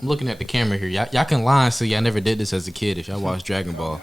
I'm looking at the camera here. Y'all can lie and say y'all never did this as a kid if y'all watched Dragon Ball.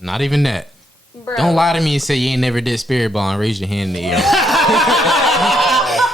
Not even that. Bro. Don't lie to me and say you ain't never did Spirit Ball and raise your hand in the air.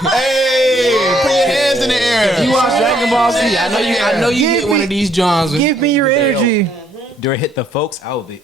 Hey, put your hands in the air. If you watch Dragon Ball Z, I know you hit one of these Johns. Give me your energy. Do it hit the folks? I'll be.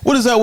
What is up?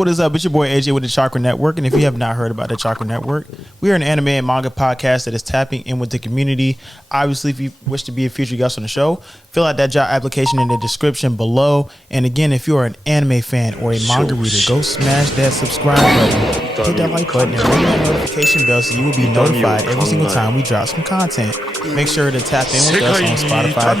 It's your boy AJ with the Chakra Network. And if you have not heard about the Chakra Network, we are an anime and manga podcast that is tapping in with the community. Obviously, if you wish to be a future guest on the show, fill out that job application in the description below. And again, if you are an anime fan or a manga reader, go smash that subscribe button, hit that like button, and ring that notification bell so you will be notified every single time we drop some content. Make sure to tap in with us on Spotify,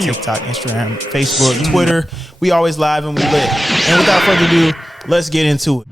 TikTok, Instagram, Facebook, Twitter. We always live and we lit. And without further ado, let's get into it.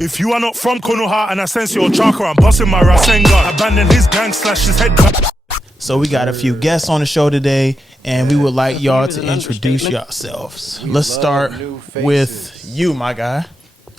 If you are not from Konoha and I sense your chakra, I'm busting my Rasengan. Abandon his gang, slash his head cut. So we got a few guests on the show today, and we would like y'all to introduce yourselves. Let's start with you, my guy.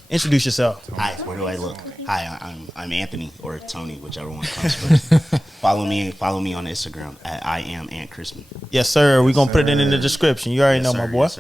Introduce yourself. Hi, where do I look? Hi, I'm Anthony or Tony, whichever one comes first. Follow me on Instagram at I am Ant Christmas. Yes, sir. We're gonna put it in the description. You already know, my boy. Yes,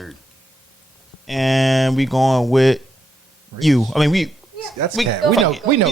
and we going with you. I mean, we know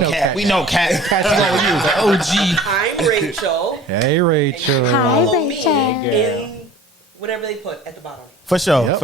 Cat. We know Cat. Cat, OG. I'm Rachel. Hey, Rachel. Hi, Rachel. In whatever they put at the bottom. For sure.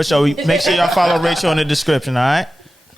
Make sure y'all follow Rachel in the description. All right.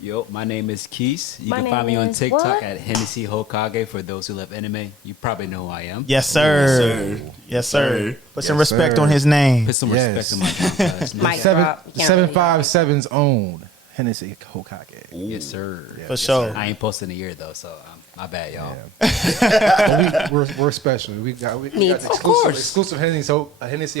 Yo, my name is Keith. You can find me on TikTok at Hennessy Hokage. For those who love anime, you probably know who I am. Yes, sir. Yes, sir. Put some respect on his name. Put some respect on my name. 757's own Hennessy Hokage. Yes, sir. For sure. I ain't posting a year though, so my bad, y'all. Yeah. we're special. We got exclusive Hennessy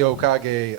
Hokage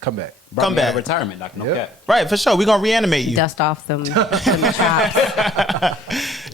comeback. Retirement, no cap. Right, for sure. We're gonna reanimate you. Dust off them chops.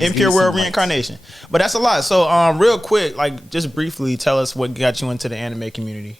Impure world reincarnation. But that's a lot. So real quick, like just briefly tell us what got you into the anime community.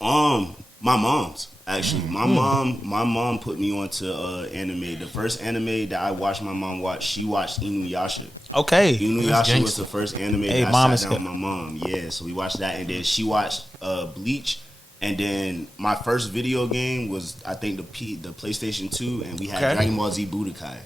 My mom's actually. My mom put me onto anime. The first anime that I watched my mom watch, she watched Inuyasha. Okay. Inuyasha was the first anime that I sat down with my mom. Yeah, so we watched that, and then she watched Bleach. And then my first video game was, I think, the PlayStation 2, and we had Dragon Ball Z Budokai.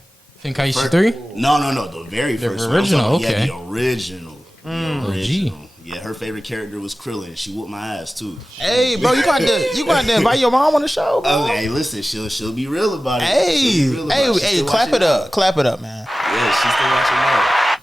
Tenkaichi 3? No, the very first one. Original, okay. Yeah, the original. OG. Yeah, her favorite character was Krillin. She whooped my ass too. Hey, bro, you got to invite your mom on the show, bro. Oh, hey, listen, she'll be real about it. Hey, clap it up, man. Yeah, she's still watching that.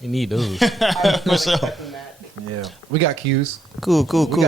You need those. For sure. Yeah, we got cues. Cool.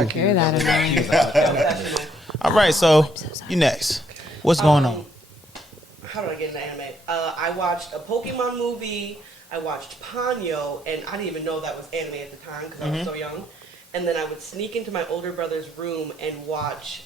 Hear that in All right, so you next. What's going on? How did I get into anime? I watched a Pokemon movie. I watched Ponyo, and I didn't even know that was anime at the time because I was so young. And then I would sneak into my older brother's room and watch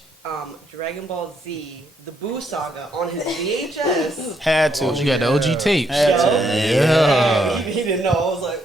Dragon Ball Z, the Boo Saga, on his VHS. Had to. You got the OG tapes. Yeah. He didn't know. I was like,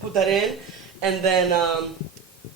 put that in. And then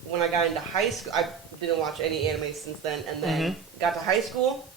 when I got into high school, I didn't watch any anime since then. And then got to high school,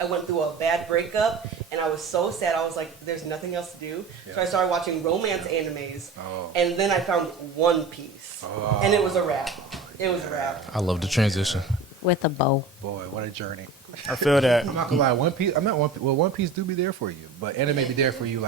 I went through a bad breakup, and I was so sad. I was like, there's nothing else to do. Yeah. So I started watching romance animes. Oh. And then I found One Piece. Oh. And it was a wrap. It was a wrap. I love the transition. with a bow. Boy, what a journey. I feel that. I'm not gonna lie, One Piece. I'm not One Piece. Well, One Piece do be there for you, but anime be there for you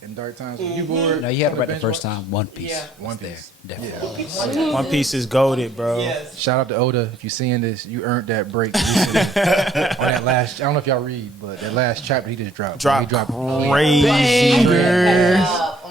in dark times when you bored. No, you had it right the first time. One Piece. Yeah. One Piece. Definitely. Yeah. One Piece is goated, bro. Yes. Shout out to Oda. If you're seeing this, you earned that break recently. On that last, I don't know if y'all read, but that last chapter he just dropped. He dropped crazy.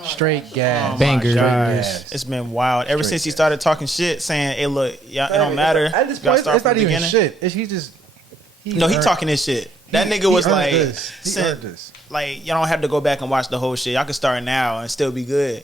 Straight gas. Bangers. It's been wild. Ever since he started talking shit, saying, hey, look, y'all, it don't matter. At this point, it's not even shit. He talking his shit. That nigga was like, like, y'all don't have to go back and watch the whole shit. Y'all can start now and still be good.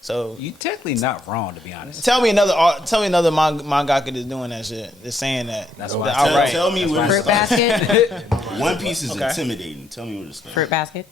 So you technically not wrong, to be honest. Tell me another mangaka that's doing that shit. That's saying that. That's what Tell me where Fruit basket. One Piece is intimidating. Tell me where to start. Fruit basket.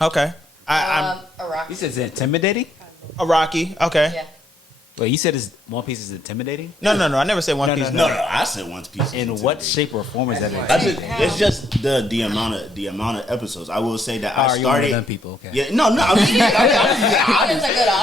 Okay. Araki. He says intimidating. Araki. Okay. Yeah. Wait, you said One Piece is intimidating? No. I never said One Piece. No, I said One Piece. In what shape or form is that? It's just the amount of episodes. I will say that I You're one of started. them people. Okay. Yeah, no.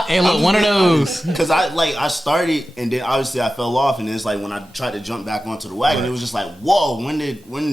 Hey, look, one of those. Because I started and then obviously I fell off, and then it's like when I tried to jump back onto the wagon, it was just like, whoa, when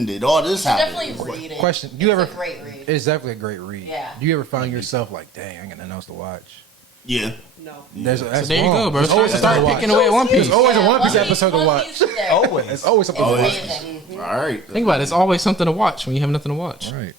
did all this happen? Definitely read it. Question: You ever? It's a great read. It's definitely a great read. Yeah. Do you ever find yourself like, dang, I got nothing else to watch? Yeah. No. That's So there you wrong. go, bro. There's always Start something to picking watch. away at One Piece. There's always a One Piece One episode to One watch. Piece is there. Always. There's always something to watch. Amazing. All right. Think about it. It's always something to watch when you have nothing to watch. Right.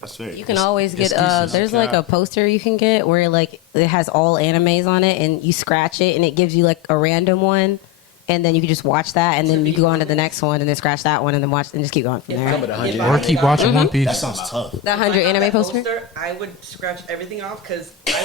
That's fair. You can always get excuses. there's like a poster you can get where like it has all animes on it and you scratch it and it gives you like a random one and then you can just watch that and then you go on to the next one and then scratch that one and then watch and just keep going from there. Or keep watching One Piece. That sounds tough. The 100 anime poster? I would scratch everything off because I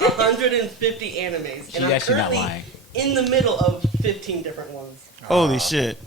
watched 150 animes, She's and I'm actually not currently lying. in the middle of 15 different ones. Holy shit!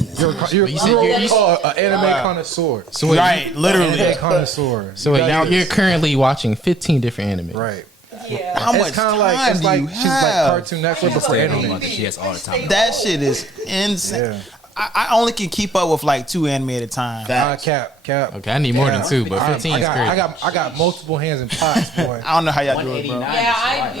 You're what we call an anime connoisseur. So wait, Right, literally. Anime connoisseur. So wait, you're currently watching 15 different anime. Right. Yeah. How much It's kind of time like it's do like you she's like have? Cartoon Network before anime. She has all the time. That shit is insane. Yeah. I only can keep up with like 2 anime at a time. Cap. Okay, I need more than 2, but 15 is crazy. I got multiple hands in pots, boy. I don't know how y'all do it, bro. Yeah, I do.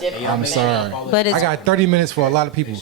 Different I'm sorry. But it's I got 30 minutes for a lot of people.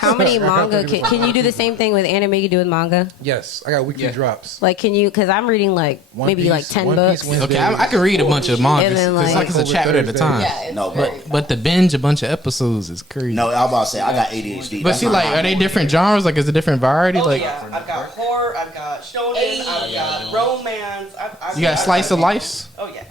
how many manga can you do the same thing with anime you do with manga? Yes, I got weekly drops. Like can you cuz I'm reading like One maybe Piece- like 10 One Piece books. Wednesday. Okay, I can read a bunch of mangas. And then, It's like it's a like, chapter at a time. Yeah, it's No, very But to binge a bunch of episodes is crazy. No, I was about to say I got ADHD. But That's see, not like, how are I they do it. different genres? Like, is it different variety? Oh, Like, yeah, I've got horror, I've got shonen, I've got romance. you got slice of life. Oh yeah.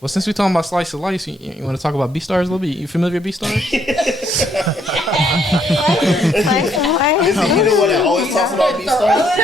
Well, since we're talking about slice of life, you want to talk about Beaststars a little bit? You familiar with Beaststars? Is he the one that always talks about Beastars?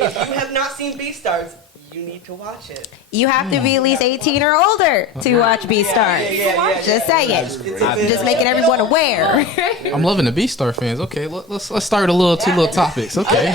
If you have not seen Beastars, you need to watch it. You have to be at least 18 or older to watch Beastars. Just saying. Just making everyone aware. I'm loving the Beastar fans. Okay, let's start two little topics. Okay,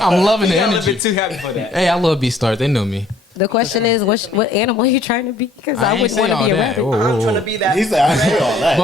I'm loving the I'm a energy. bit too happy for that. Hey, I love Beastars. They know me. The question is, what animal are you trying to be? Because I ain't wouldn't say want to all be a that. rabbit. Whoa, I'm whoa, trying to whoa. be that. He said I say all that.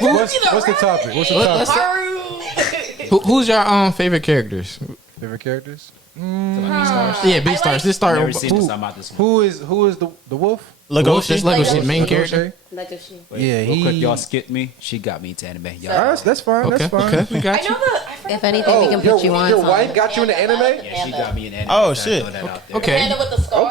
But What's the topic? What's the let's- topic? who's your favorite characters? Favorite characters? Yeah, Beastars. Let's start. Never seen this. I'm out this one. Who is the wolf? Wolf, just Legoshi, main character. Yeah, Real quick, y'all skipped me. She got me into anime. Y'all. That's fine. Okay, That's fine. okay, we I got you. know the. I forgot If anything, we can put you on. Your something. wife got you into anime? Yeah, she got me in anime. Oh, so I shit. throw that out there. Okay, Panda with the scar.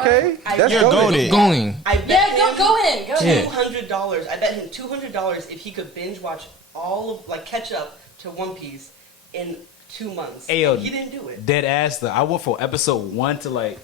Okay, that's You're goated. going. I bet Yeah, him go ahead. Go ahead. Yeah. $200. I bet him $200 if he could binge watch all of catch up to One Piece in 2 months. Hey, yo, He didn't do it. Dead ass. I went from episode 1 to like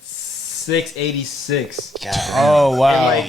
686. Oh wow! In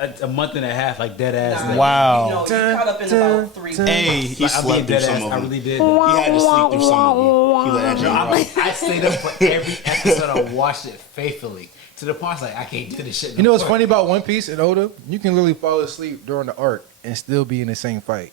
like a month and a half, like dead ass. Nah, Like, Wow. You caught up in about 3 months. Hey, He like, I'm being slept through dead some ass. of I them. really did. He had to sleep through some of them. He let that joke out. I stayed up for every episode. I watched it faithfully to the point I was like, I can't do this shit. You know what's funny about One Piece and Oda? You can literally fall asleep during the arc and still be in the same fight.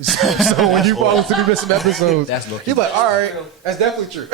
So when you fall asleep in some episodes, That's low-key. you're like, all right, that's definitely true.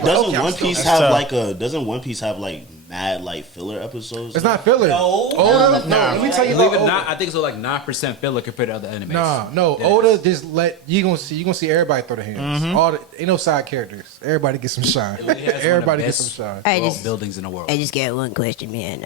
Doesn't One Piece That's have tough. Doesn't One Piece have like mad like filler episodes? It's not filler. No. Oda, no. Let me tell you Believe about it or not, Oda. I think it's like 9% filler compared to other animes. No, Dead Oda ass. just let you gonna see everybody throw the hands. Ain't no side characters. Everybody get some shine. It really has one of the Everybody get best some shine. I world just- buildings in the world. I just got one question, man.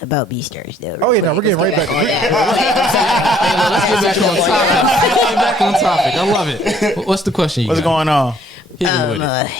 About Beastars, though. Oh yeah, no, we're getting right back. Let's get back on topic. Get back on topic. I love it. What's the question? What's going on? Hit me with it.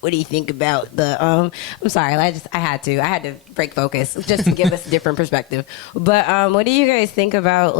What do you think about the? I'm sorry, I had to break focus just to give us a different perspective. But what do you guys think about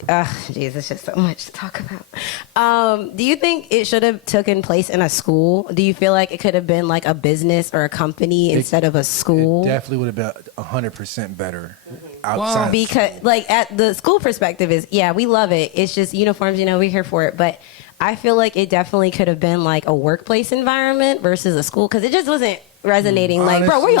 Jeez, it's just so much to talk about. Do you think it should have taken place in a school? Do you feel like it could have been like a business or a company instead of a school? It definitely would have been 100% better outside. Because like at the school perspective is we love it. It's just uniforms, we're here for it. But I feel like it definitely could have been like a workplace environment versus a school because it just wasn't resonating. Like, bro, where your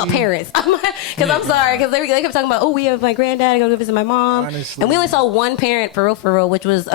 Honestly- parents? Because I'm sorry, because they kept talking about, we have my granddad go visit my mom, Honestly. and we only saw one parent for real, which was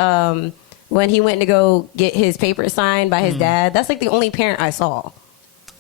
when he went to go get his paper signed by his dad. That's like the only parent I saw.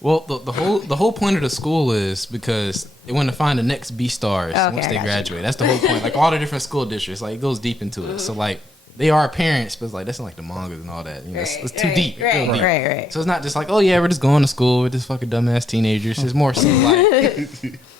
Well, the whole point of the school is because they want to find the next Beaststars once they graduate. That's the whole point. Like all the different school districts, like it goes deep into it. So like they are parents, but it's like that's not like the mangas and all that. You know, it's too deep. Right. So it's not just like, oh yeah, we're just going to school with this fucking dumbass teenagers. It's more so like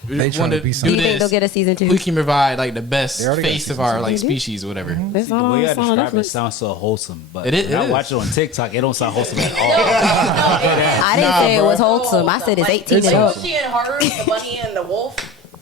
They trying to be Do something. you think they'll get a season 2? we can provide like the best They already got face of season our two. like species or whatever. It's The on, way I it's on describe it Netflix. sounds so wholesome, but It is- when I it watch is. it on TikTok, it don't sound wholesome at all. I didn't say it was wholesome. I said it's 18 and up. Legoshi and Haru, the bunny and the wolf.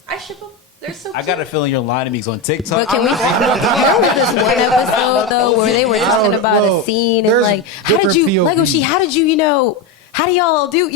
I ship them. They're so cute. I got a feeling you're lying to me because on TikTok, But can we? There was this one episode though where they were talking about well, a scene and there's like, how did you, different Legoshi? POVs. How did you, how do y'all do?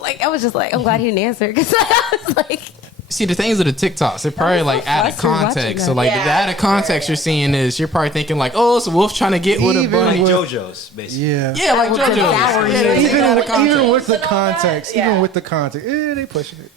Like I was just like, I'm glad he didn't answer because I was like, See, the things of the TikToks, they're probably I'm so like out of flustered watching context. that. So like the out of context you're seeing is you're probably thinking like, oh, it's a wolf trying to get with a Even bunny. like with- JoJo's, basically. Yeah. Yeah, like With JoJo. the sour Yeah, shit. they take it out of context. Even with the And all that, context, yeah. even with the context, they pushing it.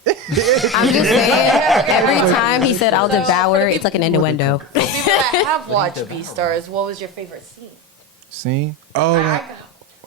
I'm just saying. Every time he said, "I'll devour," it's like an innuendo. For people that have watched Beaststars, what was your favorite scene? Scene? Oh,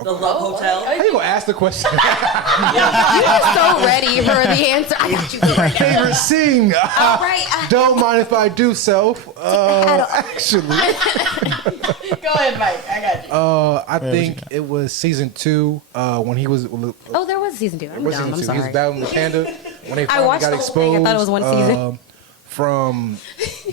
The Love Hotel. how you gonna ask the question? You were so ready for the answer. I got you. Favorite scene? All right. Don't mind if I do, self. Actually, Go ahead, Mike. I got you. I think it was season 2 when he was. Oh, there was season 2. I'm What's dumb. I'm season 2? He was sorry. battling the panda when they I finally watched got the whole exposed. thing. I thought it was one season. From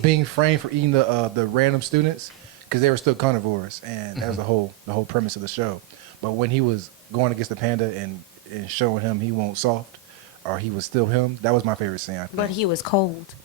being framed for eating the random students because they were still carnivores, and that was the whole premise of the show. But when he was going against the panda and showing him he won't soft, or he was still him, that was my favorite scene. I think. But he was cold.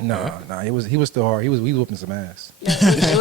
No, he was still hard. He was whooping some ass. It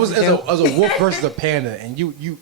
was As a wolf versus a panda, and you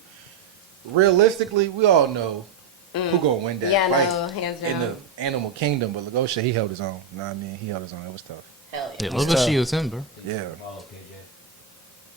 realistically, we all know who gonna win that Yeah, fight no, hands in the down. animal kingdom. But Legoshi, he held his own. You know what I mean? He held his own. It was tough. Hell Yeah, yeah. look at she was him, bro. Yeah.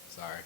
Sorry.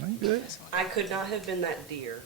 No, you good? I could not have been that deer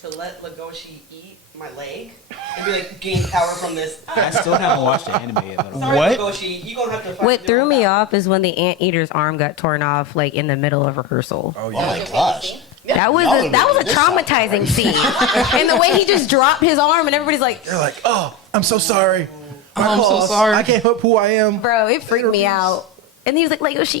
to let Legoshi eat my leg and be like, gain power from this. I still haven't watched the anime yet. but- Sorry, What? Legoshi, you gonna have to. What threw me off is when the anteater's arm got torn off, like in the middle of rehearsal. Oh Oh yeah. my gosh. That was Y'all a, that was a making this sound traumatizing scene, and the way he just dropped his arm, and everybody's like, They're like, oh, I'm so sorry. I'm so sorry. I can't help who I am. "Bro, it freaked me out." And he was like, "Lego, shit,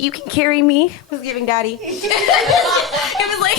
you can carry me." I was giving daddy. It was like.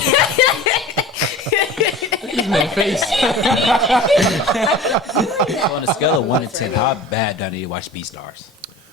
My face. So on a scale of 1 to 10, how bad do I need to watch Beaststars?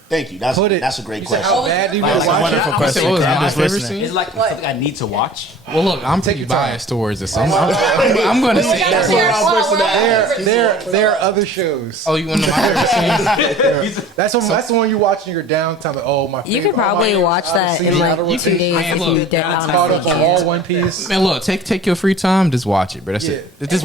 Thank you. That's a great question. How bad do you That's watch a it? wonderful I said, question. what was I'm my just favorite listening. scene? It's like something I need to watch. Well, look, I'm pretty your time. biased towards this. So I'm going to say that's what. There are other shows. Oh, you want to know my favorite scene? That's the one you watch in your downtime. Like, oh my. You could probably watch that in like 2 days Man, if look, you did Caught up on all honestly. One Piece. Man, look, take your free time, just watch it, bro. That's it. Just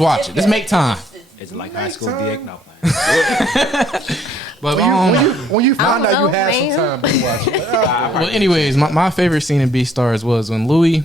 watch it. Just make time. Is it like high school DX? No, playing. But When you found I out don't you had know, some time to watch it. well, anyways, my favorite scene in Beaststars was when Louis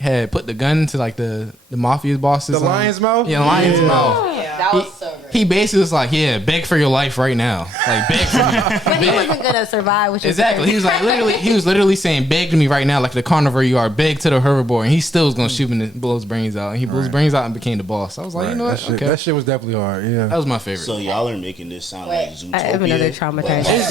had put the gun to like the mafia bosses. The lion's mouth? Yeah, lion's mouth. That was so great. He basically was like, yeah, beg for your life right now. Like, beg for me. But he Beg. wasn't gonna survive, which is Exactly. He was like literally saying, beg to me right now, like the carnivore you are, beg to the herbivore, and he still was gonna shoot him and blow his brains out. And he blew his brains out and became the boss. I was like, you know what? That shit was definitely hard. Yeah. That was my favorite. So y'all are making this sound like Zootopia. I have another traumatizing It's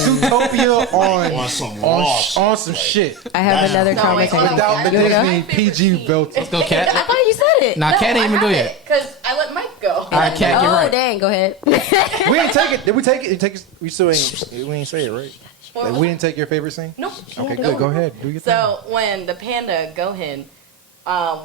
scene. Zootopia on some raw shit. on some shit. I have That's- another No, wait, hold on. traumatizing Without the scene. You wanna go? Disney PG built. Let's go, I Cat. thought you said it. Nah, Cat ain't even go yet. Because I let Mike go. All right, Cat, you're Oh, right. dang, go ahead. We didn't take it. Did we take it? We still ain't. We ain't say it right. Like, we didn't take your favorite scene. Nope. Okay, good. Go ahead. Do your thing. So when the panda Gohan,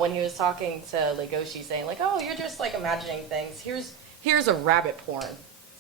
when he was talking to Legoshi, saying like, "Oh, you're just like imagining things. Here's a rabbit porn,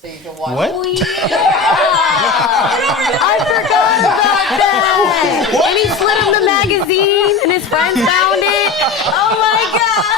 so you can watch." What? Oh, I forgot about that. And he slid him the magazine, and his friends found it. Oh my god!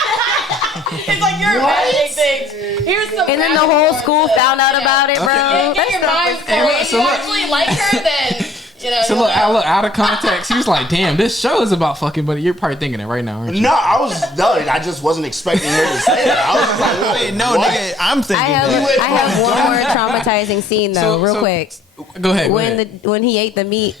it's like you're imagining things. Here's some. And then the rabbit whole porn. school found out about it, bro. Get That your stuff mind was going. look, If so you look. actually like her, then you know. So you'll look, know. out of context, he was like, damn, this show is about fucking, but you're probably thinking it right now, aren't you? No, I just wasn't expecting her to say that. I was just like, wait, No, what? nigga, I'm I thinking have that. I have one more traumatizing scene though, real quick. Go ahead. When he ate the meat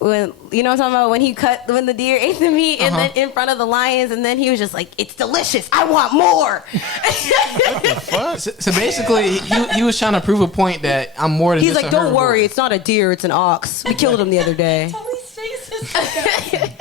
when you know what I'm talking about, when the deer ate the meat and then in front of the lions, and then he was just like, "It's delicious. I want more." What the fuck? So basically, he was trying to prove a point that I'm more than. He's just like, a "Don't herbivore." worry, it's not a deer, it's an ox. We killed him the other day."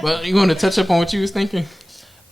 But you want to touch up on what you was thinking?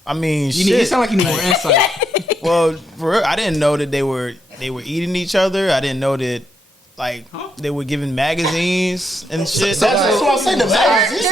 I mean, you sound like you need more insight. Well, for real, I didn't know that they were eating each other. I didn't know that. Like they were giving magazines and shit. That's what I'm saying. The magazines.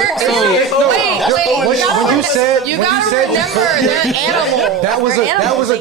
When you said remember they're animals. That was a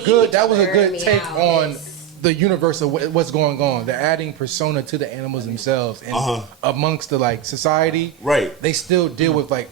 good take on the universe of what's going on. They're adding persona to the animals themselves, and amongst the like society, right? They still deal with like.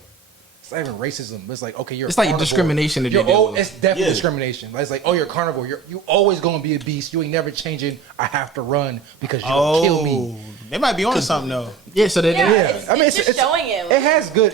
It's not even racism. It's like, okay, it's like discrimination. It's definitely discrimination. It's like, oh, you're a carnivore. You always gonna be a beast. You ain't never changing. I have to run because you don't kill me. They might be on something though. Yeah, so they I mean, it's showing it. It has good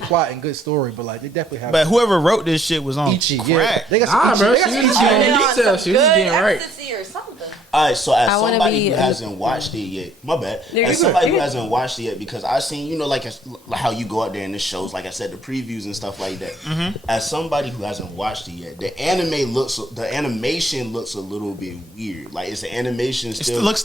plot and good story, but like they definitely have. But whoever wrote this shit was on Ichi, crack. Yeah. They got some bro. She was getting details. She was getting right. Or something. All right, so as somebody who hasn't watched it yet, my bad. As somebody who hasn't watched it yet, because I've seen, like how you go out there in the shows, like I said, the previews and stuff like that. Mm-hmm. As somebody who hasn't watched it yet, the animation looks a little bit weird. Like, it's the animation still. It looks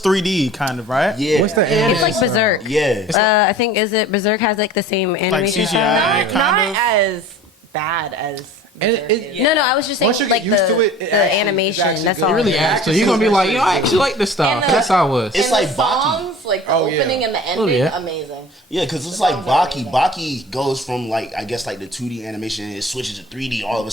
3D, kind of, right? Yeah. What's the animation? It's like Berserk. Yeah. I think Berserk has like the same animation like style. CGI, Not as bad as. No, I was just saying like the animation. That's all. It really adds. So you're gonna be like, I actually like this style. That's how it was. It's like the songs, like the opening and the ending, amazing. Yeah, because it's like Baki. Baki goes from like I guess like the 2D animation and it switches to 3D all of a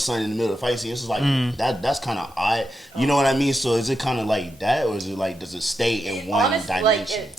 sudden in the middle of the fight scene. It's just like that's kind of odd. You know what I mean? So is it kind of like that, or is it like does it stay in one dimension? Like, it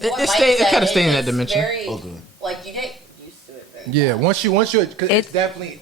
kind of stays in that dimension. Okay. Like you get used to it. Yeah, once you, because it's definitely.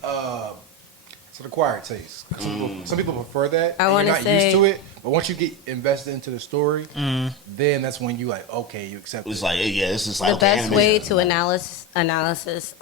It's an acquired taste. Some people prefer that. I want to say, not used to it, but once you get invested into the story, then that's when you like, okay, you accept it. It's like, this is like the best way to analyze words.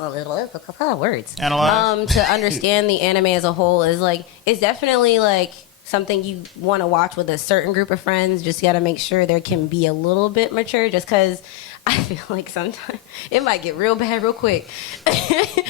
Analyze. To understand the anime as a whole is like it's definitely like something you want to watch with a certain group of friends. Just got to make sure there can be a little bit mature, just because. I feel like sometimes it might get real bad real quick.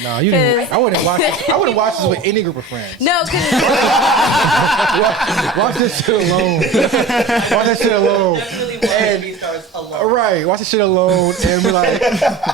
No, you didn't. I wouldn't watch this. I wouldn't watch this with any group of friends. No, because watch this shit alone. Watch that shit alone. Beaststars alone. Right, watch this shit alone and be like,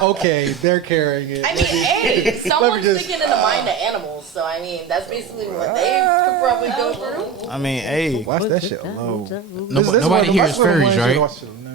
okay, they're carrying it. I mean, hey, someone's thinking in the mind of animals, so I mean, that's basically what they could probably go through. I mean, hey, watch that shit alone. Nobody here is furries, right?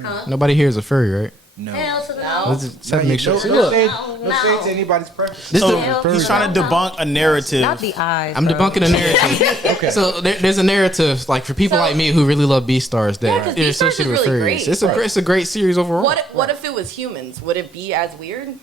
Huh? Nobody here is a furry, right? No. Let's just make sure. No shade to anybody's preference. So he's trying to debunk a narrative. not the eyes. I'm debunking a narrative. Okay. So there's a narrative like for people like me who really love Beaststars that they're associated with furries. It's a great series overall. What if it was humans? Would it be as weird?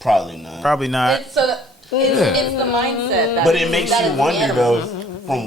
Probably not. Probably not. It's the mindset. That but it makes that you is the wonder animal. though, from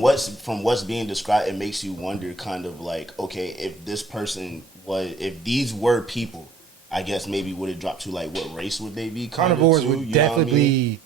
what's being described, it makes you wonder kind of like, okay, if this person if these were people, I guess maybe would it drop to like what race would they be? Carnivores would definitely be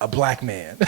a black man. The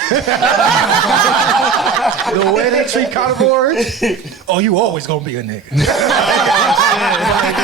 way they treat carnivores, you always gonna be a nigga. Like,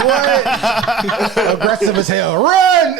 what? Aggressive as hell. Run!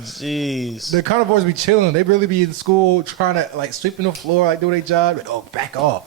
Jeez. The carnivores be chilling. They really be in school trying to like sweeping the floor, like doing their job. Like, back off.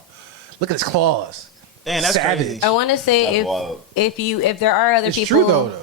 Look at his claws. Damn, that's savage. crazy. I want to say if there are other it's people. It's true though.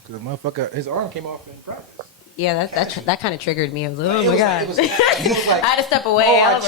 Because the motherfucker, his arm came off in practice. Yeah, that kind of triggered me. I was like, oh my god. It was like, I had to step away. I was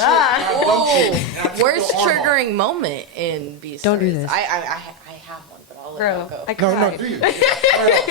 like, Worst triggering moment in Beaststars. Don't do this. I have one, but I'll let it go. I cried. No, do you?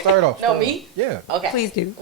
Start off. No, me? Yeah. Okay. Please do.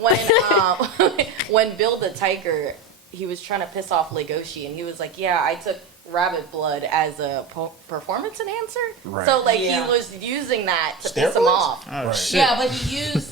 When Bill the Tiger, he was trying to piss off Legoshi, and he was like, yeah, I took rabbit blood as a performance enhancer. Right. So like he was using that to piss him off. Oh, right. Shit. Yeah, but he used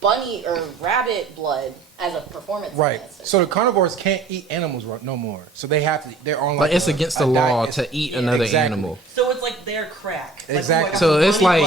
bunny or rabbit blood as a performance enhancer. So the carnivores can't eat animals no more. So they have to. They're on like it's against the law to eat another animal. So it's like their crack. Exactly. So it's like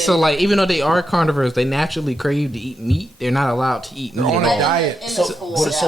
so like even though they are carnivores, they naturally crave to eat meat. They're not allowed to eat meat. They're on a diet. So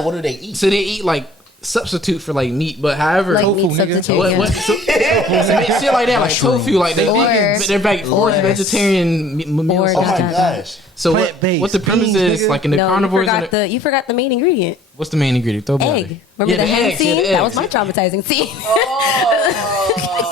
what do they eat? So they eat like substitute for like meat, but however, Like tofu, meat nigga. substitute. what, shit like that, like tofu, like they're vegetarian meals. Oh my gosh. So Plant-based what the premise beans, is, nigga. like in the No, carnivores, you forgot the main ingredient. what's the main ingredient? Throw Egg. Remember the hen eggs, scene? the That was eggs. my traumatizing scene.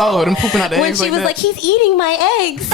Oh, them pooping out the When eggs she was that? like, he's eating my eggs.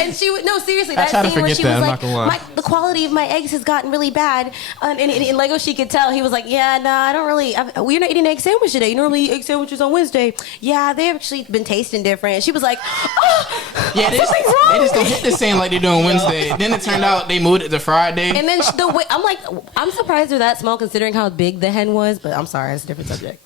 And she would, no, seriously, I that try to scene where forget she that, was I'm like, not gonna lie. the quality of my eggs has gotten really bad. And in Lego, she could tell. He was like, yeah, no, I don't really, we're not eating an egg sandwich today. You normally eat egg sandwiches on Wednesday. Yeah, they've actually been tasting different. And she was like, oh, Yeah, they just don't hit the same like they do on Wednesday. Then it turned out they moved it to Friday. and then the way, I'm like, I'm surprised they're that small considering how big the hen was, but I'm sorry, it's a different subject.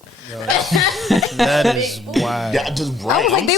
That is wild. Yeah, just I was like, they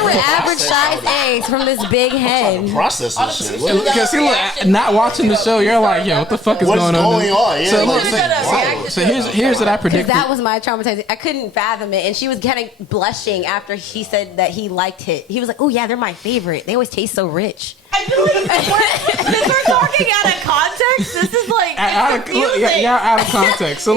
were average size eggs from this big hen. process this shit. Because see, look, not watching the show, you're like, yo, what the fuck is What's going on? going on? Yeah, So, like, look, so here's what I Because predicted. that was my traumatizing. I couldn't fathom it, and she was kind of blushing after he said that he liked it. He was like, "Oh yeah, they're my favorite. They always taste so rich." I feel like we're talking out of context. This is like Out of, confusing. yeah, out of context. So,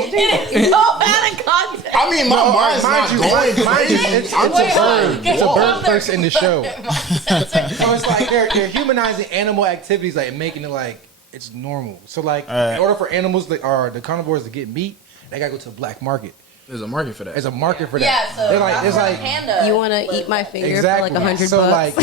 It is so out of context. I mean, my mind's not going crazy. It's I'm a just bird. It's a whoa. bird place in the show. So it's like they're humanizing animal activities, like making it like it's normal. So like, in order for animals that are the carnivores to get meat, they gotta go to the black market. there's a market for that. There's a market for that. Yeah, so They're like, it's like panda. You want to eat my finger exactly. for like $100? So like,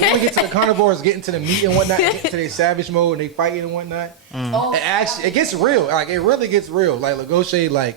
when we get to the carnivores, getting to the meat and whatnot, get to their savage mode and they fighting and whatnot, Oh, it gets real. Like it really gets real. Like Lagoshe, like,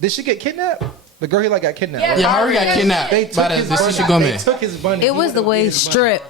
did she get kidnapped? The girl he like got kidnapped. Yeah, right? Yeah, Harvey got kidnapped They by took his the bunny. Sisha Gomez. They took his bunny. It He was the wanted to way get his bunny. strip.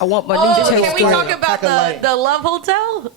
I want my oh, new can we tail talk strip. about the Love Hotel?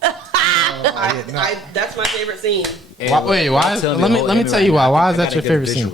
That's my favorite scene. Wait, why? Let me tell you why. Why is that your favorite scene?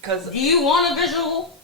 Because Do you want a visual?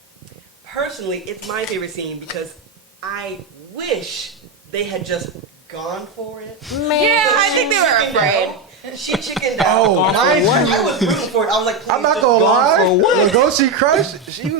personally, it's my favorite scene because I wish they had just gone for it. Yeah, I think they were afraid. She chickened out. Oh, I mind you. was rooting for it. I was like, I'm please not just gonna go lie. for what? Lagoshi Crush, she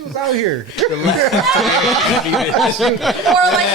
was out here. Or when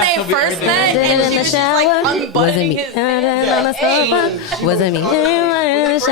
they first met and she was just like unbuttoning his pants. Wasn't me. She was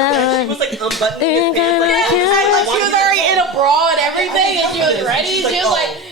like unbuttoning his pants. Like, She was already in a bra and everything, and she was ready.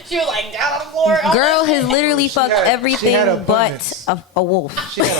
She was like down on the floor. Girl has literally fucked had- she everything had but abundance. a wolf. She had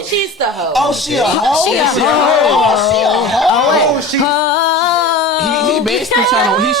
a She's the hoe. Oh, she a hoe? She a oh, she He basically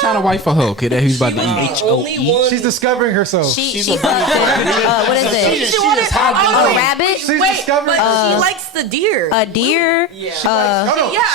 trying to wife a hoe. Okay, that he's about to eat. only one. she's discovering herself. She fucked what is it? She just hopped A in. rabbit? She's discovering But herself. she likes the deer. A deer? No, she's in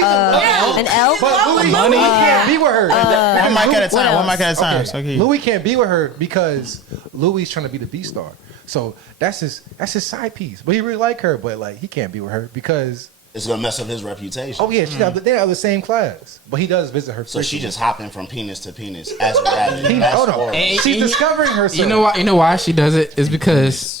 love. An elf? But Louis can't be with her. One mic at a time. else? One mic at a time. Okay. So, okay. Louis can't be with her because Louis trying to be the Beaststar. So that's his side piece. But he really like her, but like he can't be with her because It's gonna mess up his reputation. oh yeah, they're of the same class. But he does visit her. So she frequently. just hopping from penis to penis as a rabbit. He, That's oh no, horrible. she's discovering herself. You know why? You know why she does it? Is because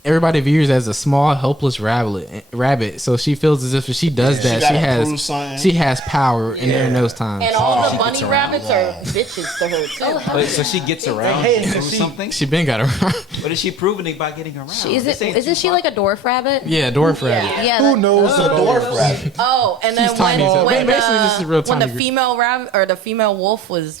everybody views her as a small, helpless rabbit. So she feels as if she does She that, gotta prove something. she has power in those times. And all She the gets bunny around. rabbits are bitches to her too. Wait, so she gets around Hey, and proves she- something? She been got around. What is she proving by getting around? Isn't she like a dwarf rabbit? Yeah, dwarf rabbit. Yeah. Who knows The dwarf rabbit. Oh, and then She's tiny, so basically this is real when the tiny. female rabbit or the female wolf was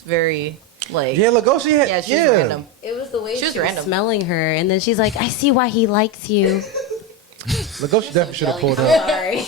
very like Yeah, Lagoshi had yeah, she's random. It was the way She was was random. smelling her, and then she's like, "I see why he likes you." Lagoshi definitely should have pulled up. Sorry.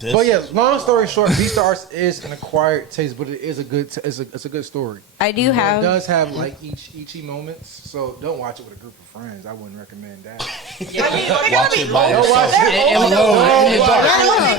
But yeah, long story short, Beaststars is an acquired taste, but it is a good it's a good story. I do It have. does have like Ichi moments, so don't watch it with a group of friends. I wouldn't recommend that. Watch it by Don't watch yourself.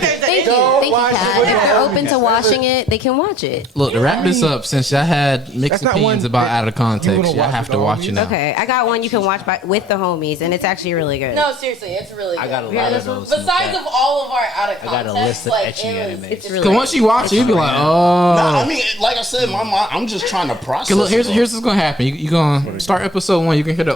it. Thank you, Don't thank you, watch it Kat. with If your they're open homies. to watching it, they can watch it. Look, to wrap this up, since y'all had mixed That's not opinions one about that out of you context, wanna y'all watch have with to the watch homies? it now. Okay, I got one you can watch with the homies, and it's actually really good. No, seriously, it's really good. I got a lot of those. Besides of all of our out of I got a context, list of like etching it was, anime. It's really Cause once you watch it, you be like, oh. Nah, I mean, like I said, my mind, I'm just trying to process. Okay, look, here's it. what's gonna happen. You gonna start episode 1. You can hear the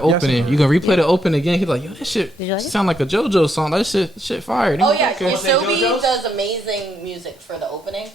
opening. sir. You gonna replay the opening again. He's like, yo, this shit Did you like it? sound like a JoJo song. That shit fired. Oh yeah, Okay. Yosobi does amazing music for the opening.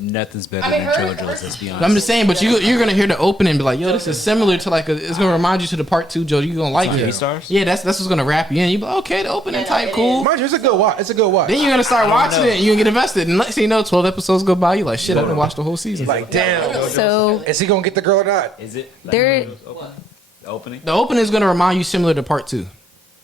Nothing's better than JoJo's. Let's be honest. I'm just saying, but you're gonna hear the opening and be like, yo, this is similar to like it's gonna remind you to the part 2, Joe. You're gonna like it. Beaststars? Yeah, that's what's gonna wrap you in. You be like, okay, the opening type cool. Mind you, it's a good watch. It's a good watch. Then you're gonna start watching it and you're gonna get invested. And next thing you know, 12 episodes go by. You like, shit, I didn't watch the whole season. Like, damn. So is he gonna get the girl or not? Is it? there, The opening? The opening is gonna remind you similar to part 2.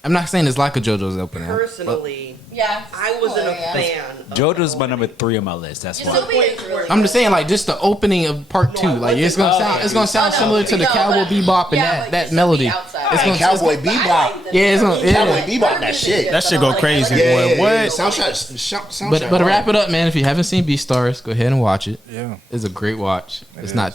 I'm not saying it's like a JoJo's opening. Personally, Yeah. I wasn't a fan. JoJo's my number 3 on my list. That's why. Sylvia is really I'm just saying, like, just the opening of part 2. Like, it's gonna sound similar to the Cowboy Bebop and that melody. It's gonna Cowboy Bebop. Yeah, it's gonna. Cowboy Bebop, that shit. That shit go crazy, Yeah, boy. What? Soundtrack. But to wrap it up, man, if you haven't seen Beaststars, go ahead and watch it. Yeah. It's a great watch. It's not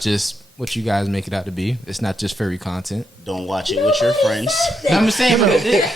just what you guys make it out to be. It's not just furry content. Don't watch it with your friends. No, I'm just saying, but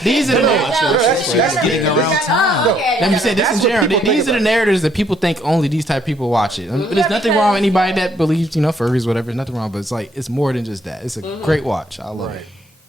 these are the That's getting around time. Let me say this in general. These are the narratives that people think only these type of people watch it. There's nothing wrong with anybody that believes, furries, whatever. There's nothing wrong, but it's like it's more than just that. It's a great watch. I love it.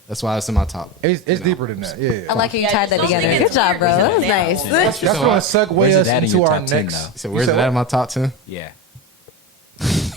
That's why it's in my top. It's deeper than that. Yeah. I like how you tied that together. Good job, bro. That was nice. That's going to segue us into our next. So where's it at in my top 10? Yeah.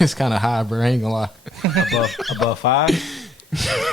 It's kind of high, bro. I ain't gonna lie. Above 5?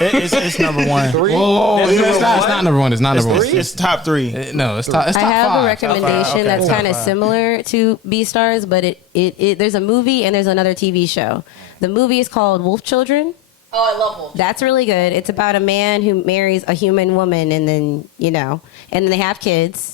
It's number 1. Whoa, it's not number 1. It's not number 1. It's top 3. No, it's top. It's I top have 5. a recommendation Okay, that's top kind of 5. similar to Beaststars, but it there's a movie and there's another TV show. The movie is called Wolf Children. Oh, I love Wolf. That's really good. It's about a man who marries a human woman and then, and then they have kids.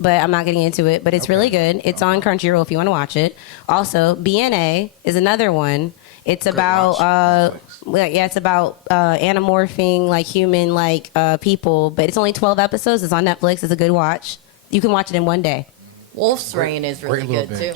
But I'm not getting into it. But it's really good. It's on Crunchyroll if you want to watch it. Also, BNA is another one. It's about it's about anamorphing like human like people. But it's only 12 episodes. It's on Netflix. It's a good watch. You can watch it in one day. Wolf's Rain is really good too.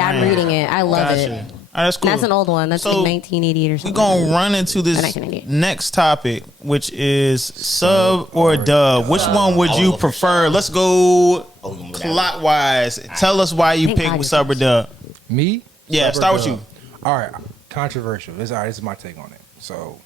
I'm reading it. I love it. That's cool. That's an old one. That's So, like 1988 or something. We're going to run into this 1988. next topic, which is sub or dub. Which one would you prefer? Let's go plot-wise. Tell us why you picked sub or dub. Me? Yeah, Sub or start with dub? you. All right. Controversial. This is my take on it. So,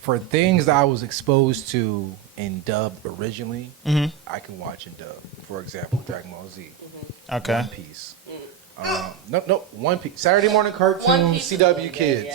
for things that I was exposed to in dub originally, I can watch in dub. For example, Dragon Ball Z. Okay. One Piece. No, One Piece. Saturday morning cartoon, CW Kids.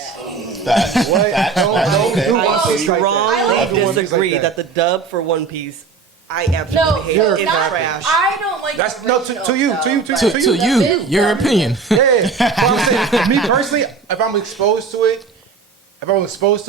What? Don't do One I Piece like that. strongly Don't do One Piece like disagree that the dub for One Piece, I absolutely hate it. It's trash. I don't like. That's the no original to you, dub, to you, but- To you, your opinion. Yeah. But I'm saying, me personally, if I'm exposed to it,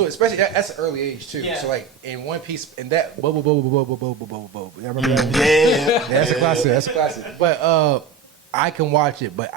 especially that's an early age too. Yeah. So like in One Piece, and that bubble. Y'all remember that? Yeah, that's a classic. That's a classic. But I can watch it, but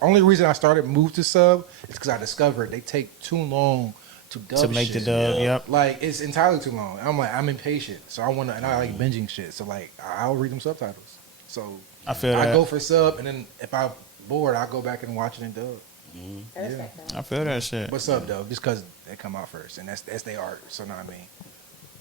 only reason I started move to sub is because I discovered they take too long to dub To make shit. the dub, yep. Like it's entirely too long. I'm impatient, so I like binging shit. So like I'll read them subtitles. So I feel that. go for sub, and then if I'm bored, I'll go back and watch it in dub. Yeah. I feel that shit. What's up, though? Just because they come out first, and that's their art. So, know what I mean?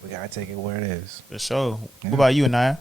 We gotta take it where it is. For sure. What about you, Anaya?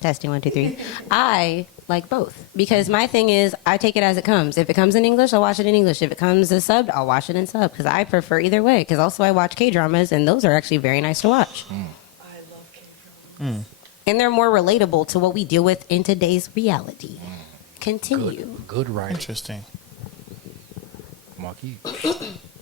Testing 1, 2, 3. I like both because my thing is I take it as it comes. If it comes in English, I'll watch it in English. If it comes in sub, I'll watch it in sub because I prefer either way. Because also I watch K-dramas and those are actually very nice to watch. I love K-dramas. And they're more relatable to what we deal with in today's reality. Continue. Good writing. Interesting. Marquis.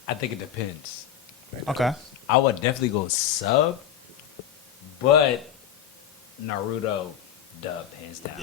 I think it depends. Okay. I would definitely go sub, but Naruto dub, hands down.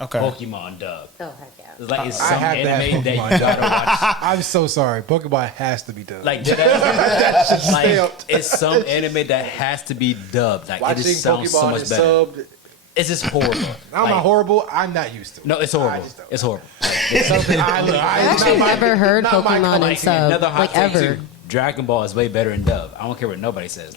Okay. Pokemon dub. Oh, heck yeah. It's like it's I some have that anime that you Pokemon gotta watch. I'm so sorry. Pokemon has to be done. Like, like it's some anime that has to be dubbed. Like watching it just sounds so Pokemon much and better. subbed. It's just horrible. I'm Like, not horrible. I'm not used to it. No, it's I horrible. just don't. It's horrible. I actually never heard Pokemon in sub, Another hot like take ever. too. Dragon Ball is way better in dub. I don't care what nobody says.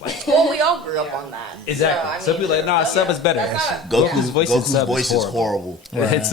Like Well, we all grew up on that. exactly. So, Some people like, nah, sub is better. Goku's voice in sub voice is is horrible. It's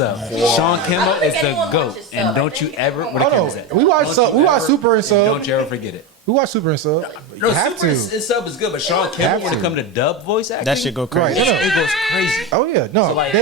Sean Kimmel is the GOAT. And don't you ever what Hold a on. that? We watch sub. We watch Super and sub. Don't you ever forget it. We watch Super and sub. You No, have Super to. and sub is good, but Sean Kimmel Have when it to. comes to dub voice acting, That shit go Right. crazy. it goes crazy. Oh yeah, no. So, like-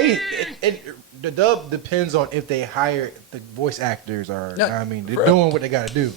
The dub depends on if they hire the voice actors or No, I mean they're for doing what they gotta do.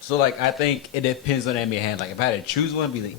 So like I think it depends on anime hand. Like if I had to choose one, it'd be like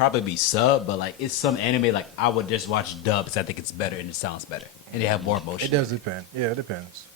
probably be sub, but like it's some anime like I would just watch dub because I think it's better and it sounds better and they have more emotion. It does depend. Yeah, it depends.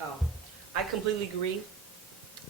Oh, I completely agree.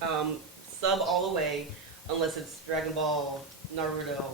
Sub all the way, unless it's Dragon Ball, Naruto,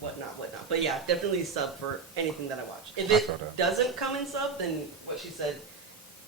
whatnot. But yeah, definitely sub for anything that I watch. If it doesn't come in sub, then what she said,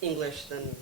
English, then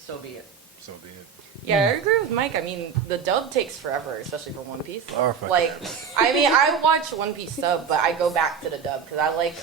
so be it. So be it. Yeah, I agree with Mike. I mean, the dub takes forever, especially for One Piece. Like, I mean, I watch One Piece sub, but I go back to the dub because I like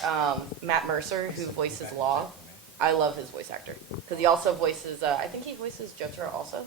Matt Mercer, who voices Law. I love his voice actor because he also voices. I think he voices Jotaro also.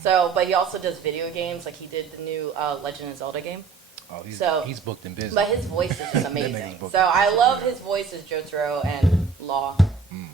So, but he also does video games. Like he did the new Legend of Zelda game. Oh, he's booked in business. But his voice is just amazing. So I love his voice as Jotaro and Law.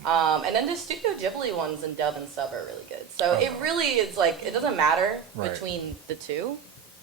And then the Studio Ghibli ones in dub and sub are really good. So it really is like, it doesn't matter between the two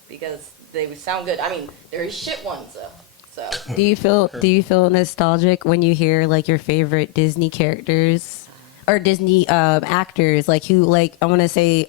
because they sound good. I mean, there is shit ones though. So do you feel nostalgic when you hear like your favorite Disney characters or Disney actors, like who, like I want to say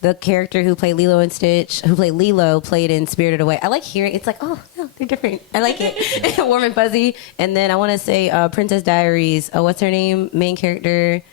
the character who played Lilo and Stitch, who played Lilo, played in Spirited Away. I like hearing it's like, oh, no, they're different. I like it. Warm and fuzzy. And then I want to say Princess Diaries. What's her name? Main character.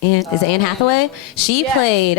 Is it Anne Hathaway? She played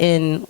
in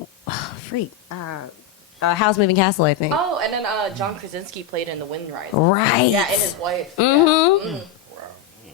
House Moving Castle, I think. Oh, and then John Krasinski played in The Wind Rises. Right. Yeah, and his wife. Mm-hmm. Yeah.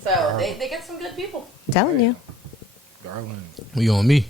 So they get some good people. I'm telling you. Darling. We on me.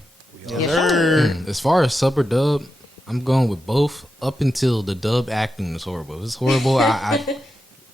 Yes, sir. As far as sub or dub, I'm going with both up until the dub acting is horrible. If it's horrible, I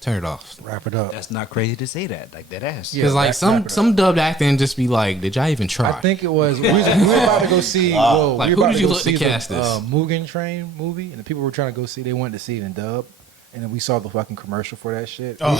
turn it off. Wrap it up. That's not crazy to say that. Like that ass. Because like some dubbed acting just be like, did y'all even try? I think it was. We were about to go see. Like, who did you look to cast this? Mugen Train movie, and the people were trying to go see. They wanted to see it in dub, and then we saw the fucking commercial for that shit. Oh,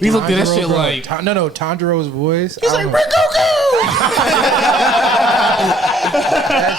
we looked at that shit like Tanjiro's voice. He's like Rengoku.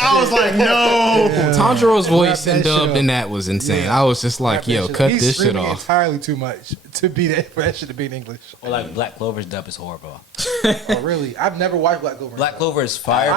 I was like, no. Tanjiro's voice and dubbed in that was insane. I was just like, yo, cut this shit off. Entirely too much to be that for that shit to be in English. Or like Black Clover's dub is horrible. Oh really? I've never watched Black Clover. Black Clover is fire.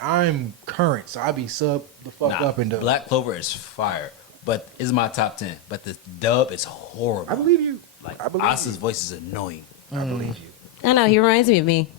I'm current, so I be sub the fuck up and dub. Black Clover is fire, but it's my top 10. But the dub is horrible. I believe you. Like Asa's voice is annoying. I believe you. I know, he reminds me of me.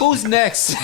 Who's next?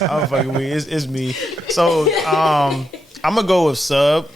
I'm fucking weird. It's me. So I'm gonna go with sub,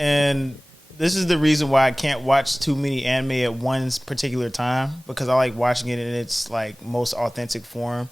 and this is the reason why I can't watch too many anime at one particular time, because I like watching it in its like most authentic form.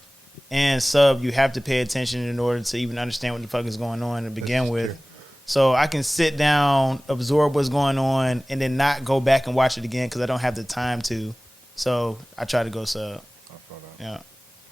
And sub, you have to pay attention in order to even understand what the fuck is going on to begin with. True. So I can sit down, absorb what's going on, and then not go back and watch it again because I don't have the time to. So I try to go sub. I feel that. Yeah.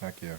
Heck yeah.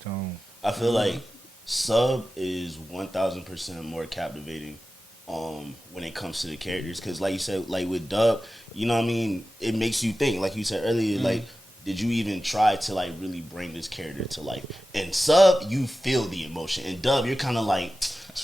Tone. I feel like sub is 1,000% more captivating when it comes to the characters, because like you said, like with dub, you know what I mean, it makes you think, like you said earlier, like, did you even try to like really bring this character to life? In sub, you feel the emotion. In dub, you're kind of like,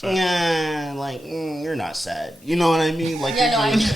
nah, like you're not sad. You know what I mean? Like, yeah, no, I mean,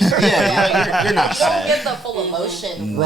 you're not sad. You don't get the full emotion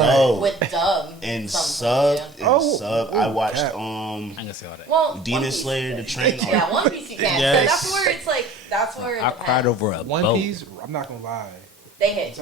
with dub. And sub, I watched I can say all that. Well, Demon Slayer, the train. Yeah, One Piece you can. Yes. So that's where it's like, that's where I cried over a One boat. Piece. I'm not gonna lie. They hit.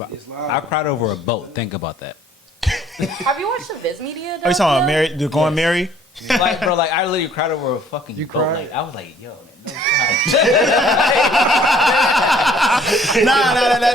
I cried over a boat. Think about that. Have you watched the Viz Media? Are you talking about Mary? The Going Mary? Like, bro, like I literally cried over a fucking You boat. cried? Like, I was like, yo, no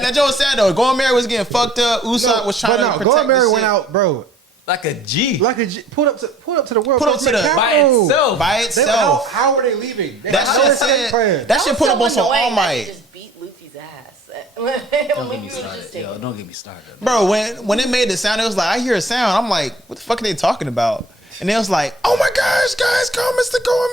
That joke was sad though. Going Mary was getting fucked up. Usopp was trying to protect Going Mary the went shit. out, bro. like a G. Like a G. Put up to the world. Put up to the by itself. by itself. How are they leaving? They That had no shit escape plan. said. That shit put up on some All Might. Just beat Luffy's ass. Don't get me started. Yo, don't get me started. Bro, when it made the sound, it was like, I hear a sound. I'm like, what the fuck are they talking about? And it was like, oh my gosh, guys, call Mr. Going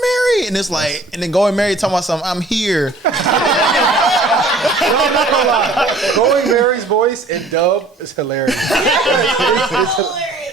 Mary. And it's like, and then Going Mary talking about something, I'm here. No, I'm not gonna lie. Going Mary's voice in dub is hilarious.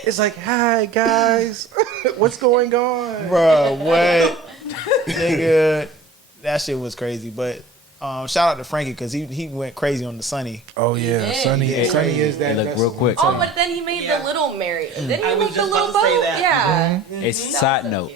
It's like, hi guys, what's going on? Bro, what? Nigga, that shit was crazy. But shout out to Frankie, because he went crazy on the Sunny. Oh yeah, He Sunny. did. Sunny is that. Look real quick. Oh, but then he made the little Mary. Then he I was made the just little about to say boat. that. Yeah. A side note.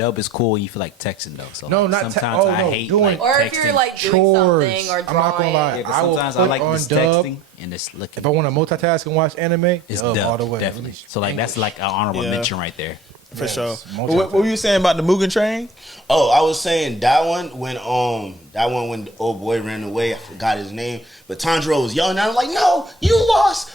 dub is cool. You feel like texting though. So No, like, not sometimes I no, hate doing- like Or texting. if you're like doing Chores. something or I'm not gonna drawing. lie. Yeah, but I will sometimes I put like on this dub. texting and this looking. If I want to multitask and watch anime, It's dub dub, all the way. definitely. So like that's like an honorable mention right there. For Yes, sure. multiple What were you saying about the Mugen Train? Oh, I was saying that one when the old boy ran away. I forgot his name, but Tanjiro was yelling at him like, "No, you lost.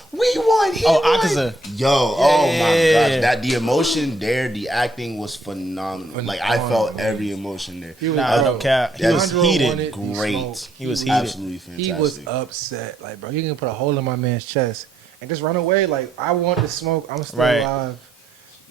We won. He won." Akaza. Yo, oh my Yeah. gosh, the emotion there, the acting was phenomenal. Like I felt every emotion there. He was, Nah, bro, no cap. He That was was heated. Great. He was heated. Absolutely fantastic. He was upset. Like, bro, you can put a hole in my man's chest and just run away. Like, I want to smoke. I'm still Right. alive.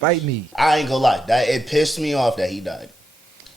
Fight me. I ain't gonna lie, that it pissed me off that he died.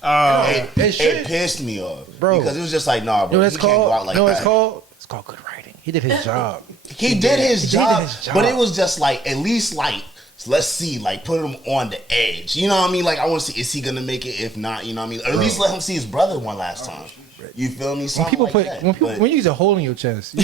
It pissed me off, bro. because it was just like, nah, bro, You know what you it's can't go out called? like You know what that. it's called? It's called good writing. He did his job. He did his job, his job. but it was just like, at least like, let's see, like put him on the edge. You know what I mean? Like I want to see, is he gonna make it? If not, you know what I mean? Or at least let him see his brother one last time. You feel me? When Something people like put that. when you use a hole in your chest, you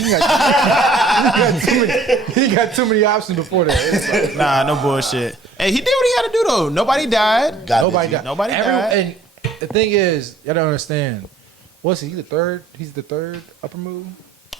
got too many options before that. It's like, Nah, no bullshit. Hey, he did what he had to do though. Nobody died. nobody died. Nobody Everyone- died. And the thing is, y'all don't understand. What's he? The third? He's the third upper moon.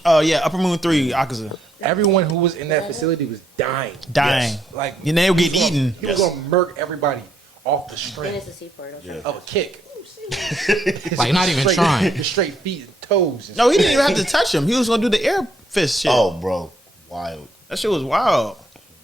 Oh yeah, Upper Moon 3, Akaza. Everyone who was in that facility was dying. Dying. Like Your name get eaten. He was gonna murk everybody off the Then strength it's a seaport. Okay. of a kick. Like, not even Straight- trying. Just straight feet and toes. And No, he didn't even have to touch him. He was gonna do the air fist shit. Oh, bro, wild, That shit was wild.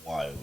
wild.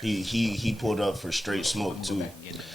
He pulled up for straight smoke too.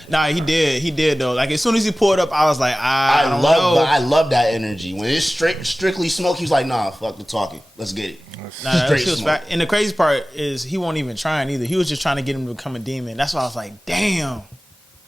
Nah, he did though. Like as soon as he pulled up, I was like, I don't know. I love that energy. When it's strictly smoke, he was like, nah, fuck the talking. Let's get it. Nah, that Straight shit was smoke. and the crazy part is he won't even trying either. He was just trying to get him to become a demon. That's why I was like, damn,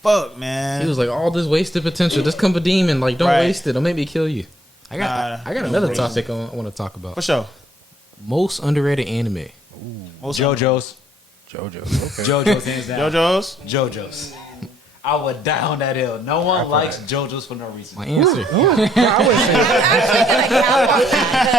fuck, man. He was like, all this wasted potential. Just come a demon. Like, don't Right. waste it. Don't make me kill you. I got another topic I want to talk about. For sure. Most underrated anime. JoJo's. JoJo's hands down. JoJo's. I would die on that hill. No one likes JoJo's for no reason. My answer.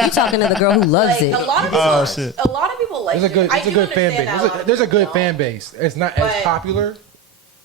You talking to the girl who loves Like, it? a lot of people, a lot of people like There's a good, it. I it's a do good fan understand base. that a lot of There's a people good don't. fan base. It's not But- as popular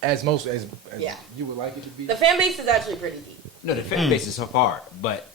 as most as Yeah. you would like it to be. The fan base is actually pretty deep. No, the fan base is so far, but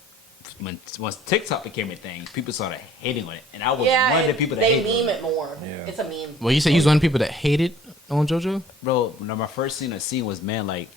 once TikTok became a thing, people started hating on it, and I was one of the people that they hated on meme it. it more. Yeah. It's a meme. Well, you said you was one of the people that hated on JoJo? Bro, when my first scene was man like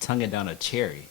tonguing down a cherry.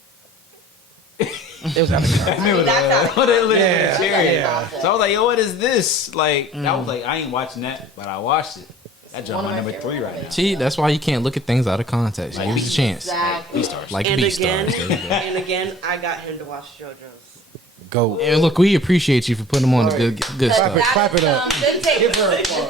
It was out of I mean, that's What they lit Yeah. a cherry. Yeah. So I was like, yo, what is this? Like, I was like, I ain't watching that, but I watched it. That One jumped of my my number favorite 3 right now. movies. See, that's why you can't look at things out of context. Like, give us a chance. Exactly. Beaststars. Like And Beaststars. again, There we go. and again, I got him to watch JoJo's. Go. And look, we appreciate you for putting them on the good That stuff. Clap it up. Good take. Good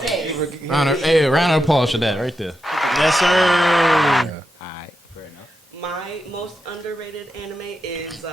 take. Round of applause for that right there. Yes, sir. Alright, fair enough. My most underrated anime is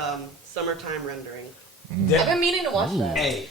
Summertime Rendering. I've been meaning to watch that. Hey,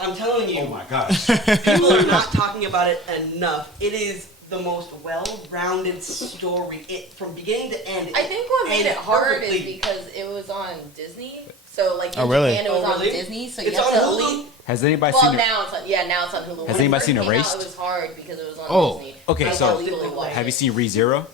I'm telling you, oh my gosh. people are not talking about it enough. It is the most well-rounded story. It from beginning to end. I think what made it hard is perfectly- because it was on Disney. So like in Oh, really? Japan it was Oh, on really? Disney. So It's you have on to Hulu? at least. Has anybody Well, seen it? now it's on. Now it's on Hulu. When it anybody first seen came out, Erased? It was hard because it was on Oh, Disney. okay, I so had to legally watch Have you it. seen ReZero?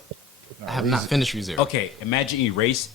I have not finished ReZero. Okay, imagine Erase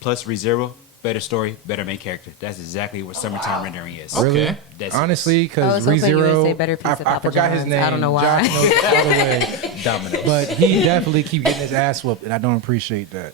plus ReZero. Better story, better main character. That's exactly what Summertime Rendering is. Okay. Really? That's Honestly, I because was hoping you would ReZero, say Better Piece of I Papa forgot his John's. name. I don't know why. Josh knows it all the way. Domino. But he definitely keep getting his ass whooped, and I don't appreciate that.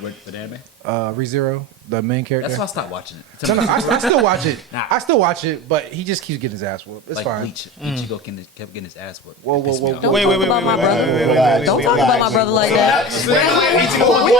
With anime? ReZero, the main character. That's why I stopped watching it. No, I still watch it. Nah. I still watch it, but he just keeps getting his ass whooped. It's Like fine. Bleach. Ichigo kept getting his ass whooped. Whoa, That pissed whoa, me whoa, off. Don't Wait, talk wait, wait, about wait, my wait, brother. wait, wait, wait, Don't wait, talk wait, about wait, my brother wait, like wait, that.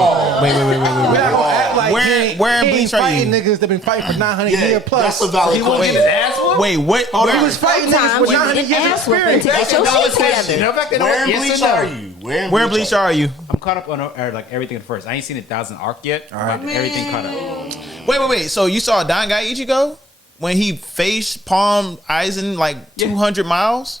Where in Bleach are fighting you? niggas that been fighting for 900 Yeah, years plus. that's a valid He won't question. get his ass whooped? Wait, what? He was fighting niggas Sometimes with you 900 get years ass whooping experience. to get your shit together. Where in Bleach are you? Where in Bleach are you? I'm caught up on like everything at first. I ain't seen 1,000 arc yet. But everything caught up. Wait. So you saw Dangai Ichigo when he face palmed Aizen like 200 miles?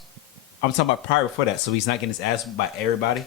I'm talking about prior before that, so he's not getting his ass whooped by everybody.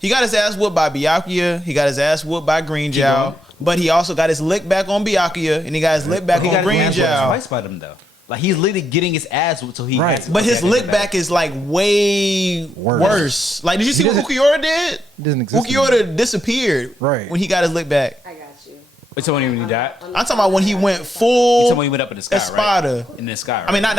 He got his ass whooped by Byakuya. He got his ass whooped by Green Jiao. But he also got his lick back on Byakuya, and he got his lick back He on got Green his ass whooped Jiao. twice by them though. Like he's literally getting his ass whooped, so he. Right, but his lick back is like way worse. Like, did you see what Ukiura did? Doesn't exist. Ukiura disappeared. Right when he got his lick back. I got you. Wait, so when he died? I'm talking about when he went full. You talking when he went up in the sky, Espada. Right? In the sky. Right? I mean, not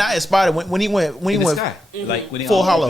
Espada. When he went sky. Like when he full hollow.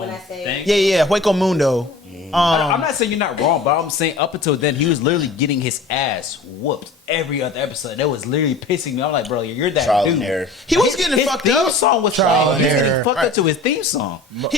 When I say Yeah, Hueco Mundo. I'm not saying you're not wrong, but I'm saying up until then he was literally getting his ass whooped every other episode. That was literally pissing me. I'm like, bro, you're that Trial dude. and error. He was getting his fucked theme up. song was Trial like, and he was error. getting fucked up to his theme song. No,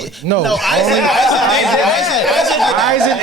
Aizen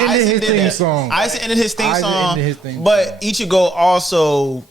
ended his theme song. Aizen ended his theme Aizen song. ended his theme But Ichigo also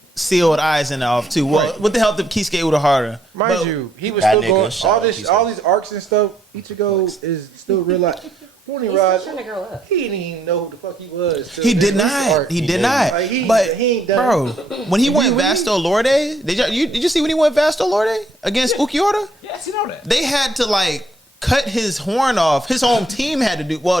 sealed Aizen off too. Well, with the help of Kisuke Urahara. Mind you, he was That still going nigga, all these arcs and stuff. Ichigo is still real life. Horny Rod, trying to grow up. he didn't even know who the fuck he was. He did not. He did not. Like, But he ain't done bro, when he went Vasto Lorde, did you see when he went Vasto Lorde against Ukiura? Yes, you know that. They had to like cut his horn off. His home team had to do. Well,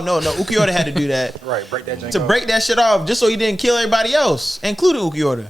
no, Ukiura had to do that. Right, break that to break that shit off, just so he didn't kill everybody else, including Ukiura.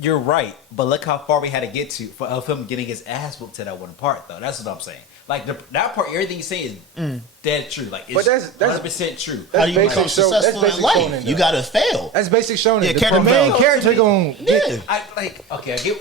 You're right, but look how far we had to get to of him getting his ass whooped to that one part, though. That's what I'm saying. Like that part, everything you're saying is dead true. Like, it's that's 100% true. How do you become basic show- successful that's in basic life? shonen, You though. gotta fail. That's basic shonen. Yeah, The character main development. character gonna Yeah.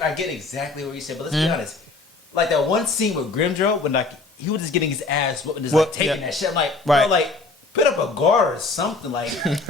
I get exactly what you said, but let's be honest. Like that one scene with Grimdro when like he was just getting his ass whooped and just like taking that shit. I'm like, Right. bro, like put up a guard or something. Like, But you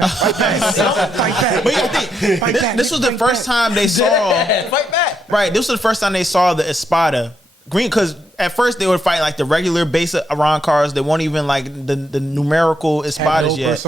gotta think, this was the first time they saw. fight back. Right, this was the first time they saw the Espada green. Because at first they would fight like the regular basic Iran cars. They weren't even like the numerical Espadas yet.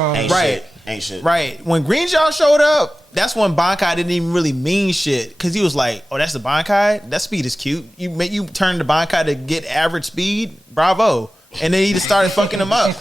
Ain't shit. Right. When Green Jaw showed up, that's when Bankai didn't even really mean shit. Because he was like, oh, that's the Bankai? That speed is cute. You turn the Bankai to get average speed? Bravo. And then he just started fucking him up.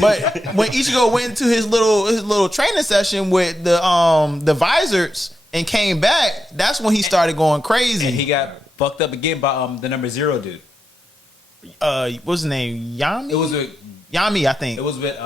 But when Ichigo went into his little training session with the visors and came back, that's when he started going crazy. And he got fucked up again by the number 0 dude. What's his name? Yami? It was with Yami, I think. It was with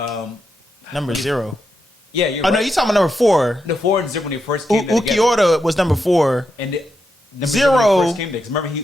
number 0. Yeah, you're right. No, you talking about number 4. The 4 and 0 when he first came Ukiura was number 4. And number 0 when he first came there. 'Cause remember he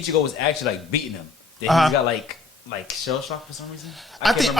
Ichigo was actually like beating him. Then he got like shell shock for some reason. I think.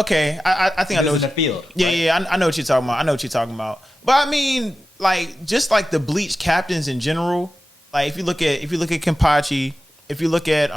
Okay. I think I know. In the field. Yeah. I know what you're talking about. But I mean, like, just like the Bleach captains in general. Like, if you look at Kenpachi, if you look at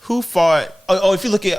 who fought. If you look at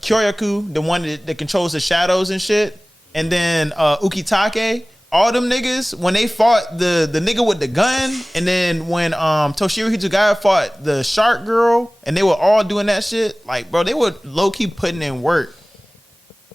Kyoryaku, the one that controls the shadows and shit, and then Ukitake. All them niggas, when they fought the nigga with the gun, and then when Toshiro Hitsugaya fought the shark girl, and they were all doing that shit, like, bro, they were low key putting in work,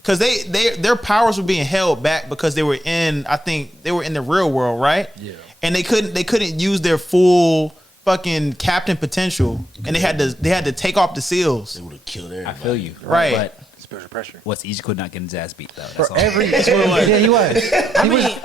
cause their powers were being held back because they were in the real world, right? Yeah. And they couldn't use their full fucking captain potential, and they had to take off the seals. They would have killed everybody. I feel you, right? But spiritual pressure. What's Ichigo not getting his ass beat though? That's all. Yeah, he was. Okay.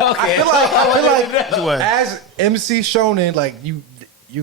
I feel like as MC Shonen, like you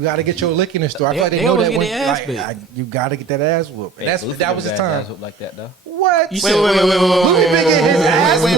got to get your lick in the store. I feel like they know that when, you got to get that ass whooped. That was his time. Ass whooped like that though. What? Wait. Luffy been getting his ass Wait.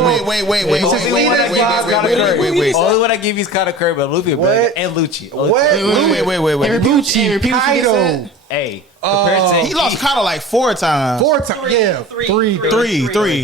Only one I give you is kind of curvy, but Luffy and Lucci. What? Wait. Lucci, Kaido. Hey, compared to he lost Kaido like 4 times. 4 times. Yeah, three.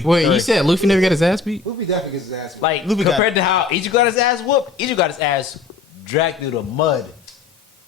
Wait, you said Luffy never got his ass beat? Luffy definitely gets his ass beat. like compared to how Ichigo got his ass whooped, Ichigo got his ass dragged through the mud.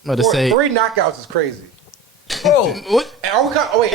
To say 3 knockouts is crazy. Bro, what? Are we counting? Wait,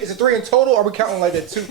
is it 3 in total? Or are we counting like that 2?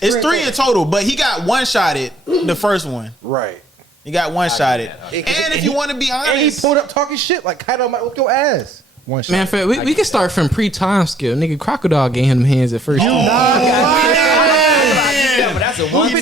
It's 3 in total, but he got one-shotted the first one. Right. He got one-shotted. And if you want to be honest, and he pulled up talking shit like Kaido might whoop your ass. One shot. Man, we can start from pre-time skill. Nigga, Crocodile gave him hands at first. but that's a one It's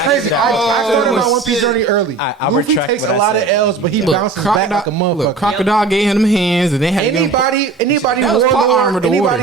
crazy. I started my One Piece journey early. Luffy takes a lot of L's, but he bounces back like a motherfucker. Look, Crocodile gave him hands, and they had anybody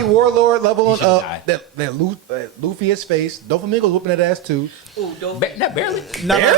warlord leveling up that Luffy has faced. Doflamingo's whooping that ass too. Not barely. Nah, bro.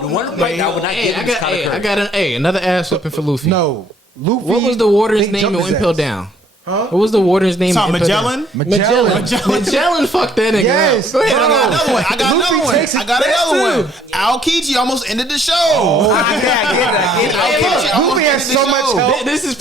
The one fight I would not give him is I got another ass whooping for Luffy. No. Luffy. What was the water's name that went Impel down? What was the warden's name? Magellan? Magellan. Fuck that nigga. Yes. Go ahead. I got another one. I got another one. Aokichi almost ended the show. I get it. Luffy has so much help. This is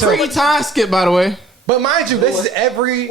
free time skip, by the way. But mind you, this is every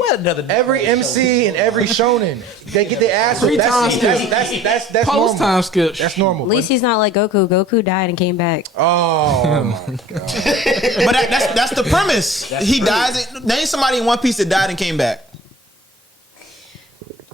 MC and every shonen. They get their ass Free time skip. That's Post normal. time skip. That's normal. At least he's not like Goku. Goku died and came back. Oh my god. But that's the premise. He dies. Name somebody in One Piece that died and came back.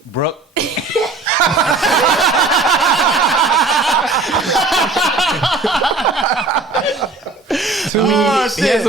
Brooke.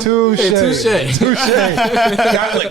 Touche.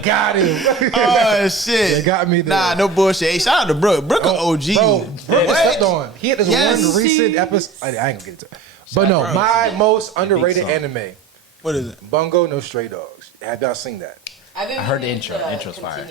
Got him. Oh shit! They got me there. Nah, no bullshit. Hey, shout out to Brooke. Brooke, an OG. Bro, Brooke is slept on. He had this one recent episode. I ain't gonna get it. But no, my most underrated anime. What is it? Bungo no Stray Dogs. Have y'all seen that? I heard the intro. The intro's fire.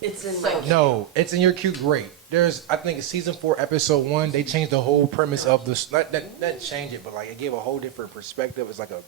It's in So No, it's in your queue. Great. There's, I think, it's season 4, episode 1. They changed the whole premise of this. Not change it, but like it gave a whole different perspective. It's like a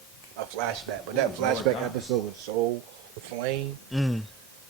flashback. But that flashback episode was so flame.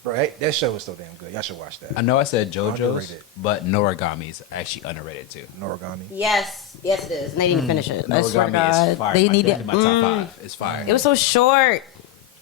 Bro, that show was so damn good. Y'all should watch that. I know I said JoJo's, Underrated. but Noragami's actually underrated too. Noragami. Yes, it is. And they didn't finish it. I swear to Noragami God, is fire. they My- need definitely to. my top 5 is fire. It was so short.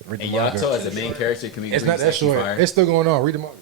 Read the And manga. Yato as the main character can be It's not that short. fire. It's still going on. Read the manga.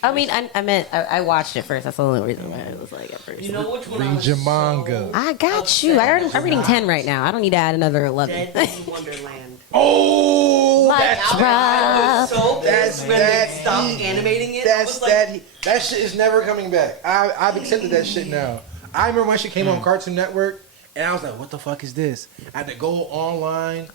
I mean, I meant I watched it first. That's the only reason why it was like at first. You know which one I Read was your manga. I got you. I'm reading 10 right now. I don't need to add another 11. Dead in Wonderland. Oh, That's I was so That's pissed when that they stopped heat. animating it. I was like, that shit is never coming back. I've accepted that shit now. I remember when she came on Cartoon Network, and I was like, "What the fuck is this?" I had to go online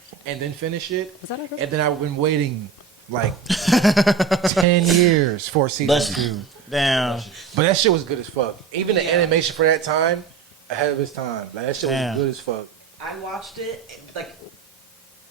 and then finish it, and then I've been waiting like 10 years for season 2. Damn. But that shit was good as fuck. Even the animation for that time, ahead of its time. Like that shit was good as fuck. I watched it like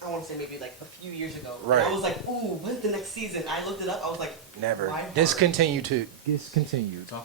I want to say maybe like a few years ago. Right. And I was like, ooh, when's the next season? I looked it up. I was like, Never. why hard? Discontinue.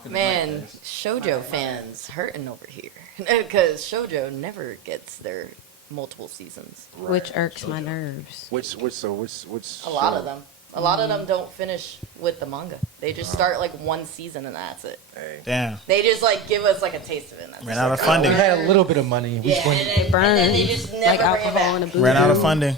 Man, shoujo fans hurting over here because shoujo never gets their multiple seasons. Which irks my nerves. Which A lot of them. A lot of them don't finish with the manga. They just start like one season and that's it. Hey. Damn. They just like give us like a taste of it. And that's Ran it. out of funding. We had a little bit of money. We Yeah, just and went, then they just never Like bring it alcohol back. and a booze. Ran out of funding.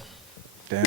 damn.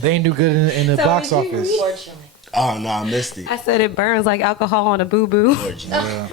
They ain't do good in the So box did you office. Unfortunately. Oh no, I missed it. I said it burns like alcohol on a boo boo. Lord, Yeah,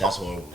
that's horrible.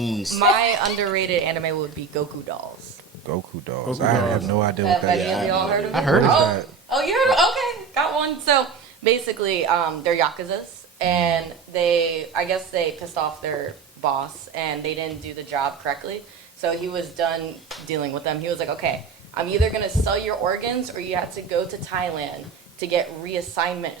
My underrated anime would be Goku Dolls. Goku dolls. I have no idea what Have that any is. of y'all heard of it? I heard of Oh, oh, you heard of it? Okay, got one. So basically, they're Yakuzas, and I guess they pissed off their boss, and they didn't do the job correctly. So he was done dealing with them. He was like, okay, I'm either going to sell your organs, or you have to go to Thailand to get reassignment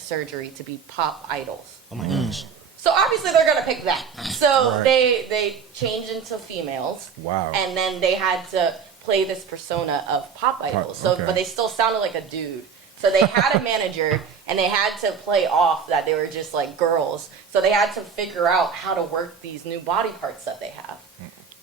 surgery to be pop idols. Oh my gosh. So obviously they're gonna pick that. So Right. they changed into females. Wow. And then they had to play this persona of pop idols. So okay. but they still sounded like a dude. So they had a manager and they had to play off that they were just like girls. So they had to figure out how to work these new body parts that they have.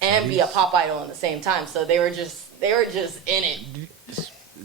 And be a pop idol at the same time. So they were just in it.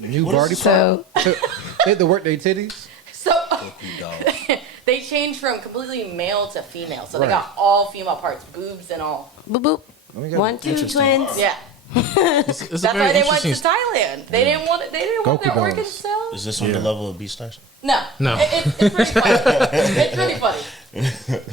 New What body is part? So, they had to work their titties? So they changed from completely male to female. So they Right. got all female parts, boobs and all. Boop boop. Let me get 1, 2 twins. Yeah. It's a That's very why they went to interesting. Thailand. They didn't want Goku their dolls. organs sold. Is this on the level of Beaststars? No. No. It's pretty funny. It's pretty funny.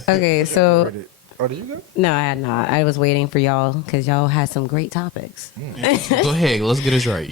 Okay, so Oh, did you go? no, I had not. I was waiting for y'all because y'all had some great topics. Go ahead. Let's get this right.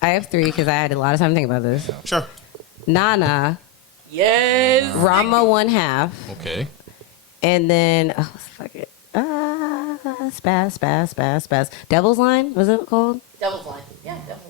I have 3 because I had a lot of time to think about this. Sure. Nana, Yes. Rama 1/2, Okay. and then fuck it. Spaz. Devil's Line, was it called? Devil's Line. Yeah, Devil's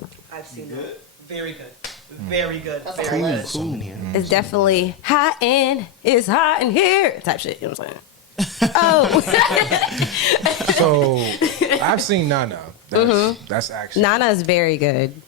Line. I've seen that. Very good. Very good. That's Very all good. right. So many. It's definitely hot in, it's hot in here type shit. You know what I'm saying? Oh, So, I've seen Nana. That's actually. Nana is very good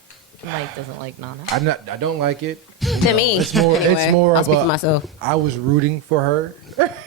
Mike doesn't like Nana. I don't like it. to me. It's more. Anyway, It's more I'll of speak for a. myself. I was rooting for her,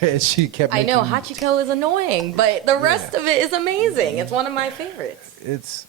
and she kept. I know making- Hachiko is annoying, but the rest of it is amazing. It's one of my favorites.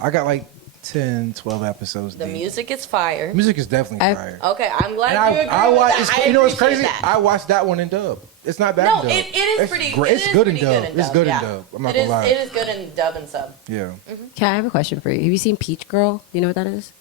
I got like 10, 12 episodes. The music is fire. Music is definitely fire. Okay, I'm glad And you agree I with watch, that. you know what's crazy? That. I watched that one in dub. It's not bad. No, in dub. it is it's pretty. Great. It's good in dub. It's good in yeah. dub. I'm not It gonna is. lie. It is good in dub and sub. Yeah. Okay, I have a question for you. Have you seen Peach Girl? You know what that is?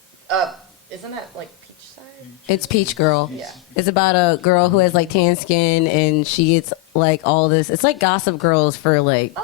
Isn't that like Peach Side? It's Peach Girl. Yeah. It's about a girl who has like tan skin and she gets like all this. It's like Gossip Girls for like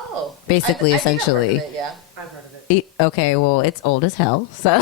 basically essentially. Yeah, I've heard of it. Okay, well, it's old as hell. So,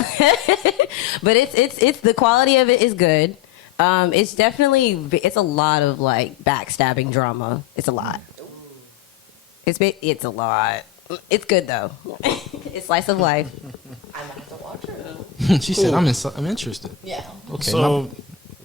but it's the quality of it is good. It's definitely it's a lot of like backstabbing drama. It's a lot. It's a lot. It's good though. It's slice of life. I might have to watch it. She said, "I'm interested." Yeah. Okay. So,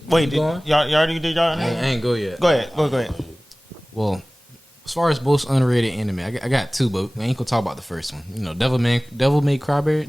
wait, y'all already did y'all? I ain't go yet. Go ahead. Go ahead. Well, as far as most underrated anime, I got two, but we ain't gonna talk about the first one. You know, Devil May Crybaby.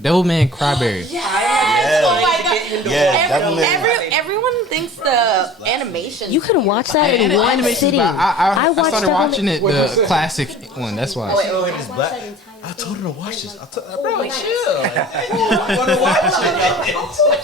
Yes! Oh my god! Yeah, Everyone thinks the animation. You could watch that in one sitting. I watched started Devil watching May- it, the classic one. That's why. It's black. I told her to watch this. Bro, like, chill. I'm gonna watch it.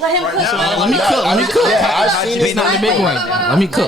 Let him cook. Let me cook. It's not the big one.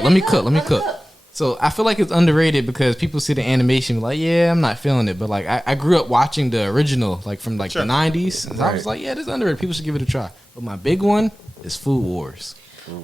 Let me cook. So I feel like it's underrated because people see the animation and be like, yeah, I'm not feeling it. But like I grew up watching the original, like from like the 90s. And I was like, yeah, this is underrated. People should give it a try. But my big one is Food Wars.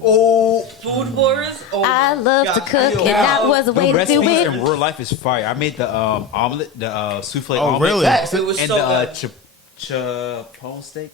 Oh, Food Wars. Oh, I love to cook, and that was a way to do it. In real life is fire. I made the omelet, the souffle Oh, omelet. really? It was and so the chipotle steak,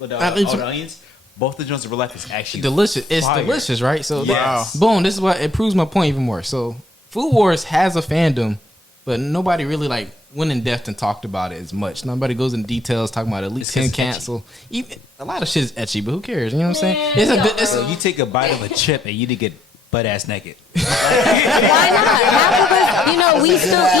the onions. Both the joints in real life is actually delicious. It's fire. delicious, right? So Yes. boom, this is what it proves my point even more. So Food Wars has a fandom, but nobody really like went in depth and talked about it as much. Nobody goes in details talking about Elite 10 cancel. Even a lot of shit is etchy, but who cares? You know what I'm saying? So you take a bite of a chip and you need to get butt ass naked. Why not? Half of us, we still eat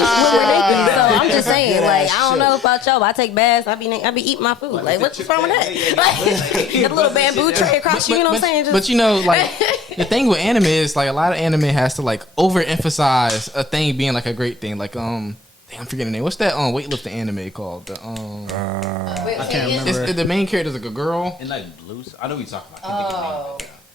when we're naked. So I'm just saying, like, I don't know about y'all, but I take baths. I be eating my food. Like, what's wrong with that? Like, got a little bamboo tray across you. You know what I'm saying? But you know, like the thing with anime is like a lot of anime has to like overemphasize a thing being like a great thing. Like I'm forgetting the name. What's that weightlifting anime called? The I can't remember. the main character is like a girl. And like blues. I know what you're talking about. I can't think of the name.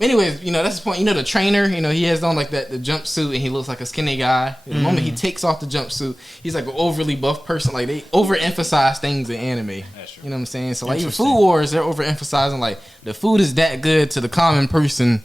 Anyways, that's the point. The trainer, he has on like the jumpsuit and he looks like a skinny guy. The moment he takes off the jumpsuit, he's like an overly buff person. Like they overemphasize things in anime. That's true. You know what I'm saying? So like even Food Wars, they're overemphasizing like the food is that good to the common person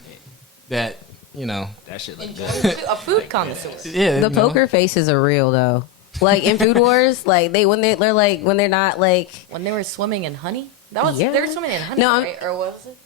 that that shit look good. good. A food connoisseur. Yeah, the poker faces are real though. Like in Food Wars, like when they're not like when they were swimming in honey. That was Yeah. they were swimming in honey, No, right? Or what was it?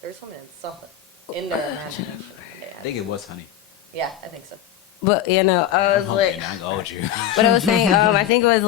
They were swimming in something. In the I think it was honey. Yeah, I think so. But I was like, I ain't gonna hold you. but I was saying, I think it was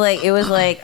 like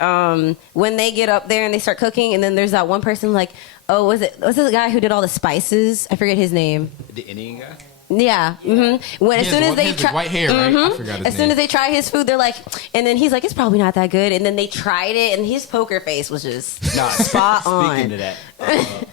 when they get up there and they start cooking, and then there's that one person like, was it the guy who did all the spices? I forget his name. The Indian guy. Yeah. Mm-hmm. When as soon as they try white hair, right? I forgot his as soon as they try his food, they're like, and then he's like, it's probably not that good. And then they tried it, and his poker face was just spot on. Speaking of that,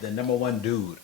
the number one dude,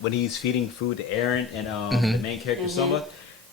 when he's feeding food to Aaron and the main character Soma,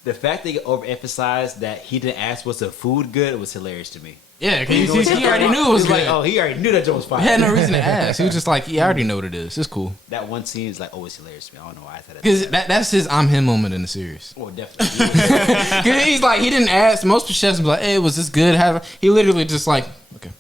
the fact they overemphasized that he didn't ask was the food good was hilarious to me. Yeah, because he already knew it was like, good. oh, he already knew that joke was fire. He had no reason to ask. He was just like, yeah, I already know what it is. It's cool. That one scene is like always hilarious to me. I don't know why I said that. Because that's his I'm him moment in the series. Oh, definitely. Because he's like, he didn't ask. Most chefs be like, hey, was this good? He literally just like, okay.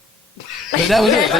But that was it.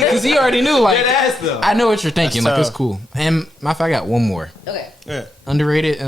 Because he already knew, like, I know what you're thinking. Like, it's cool. And matter of fact, I got one more. Okay. Yeah. Underrated,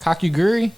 Kakuguri.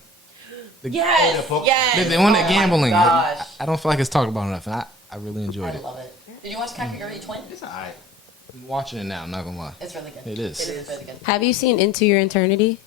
Yes. The one that gambling. Gosh. I don't feel like it's talked about enough, and I really enjoyed it. I love it. Did you watch Kakaguri Twin? It's alright. I'm watching it now. I'm not gonna lie. It's really good. It is. It is really good. Have you seen Into Your Eternity?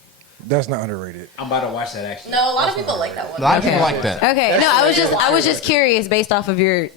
That's not underrated. I'm about to watch that actually. No, a lot of people like that one. A lot of people like that. Okay. No, I was just curious based off of the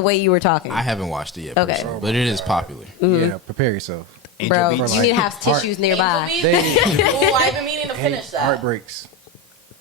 way you were talking. I haven't watched it yet, Okay. personally, but it is popular. Yeah, prepare yourself. Bro, Beats. you need to have tissues nearby. Ooh, I've been meaning to finish that. Heartbreaks.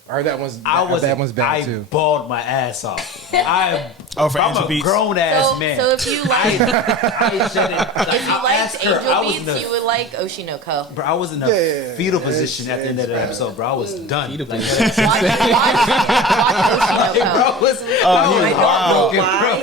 Or that one's bad too. I bawled my ass off. I'm for a Angel Beats. grown ass man. So if you like, I shouldn't. if you liked Angel Beats, you would like Oshinoko. Bro, I was in a fetal position at the end of the episode, bro. I was done. Watch Oshinoko.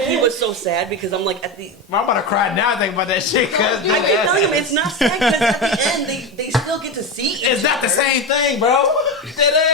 He was so sad because I'm like at the. I'm about to cry now thinking about that shit. Cause I keep telling him it's not sad because at the end they still get to see. It's not the same thing, bro.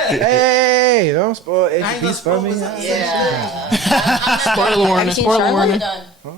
Hey, don't spoil Angel Beats for me. Spoiler warning. Spoiler warning.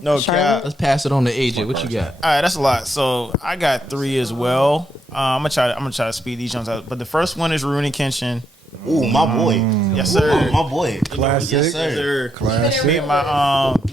No cap. Let's pass it on to AJ. What you got? All right, that's a lot. So I got 3 as well. I'm gonna try to speed these ones out. But the first one is Rurouni Kenshin. Ooh, my boy. Yes, sir. Ooh, my boy. Classic. Yes, sir. Classic. Me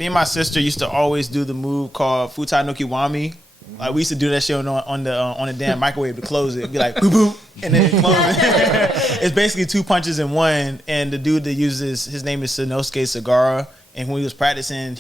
and my sister used to always do the move called Futai no Kiwami. Like we used to do that shit on the damn microwave to close it. It'd be like boop boop, and then it closes. It's basically 2 punches in one. And the dude that uses his name is Sanosuke Sagara. And when he was practicing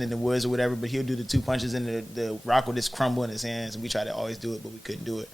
in the woods or whatever. But he'll do the 2 punches and the rock would just crumble in his hands. And we tried to always do it, but we couldn't do it.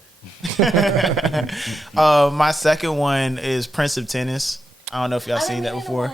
My second one is Prince of Tennis. I don't know if y'all seen that before.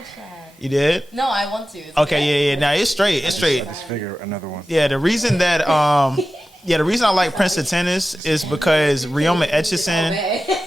You did? No, I want to. Okay, yeah. Now it's straight. It's straight. Let's figure another one. Yeah, the reason I like Prince of Tennis is because Ryoma Etchison,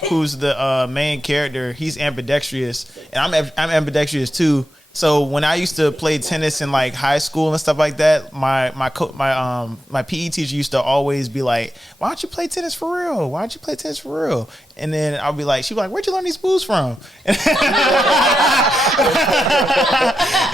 who's the main character, he's ambidextrous, and I'm ambidextrous too. So when I used to play tennis in like high school and stuff like that, my PE teacher used to always be like, "Why don't you play tennis for real? Why don't you play tennis for real?" And then I'll be like, she'd be like, "Where'd you learn these moves from?" And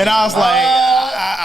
I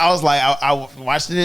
was like, I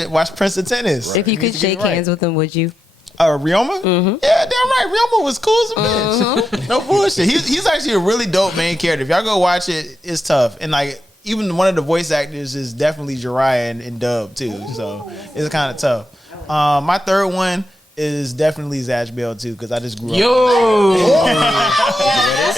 watched Prince of Tennis. If you could shake hands with him, would you? Ryoma? Mm-hmm. Yeah, damn right. Ryoma was cool as a bitch. No bullshit. He's actually a really dope main character. If y'all go watch it, it's tough. And like, even one of the voice actors is definitely Jiraiya in dub too. So it's kind of tough. My third one is definitely Zatch Bell too, because I just grew up.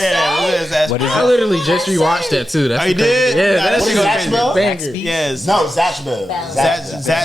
I literally just rewatched that too. That's you did? Yeah, that's Zatch Bell? Yes. No, Zatch Bell. Zatch Bell.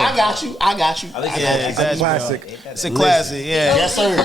I got you. Yeah, Zatch Classic. Bell. It's a classic. Yeah. Yes, sir.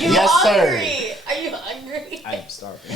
Yes, sir. Are you hungry? I am starving.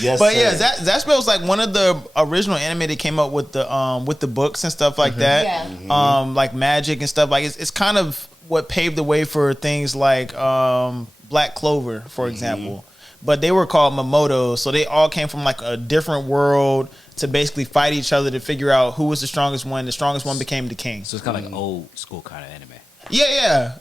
Yes, but sir. yeah, Zatch Bell was like one of the original anime that came up with the books and stuff like that. Yeah. Like magic and stuff. Like it's kind of what paved the way for things like Black Clover, for example. But they were called Mamoto, so they all came from like a different world to basically fight each other to figure out who was the strongest one. The strongest one became the king. So it's kind of like an old school kind of anime. Yeah.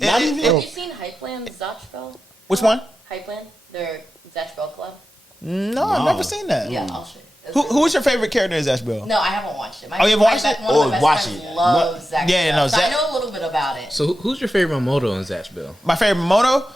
Have you seen Hypeland Zatch Bell? Which one? Hypeland, their Zatch Bell Club. No, I've never seen that. Yeah, I'll show you. Who was your favorite character in Zatch Bell? No, I haven't watched it. You haven't watched it? One of my best friends loves Zatch Yeah, Bell. no, So I know a little bit about it. So who's your favorite Moto in Zatch Bell? My favorite Moto?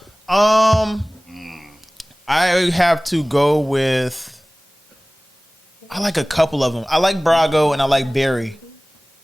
I have to go with. I like a couple of them. I like Brago and I like Barry.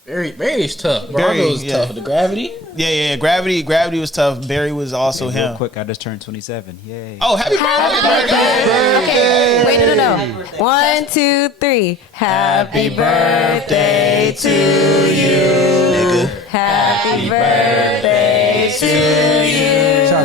Barry's tough. Brago's tough. The Gravity? Yeah. Gravity was tough. Barry was also him. Real quick, I just turned 27. Yay. Oh, happy birthday! Okay, wait, no. 1, 2, 3. Happy birthday to you. Nigga. Happy birthday to you.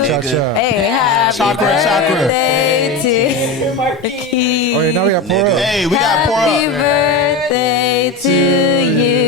Cha. Hey, happy birthday to Marquis. Oh, yeah, now we got pour up. Hey, we got pour Happy up. birthday to you.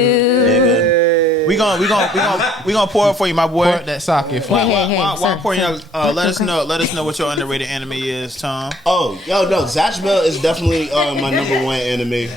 We gonna pour up for you, my boy. Pour that sake for me. While pouring up, let us know what your underrated anime is, Tom. Oh, no, Zatch Bell is definitely my number one anime.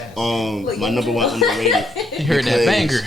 My number one underrated. You heard that banger.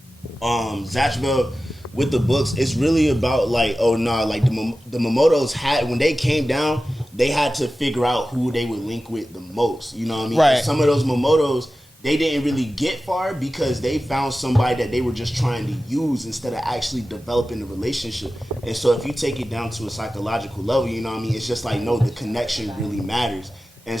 Zatch Bell with the books, it's really about like, the Momotos had, when they came down, they had to figure out who they would link with the most. You know what I mean? Right. Some of those Momotos, they didn't really get far because they found somebody that they were just trying to use instead of actually developing a relationship. And so if you take it down to a psychological level, you know what I mean? It's just like, no, the connection really matters. And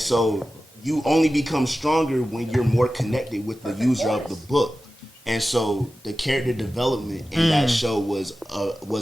so you only become stronger when you're more connected with the user of the book. And so the character development in that show was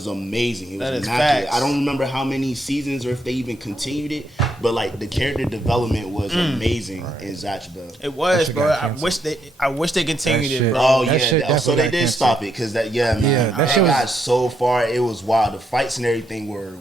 amazing. It was immaculate. Facts. I don't remember how many seasons or if they even continued it, but like the character development was amazing in Zatch Bell. It was, bro. I wish they continued it, bro. Oh That shit yeah, so they definitely did got stop it because that that they shit got was- so far. It was wild. The fights and everything were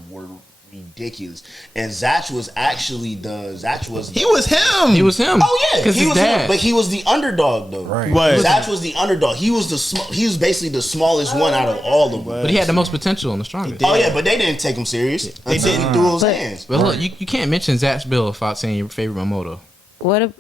ridiculous. And Zach was actually He was him. He was him. Oh yeah, because he his was dad. him, but he was the underdog though. Right. Was. Zach was the underdog. He was he was basically the smallest one out of all of them. But he had the most potential and the strongest. Oh yeah, but they didn't take him serious. They didn't through his hands. But look, you can't mention Zach's bill without saying your favorite Mamoto. What a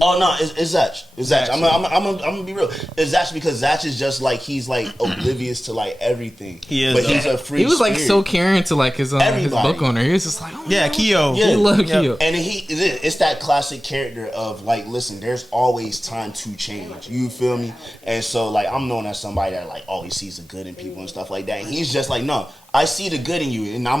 Oh no, it's Zach. It's Zach. I'm gonna be real. It's Zach because Zach is just like he's like oblivious to like everything. He is, but though. he's a free. He was like spirit. so caring to like his Everybody. book owner. He was just like, oh, Yeah, Kyo. Yeah. he loved Kyo. And it's that classic character of like, listen, there's always time to change. You feel me? And so like I'm known as somebody that like always sees the good in people and stuff like that. And he's just like, no, I see the good in you, and I'm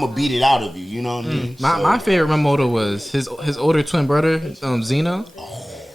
gonna beat it out of you. You know what I mean? My favorite Mamoto was his older twin brother, Zeno.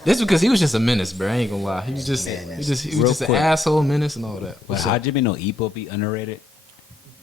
This because he was just a menace, bro. I ain't gonna lie. He was just an asshole, menace, and all that. Would Hajime no Ippo be underrated?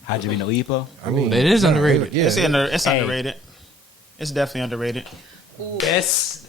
Hajime no Ippo? I mean, it is underrated. Yeah, It's underrated. It's definitely underrated. Best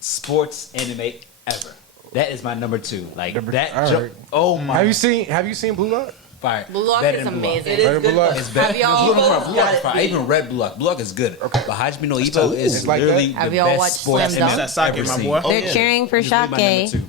sports anime ever. That is my number 2. Like that. all right. Oh my! Have you seen Blue Lock? Fire. Blue Lock Better is than Blue Lock. amazing. It is Blue good. Lock. though. It's better. Have y'all- Blue Lock is Got it fire. I beat. even read Blue Lock. Blue Lock is good. Okay. But Hajime no Ippo is It's like literally that? the Have y'all best watched sports Slam anime Dunk? Sake, ever my seen. boy. They're cheering for This is my number Shake. 2.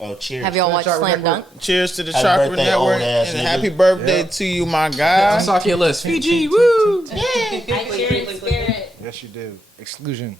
Oh, cheers. Have y'all watched Chakra Slam Network. Dunk? Cheers to the Happy Chakra birthday, Network, old ass and nigga. happy birthday to you, my guy. What's off your list? Fiji, woo! I cheer in spirit. Yes, you do. Exclusion.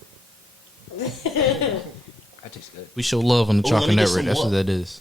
That tastes good. We show love on the Ooh, let Chakra me get Network. some That's what more. that is.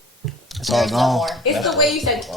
It's all There's no gone. more. It's the way you said.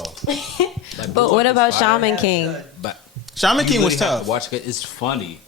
Like, But Blue what Lock about is fire. Shaman King? But Shaman you King was really have tough. to watch it. It's funny.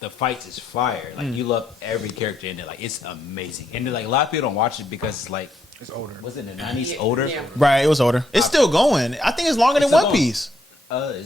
The fights is fire. Like you love every character in it. Like it's amazing. And then, like a lot of people don't watch it because it's like It's older. was it in the 90s older? Yeah. Right, it was older. It's still going. I think it's longer than It's still One going. Piece.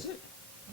Is it?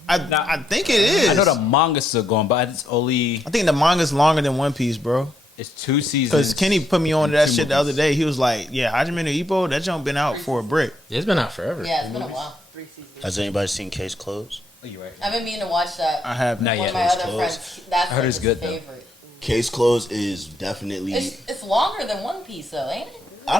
I think it is. I know the manga's still going, but it's only I think the manga's longer than One Piece, bro. it's 2 seasons. Because Kenny put me on to that Two shit the other movies. day. He was like, "Yeah, Hajime no Ippo, that junk been out for a brick." Yeah, it's been out forever. Yeah, it's been a while. 3 seasons. Has anybody seen Case Closed? Oh, you're right. I've been meaning to watch that. I have. Not One yet. of my It's other close. friends, that's I heard like it's his good, though. favorite. Case Closed is definitely. It's longer than One Piece, though, ain't it? I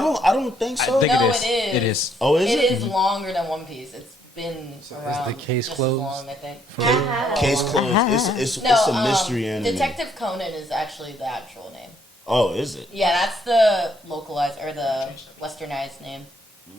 don't think so. I think No, it is. it is. It is. Oh, is It it? is longer than One Piece. It's been around the case just closed? as long, I think. Case Closed. It's No, a mystery anime. Detective Conan is actually the actual name. Oh, is it? Yeah, that's the localized or the westernized name.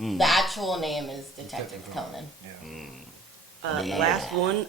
Mm. The actual name is Detective Conan. Last one,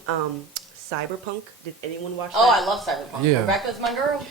Cyberpunk. Did anyone watch that? Oh, I love Cyberpunk. Yeah. Rebecca's my girl.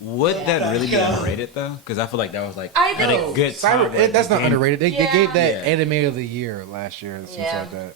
Would that really be underrated though? Because I feel like that was like I at know. a good time. That's not game. underrated. They gave that Yeah. anime of the year last year. Something Yeah. like that.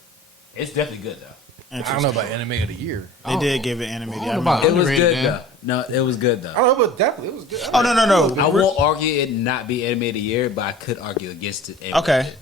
It's definitely good though. I don't know about anime of the year. They did give it animated. I I don't know remember. about It was Underrated, good man. though. No, it was good though. I don't know, but definitely it was good. Oh no. I won't argue it not be anime of the year, but I could argue against it. Okay.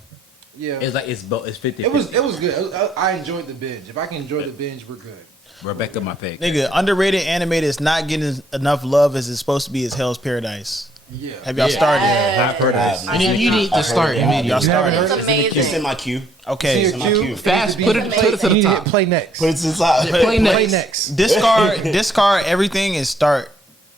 Yeah, It's like it's both. It's 50. it was good. I enjoyed the binge. If I can enjoy the binge, we're good. Rebecca, my fake. Nigga, underrated animated is not getting enough love as it's supposed to be as Hell's Paradise. Yeah. Have y'all started? I've heard of I this. You need to start Y'all immediately. started? It's amazing. It's in my queue. Okay. See It's in my your queue. cue? Fast, put it to You the need to hit top. play next. But it's inside. Play Play next. next. Discard everything and start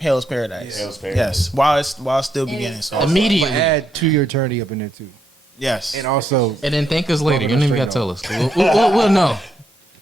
Hell's Paradise. Hell's Paradise. Yes, while it's still beginning. So Immediately. Add To Your Eternity up in there too, yes. and also And then thank us later. You don't even got to tell us. We'll know.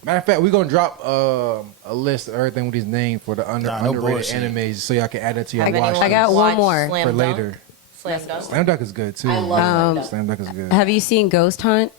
matter of fact, we're gonna drop a list of everything with his name for the no underrated bullshit. animes, so y'all can add that to your Have watch anyone I got list one watched more. Slam for Dunk? later. Slam Dunk. Slam Dunk is good too. I love Slam Dunk. Slam Dunk is good. Have you seen Ghost Hunt?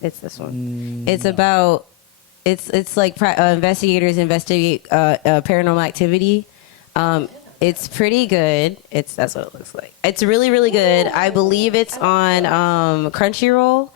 It's this one. It's about it's like investigators investigate paranormal activity. It's pretty good. That's what it looks like. It's really really good. I believe it's on Crunchyroll.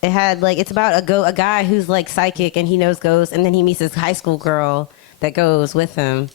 It had like it's about a guy who's like psychic and he knows ghosts, and then he meets this high school girl that goes with him.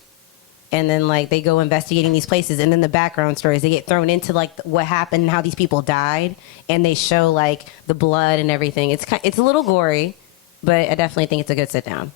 And then like they go investigating these places, and then the background stories, they get thrown into like what happened and how these people died, and they show like the blood and everything. It's a little gory, but I definitely think it's a good sit down.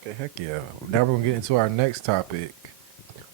Okay, heck yeah. Now we're gonna get into our next topic.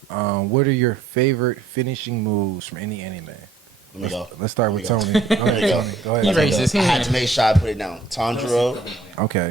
What are your favorite finishing moves from any anime? Let me go. Let's start with Let Tony. me Go ahead, go. Tony. Go He ahead. raised his I had hand. to make sure I put it down. Tanjiro. Okay.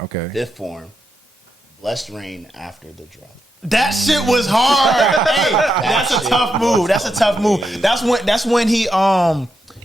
Okay. Fifth form. Blessed rain after the drop. That shit was hard. Hey, that's a tough move. That's a tough move. That's when he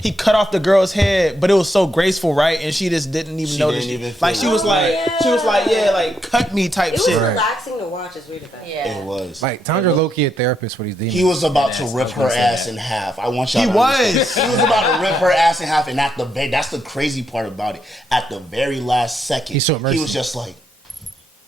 he cut off the girl's head, but it was so graceful, right? And she just didn't even notice. Like she was like, like cut me type shit. It was relaxing to watch. It's weird. Yeah, it was. Like Tundra low-key a therapist for these demons. He was about to rip her ass in half. I want y'all. He was about to rip her ass in half, and that's the crazy part about it. At the very last second, he was just like,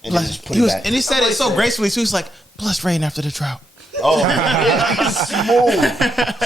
and like, just put it back. And he said it so gracefully. So he was like, "Plus rain after the drought." Oh,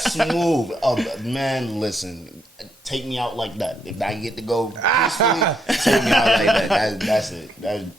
smooth. Man, listen, take me out like that. If I get to go peacefully, take me out like that. That's it. And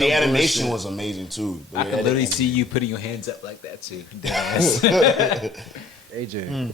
the animation was amazing too. I can literally see you putting your hands up like that too. AJ,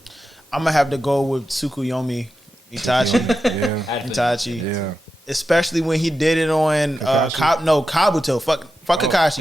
I'm gonna have to go with Tsukuyomi Itachi. Itachi. Yeah. Especially when he did it on Kabuto. Fuck Kakashi.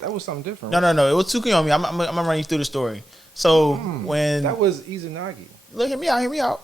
That was something different. No. It was Tsukuyomi. I'm gonna run you through the story. So when that was Izanagi. Look, hear me out.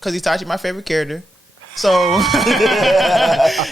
Cause Itachi my favorite character. So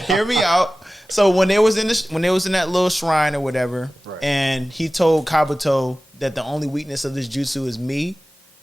hear me out. So when they was in that little shrine or whatever, right. And he told Kabuto that the only weakness of this jutsu is me,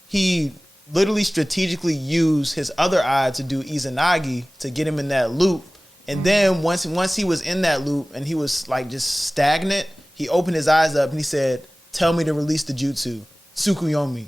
he literally strategically used his other eye to do Izanagi to get him in that loop. And then once he was in that loop and he was like just stagnant, he opened his eyes up and he said, "Tell me to release the jutsu, Tsukuyomi."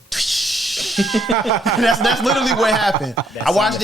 that's literally what happened. I watched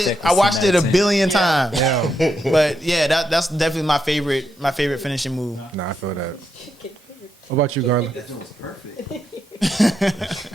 it a billion times. Yeah. But yeah, that's definitely my favorite finishing move. Nah, I feel that. What about you, Garland? That was perfect.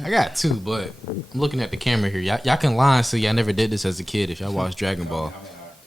I got two, but I'm looking at the camera here. Y'all can lie and say y'all never did this as a kid if y'all watched Dragon Ball.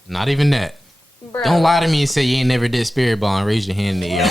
Not even that. Bro. Don't lie to me and say you ain't never did Spirit Ball and raise your hand in the air.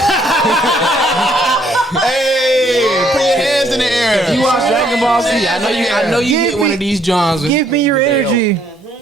Hey, put your hands in the air. If you watch Dragon Ball Z, I know you get one of these Johns. Give me your energy.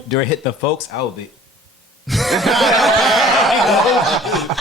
Do it hit the folks? I will be.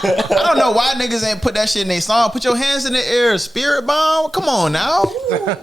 I don't know why niggas ain't put that shit in their song. Put your hands in the air, Spirit Bomb. Come on now,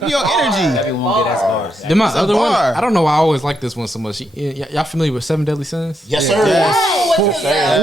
your energy. Everyone get bars. Then my other one, I don't know why I always like this one so much. Y'all familiar with Seven Deadly Sins? Yes, sir. Yes. What you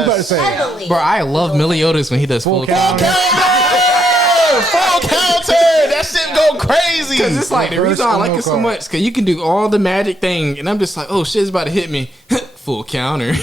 about to say? Bro, I love Meliodas when he does full counter. Full counter. That shit go crazy. Cause it's like the reason I like it so much, cause you can do all the magic thing, and I'm just like, oh shit's about to hit me. Full counter.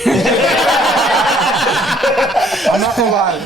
I'm not gonna lie.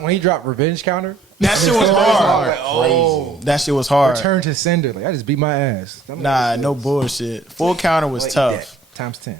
When he dropped Revenge Counter, that shit was hard. Oh, that shit was hard. Return to sender. Like I just beat my ass. Nah, no bullshit. Full counter was tough. Times 10.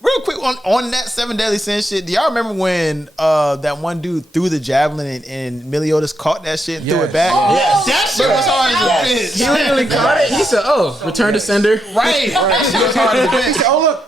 Real quick on that Seven Deadly Sins shit. Do y'all remember when that one dude threw the javelin and Meliodas caught that shit and threw it back? Yes. That shit was hard as a bitch. He literally caught it. He said, "Oh, return to sender." Right. That shit was hard as a bitch. He said, "Oh look."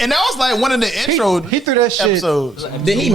And that was like one of the intro he threw that shit episodes. Did he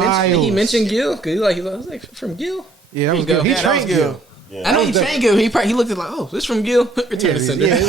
mention Gil? Cause he was like from Gil. Yeah, that was good. He trained Gil. Yeah. I know he trained Gil. He looked at like, oh, this from Gil. Return to sender. So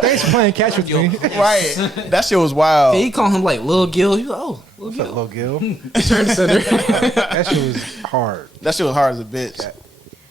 thanks for playing catch with me. Right. That shit was wild. Yeah, he called him like Lil Gil. He was like, oh, Lil Gil. Lil Gil. Return to sender. That shit was hard. That shit was hard as a bitch.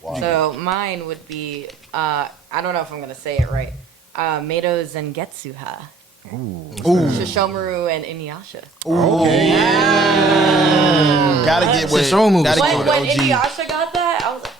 Wow. So mine would be, I don't know if I'm going to say it right, Meito Zengetsuha. Ooh. Shishomaru and Inuyasha. Ooh. Yeah. Gotta get with Shishomaru. When Inuyasha got that, I was like,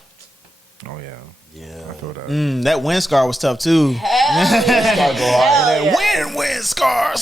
oh yeah. Yeah. I feel that. That wind scar was tough too. hell yeah. Wind scar.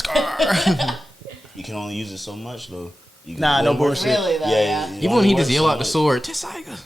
You can only use it so much though. Nah, no bullshit. Really though, yeah. Even when he just yell out the sword, Tessaiga.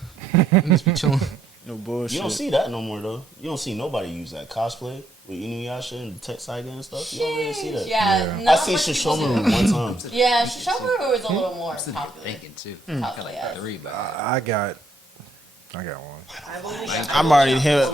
Just be chilling. No bullshit. You don't see that no more though. You don't see nobody use that cosplay with Inuyasha and Tetsaiga and stuff. You don't really see that. Yeah. I seen Shishomaru one time. Yeah, Shishomaru is a little more popular. Thinking too. Popular, yeah. I got one. I'm already here.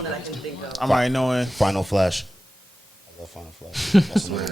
I'm already knowing. Final Flash. I love Final Flash.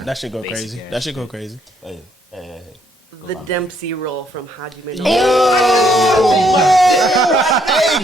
That shit go crazy. That shit go crazy. Hey. The Dempsey roll from Hajime no Hey,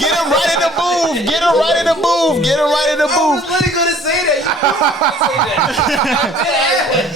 get him right in the booth. Get him right in the booth. Get him right in the I booth. was literally going to say that.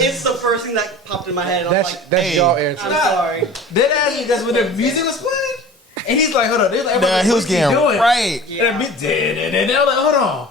It's the first thing that popped in my head. That's y'all answer. I'm sorry. That's when the music was playing. And he's like, hold on. Nah, he was getting right. Yeah. And they were like, hold on.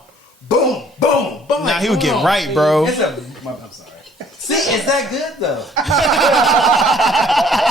Boom, boom, boom. Nah, he was getting right, bro. I'm sorry. See, is that good though?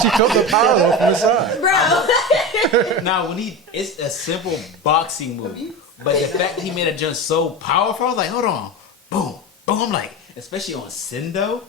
She took the power off from the side. Bro. Now, it's a simple boxing move, but the fact that he made it just so powerful, I was like, hold on. boom, boom. I'm like, especially on Sendo.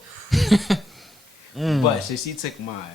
But she took mine.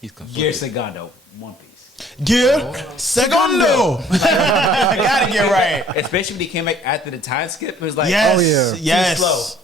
He's confused. Gear Segundo, One Piece. Gear Segundo. I gotta get right. Especially when he came back after the time skip. It was like, Yes, oh yeah, yes. too slow.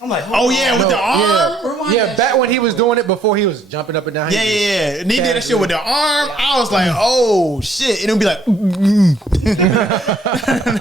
I'm like, Oh yeah, with the arm. Yeah, back when he was doing it before he was jumping up and down. Yeah. And he did that shit with the arm. I was like, oh shit. And it would be like,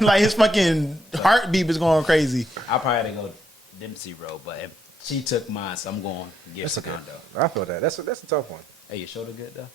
like his fucking heartbeat was going crazy. I probably had to go Dempsey Road, but she took mine, so I'm going Gear Segundo. I feel that. That's a tough one. Hey, your shoulder good though?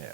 Yeah.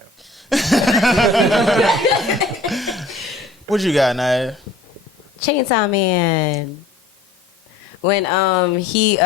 What you got, Naya? Chainsaw Man. When he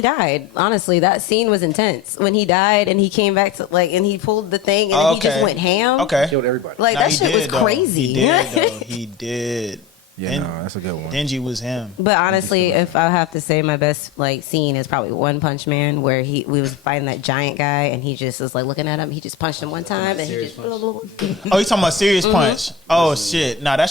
died, honestly, that scene was intense. When he died and he came back to and he pulled the thing and then he just went ham. Okay. Killed everybody. Like that shit was crazy. He did though. He did. Yeah, no, that's a good one. Denji was him. But honestly, if I have to say my best scene is probably One Punch Man, where we was fighting that giant guy and he just was looking at him. He just punched him one time and he just. Oh, you talking about Serious Punch? Oh shit! Nah, that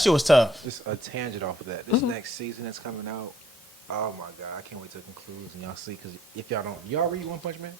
shit was tough. Just a tangent off of that. This next season that's coming out. Oh my god, I can't wait to conclude and y'all see. Because if y'all don't, y'all read One Punch Man?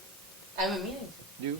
I haven't meaning. You?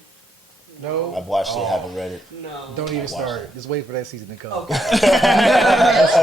No. I've watched it, haven't read it. No. Don't even start. it. Just wait for that season to come. Okay.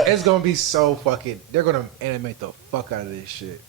It's gonna be so fucking. They're gonna animate the fuck out of this shit.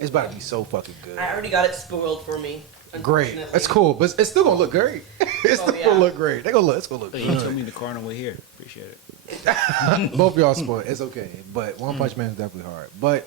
It's about to be so fucking good. I already got it spoiled for me. Great. It's cool, but it's still gonna look great. It's still gonna look great. It's gonna look You good. told me the car on the way here. Appreciate it. Both of y'all spoiled. It's okay, but One Punch Man is definitely hard. But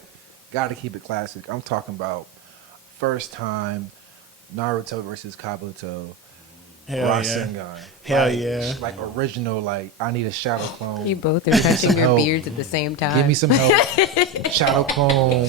gotta keep it classic. I'm talking about first time Naruto versus Kabuto. Hell Rasengan. yeah. Hell yeah. Like original. Like I need a shadow clone. You both are touching your help. beards at the same time. Give me some help. Shadow clone.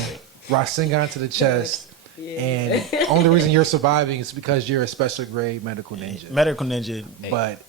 Rasengan to the chest. And only reason you're surviving is because you're a special grade medical ninja. Medical ninja. But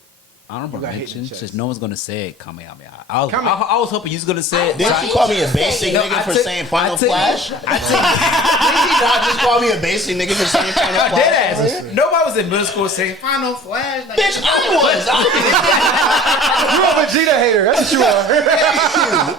Honorable You got hit in mention, the chest. since no one's gonna say it, Kamehameha. I was hoping you was gonna say it. Didn't you call me a basic nigga for saying Final Flash? Did you not just call me a basic nigga for saying Final Flash? Deadass. Nobody was in middle school saying Final Flash. Like, Bitch, I was. you're a Vegeta hater. That's what you are.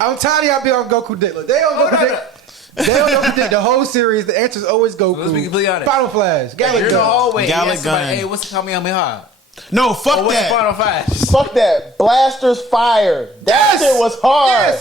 I'm tired of y'all being on Goku dick. Look, they on Goku dick. They on Goku dick. The whole series, the answer is always Goku. Let's be completely honest. Final Flash. you're in the Gun. hallway. Galley You ask somebody, gun. hey, what's the Kamehameha? No, fuck What's that. Final Flash? Fuck that. Blasters fire. That shit was hard.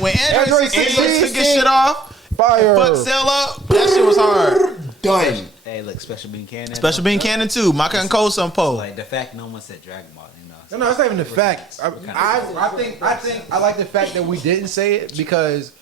When Android 6 took his shit off, Fire. fuck Cell up, that shit was hard. Done. Hey, look, Special Bean Cannon. Special Bean Cannon too. Maka and Cole some po. Like the fact no one said Dragon Ball, you know. No, it's not even the fact. I think I like the fact that we didn't say it because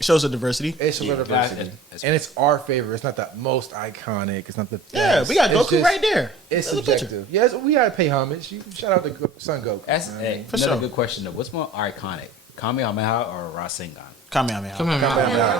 Shows the diversity. it's a diversity, that's- and it's our favorite. It's not the most iconic. It's not the Yeah, best. we got It's Goku just- right there. It's There's a picture. subjective. Yes, we gotta pay homage. Shout out to Son Goku. That's man. hey, For another sure. good question though. What's more iconic, Kamehameha or Rasengan? Kamehameha.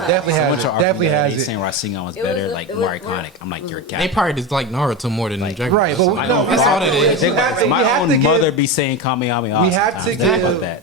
Definitely has it. Definitely has They it. saying Rasengan was It was better, a- like it more was- iconic. I'm like, you're a cat. They probably just like Naruto more than Dragon Ball. Right, but My no, own- that's all it is. We have to- My we have own to mother give be saying Kamehameha. we have sometimes. to Think give- about that.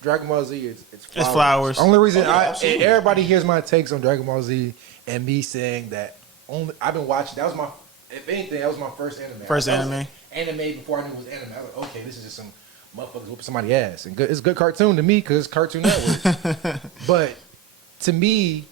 Dragon Ball Z is It's flowers. Only reason absolutely. everybody hears my takes on Dragon Ball Z and me saying that only I've been watching. That was my, if anything, that was my first anime. First That was anime. Anime before I knew it was anime. I was like, okay, this is just some motherfuckers whooping somebody's ass, and good. It's a good cartoon to me because it's Cartoon Network. But to me,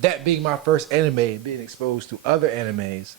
that being my first anime, being exposed to other animes,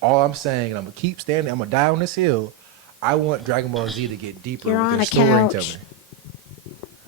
all I'm saying, and I'm gonna keep standing. I'm gonna die on this hill. I want Dragon Ball Z to get deeper You're with on their a couch. storytelling.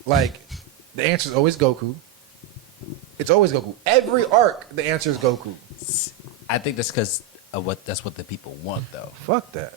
Like, the answer is always Goku. It's always Goku. Every arc, the answer is Goku. I think that's because of that's what the people want though. Fuck that.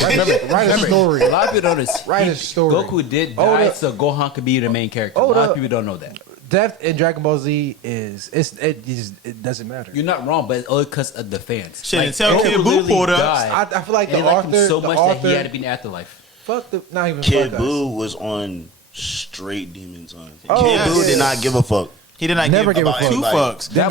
Write a story. A lot of people don't know. Write a story. Goku did Oh, die, the- so Gohan could be the main character. Oh, a lot the- of people don't know that. Death in Dragon Ball Z it doesn't matter. You're not wrong, but it's only because of the fans. Shit, until Goku Kid Buu literally pulled up. died, I feel like and the they liked him author so the much author, that he had to be in the afterlife. fuck the not even Kid fuck us. Buu was on straight demon time. Oh, Kid yes. Buu did not give a fuck. He did not Never give give a two fuck. fucks. That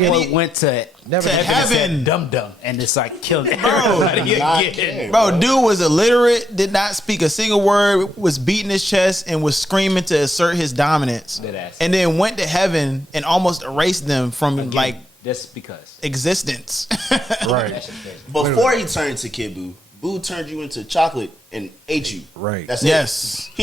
And boy he- went to Never to give a fuck. heaven. dum dum, and it's like killed Bro, everybody Not again. care, Bro, dude was illiterate, did not speak a single word, was beating his chest and was screaming to assert his dominance. Deadass. And then went to heaven and almost erased them from Again, just because. existence. Right. That shit's crazy. Before he turned to Kid Buu, Boo turned you into chocolate and ate you. Right. That's Yes. it.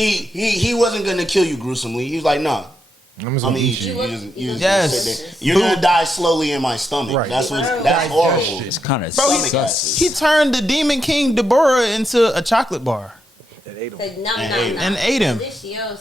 He wasn't gonna kill you gruesomely. He was like, nah. I'm just gonna eat you. You're gonna die slowly in my stomach. Right. That's horrible. It's kind of Bro, he turned the Demon King Deborah into a chocolate bar. And ate him.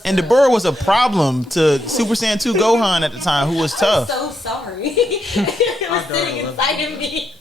And Deborah was a problem to Super Saiyan 2 Gohan at the time, who was tough. I'm so sorry. It was sitting inside of me.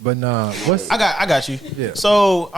But nah, I got you. Yeah. So,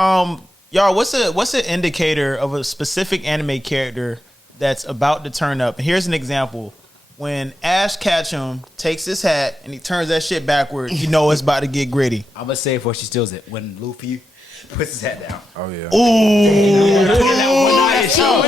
y'all, what's an indicator of a specific anime character that's about to turn up? And here's an example. When Ash Ketchum takes his hat and he turns that shit backward, you know it's about to get gritty. I'm gonna say it before she steals it. When Luffy puts his hat down. Oh yeah. Ooh, that's tough.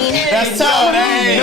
Hey,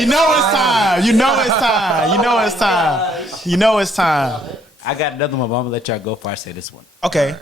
you know it's time. You know it's time. You know it's time. You know it's time. I got another one, but I'm gonna let y'all go before I say this one. Okay.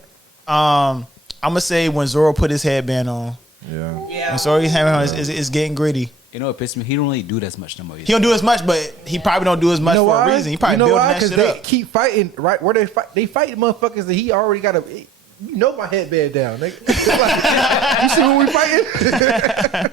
I'm gonna say when Zoro put his headband on. Yeah. When Zoro's headband on, it's getting gritty. You know what pissed me? He don't really do that much no more. He don't do as much, but he probably don't do as much for a reason. He probably building that shit they up. keep fighting right where they fight motherfuckers that he already got a. You know my headband down. Like, you see when we fighting?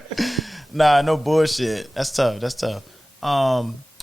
Nah, no bullshit. That's tough. That's tough.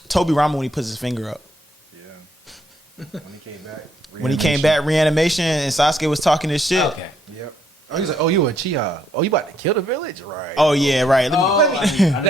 Toby Rama when he puts his finger up. Yeah. When he came back. When he came back, reanimation, and Sasuke was talking this shit. Okay. Yep. Oh, he's like, oh, you a Uchiha. Oh, you about to kill the village? Right. Oh, yeah, right.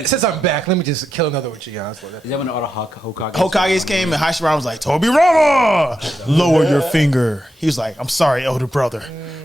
Since I'm back, let me just kill another Uchiha. Is that when all the Hokages came and Hashirama was like, Toby Rama, lower your finger. He was like, I'm sorry, elder brother.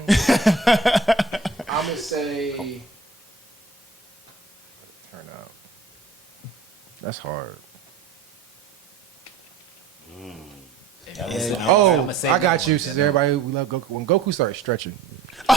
I'm going to say... Turn out. That's hard. I got you. Since everybody we love Goku. When Goku started stretching. Oh,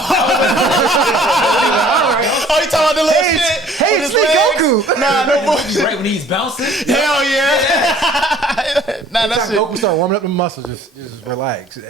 you talking about the little shit? Hey, it's Goku. Nah, no bullshit. Right when he's bouncing? Hell yeah. Nah, that's it. Goku started warming up the muscles. Just relax. Nah.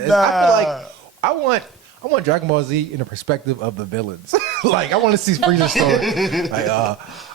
I feel like I want Dragon Ball Z in the perspective of the villains. Like, I want to see Frieza's story. Like,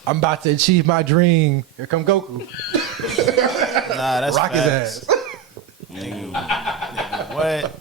I'm about to achieve my dream. Here come Goku. Nah, that's Rock his ass. What?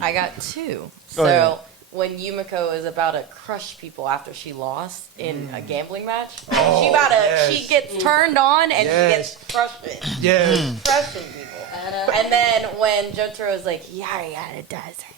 I got two. Go ahead. So when Yumiko is about to crush people after she lost in a gambling match, she gets turned on and she gets crushing. Yeah. Crushing people. And then when Jotaro is like, yada does it.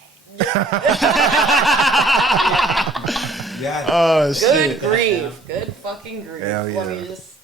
Oh, Good grief. Good fucking grief. Hell yeah. Let me just...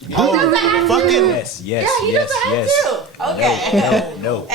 Fucking Yes. Too. Okay. No. I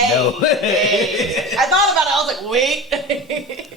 thought about it. I was like, wait.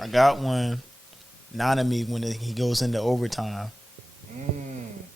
I got one. Nanami when he goes into overtime.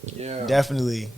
Yeah. Definitely.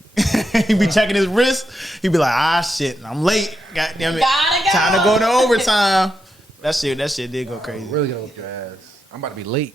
He be checking his wrist. He be like, shit, I'm late. God damn it. Gotta go. Time to go to overtime. That shit did go crazy. Really gonna whip your ass. I'm about to be late.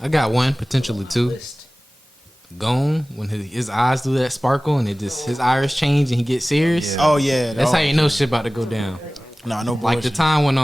I got one, potentially two. Gon, when his eyes do that sparkle and his iris change and he gets serious. Yeah. Oh yeah, that's how you know shit about to go down. No bullshit. Like the time when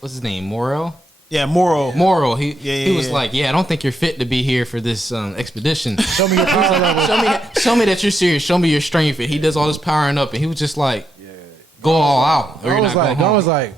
what's his name, Morel? Yeah, Moro. He was like, I don't think you're fit to be here for this expedition. Show me your power level. Show me that you're serious. Show me your strength. And he does all this powering up, and he was just like, go all out. Or I was like,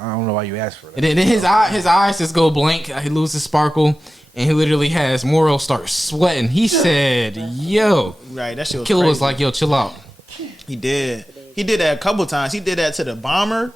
I don't know why you asked for that. And then his eyes just go blank. He loses sparkle. And he literally has Moro start sweating. He said, yo. Right, that shit was Killer crazy. was like, yo, chill out. He did that a couple times. He did that to the bomber,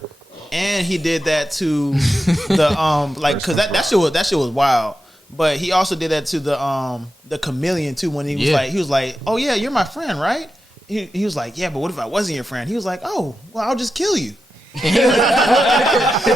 and he did that to the because that shit was wild. But he also did that to the chameleon too when he was like, oh yeah, you're my friend, right? He was like, yeah, but what if I wasn't your friend? He was like, oh, well, I'll just kill you. The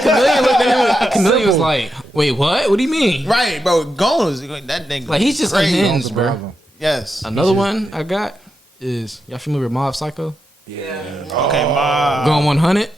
chameleon looked at him. The chameleon was like, "Wait, what? What do you mean?" Right, bro. Gon was that thing. Like he's just unhinged, bro. Yes. Another one I got is y'all familiar with Mob Psycho? Yeah. Okay, Mob. Going 100.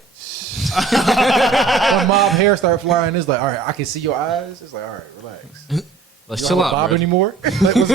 When Mob hair start flying, it's like, all right, I can see your eyes. It's like, all right, relax. Let's chill out, Bob bro. anymore? Like, what's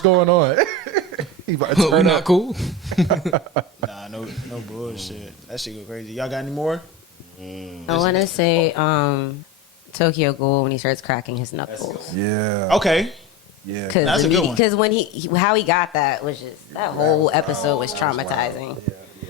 going on? We're not cool. Nah, no bullshit. That shit go crazy. Y'all got any more? I want to say Tokyo Ghoul when he starts cracking his knuckles. Yeah. Okay. Yeah. That's a good one. Because when how he got that was just that whole episode was traumatizing.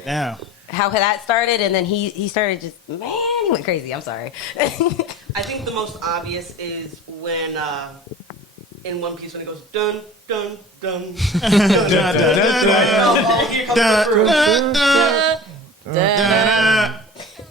Damn. How that started, and then he started just he went crazy. I'm sorry. I think the most obvious is when in One Piece when it goes dun dun dun dun dun dun dun. Here comes the crew.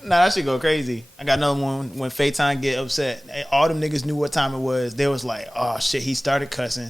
Nah, that shit go crazy. I got another one when Phaeton get upset. All them niggas knew what time it was. They was like, oh shit, he started cussing.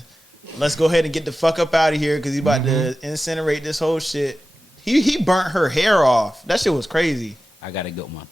Let's go ahead and get the fuck up out of here because he about to incinerate this whole shit. He burnt her hair off. That shit was crazy. I got a good one.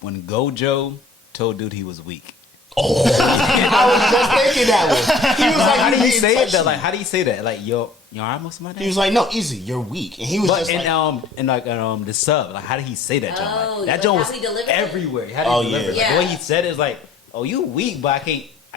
When Gojo told dude he was weak. Oh, I was just thinking that one. He was like, how do you say it? Though? Like, how do you say that? Like, yo, I almost my name. He was like, no, easy, you're weak, and he was just like, the sub. Like, how did he say that? Joke? Oh, like, that joke was everywhere. How did he deliver it? Like, the way he said it is like, oh, you weak, but I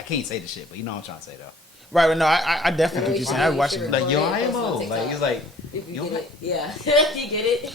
can't say the shit. But you know what I'm trying to say though. Right, but no, I definitely get what you're saying. I watched it. Like, yo, I am like, it's like, if you get it, yeah, you get it.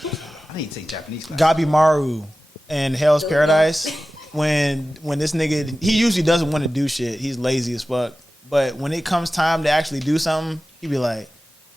I need to take Japanese class. Gabimaru and Hell's Paradise. When this nigga, he usually doesn't want to do shit. He's lazy as fuck. But when it comes time to actually do something, he be like,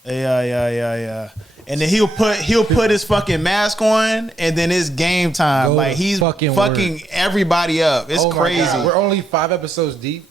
yeah. And then he'll put his fucking mask on, and then it's game time. Go like he's fucking work. everybody up. It's crazy. We're only 5 episodes deep,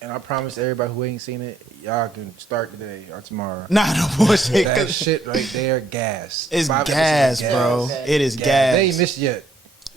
and I promise everybody who ain't seen it, y'all can start today or tomorrow. Nah, no bullshit. That shit right there, gas. It's gas, bro. It is gas. They ain't missed yet.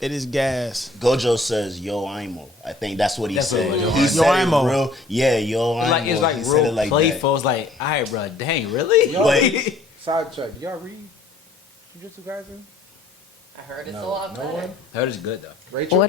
It is gas. Gojo says, "Yo, Imo." I think that's what he said. He said it real, yo, Imo. Like it's like he real said it like playful. It's like, all right, bro, dang, really? But sidetrack. Do y'all read Jujutsu Kaisen? I heard it's a lot better. One? I heard it's good though. Rachel?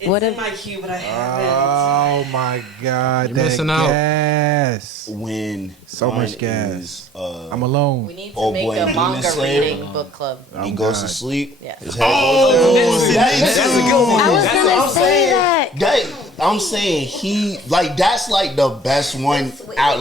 It's in my queue, but I haven't. Oh my god, You're missing out. gas. when So much gas. I'm alone. We need to Oh, make boy, a Demon manga Slayer. reading book club. he goes to sleep, Yes. his head goes down. That's a good one. I was That's gonna what I'm say saying. that. I'm saying he like that's like the best one out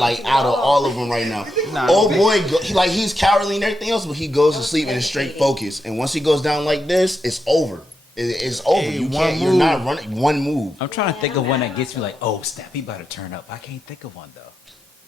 of all of them right now. Boy, he's cowardly and everything else, but he goes to sleep in a straight focus. And once he goes down like this, it's over. It's over. Hey, You can't. You're not running. One move. I'm trying to think of one that gets me like, oh, snap, he about to turn up. I can't think of one though.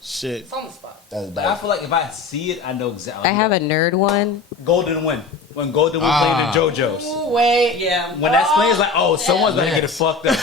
Shit. It's on the spot. That's But I bad. feel like if I see it, I know exactly. I have a nerd one. Golden Wind. When Golden Wind played the JoJo's. Ooh, wait. Yeah. When that's playing, it's like, oh, someone's about to get it fucked up.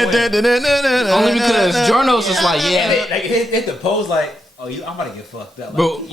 Only because Jorno's just like, yeah. Like, hit the pose like, oh, I'm about to get fucked up. Like, But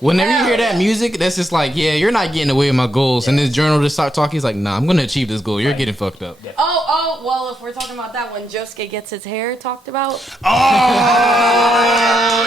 whenever you hear that music, that's just like, yeah, you're not getting away with my goals. And this journal just start talking, he's like, nah, I'm gonna achieve this goal. You're getting fucked up. Oh, well, if we're talking about that, when Josuke gets his hair talked about. Oh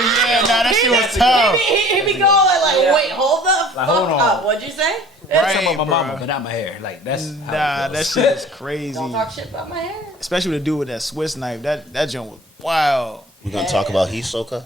yeah, nah, that shit was tough. He be going like, wait, hold the Like, fuck hold on. up. What'd you say? That's Right, about my bro. mama, but not my hair. Like that's Nah, that shit is crazy. Don't talk shit about my hair. Especially with the dude with that Swiss knife. That joint was wild. We're gonna talk about Hisoka.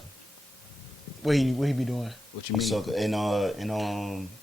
What he be doing? What you mean? Hisoka and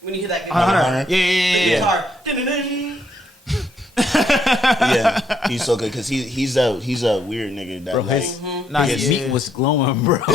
When you hear that guitar. Hunter. The Yeah. guitar. Dun-dun-dun. Yeah, Hisoka because he's a weird nigga that Bro, like. Nah, his he meat is. was glowing, bro. I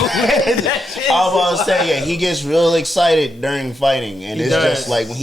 was about to say, yeah, he gets real excited during fighting, and He it's does. just like when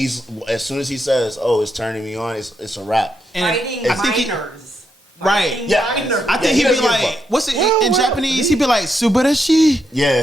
as soon as he says, "Oh, it's turning me on," it's a wrap. And Fighting I think he, minors. right. Fighting Yeah. minors. I think he he'd be doesn't give a like, fuck. what's it in Japanese? He'd be like, Subarashi. Yeah,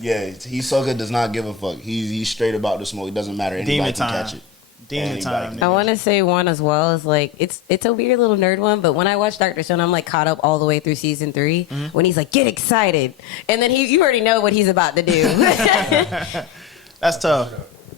yeah. Hisoka does not give a fuck. He's straight about the smoke. It doesn't matter. Anybody Demon can time. catch it. Demon Anybody time. can I want to say one as well is like it's a weird little nerd one, but when I watch Dr. Stone, I'm like caught up all the way through season 3 when he's like get excited, and then you already know what he's about to do. That's tough.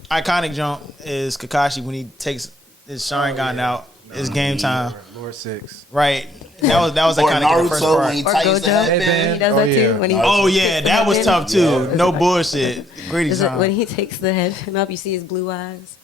Iconic jump is Kakashi when he takes his Sharingan out. It's game time. Lord 6. Right. That was Or iconic in the first Naruto part. when he Or tightens the Gojo. headband. He does that too. When he Oh yeah, that was tough too. Yeah. No bullshit. Greedy is it when time. he takes the headband up, you see his blue eyes.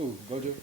Ooh, Gojo?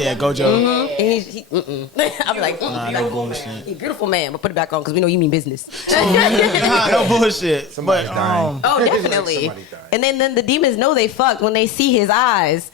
Yeah, Gojo. And I'll be like, Nah, no Beautiful bullshit. man. "You're a beautiful man, but put it back on because we know you mean business." Nah, no bullshit. Somebody's But dying. Oh, definitely. Somebody died. And then the demons know they fucked when they see his eyes.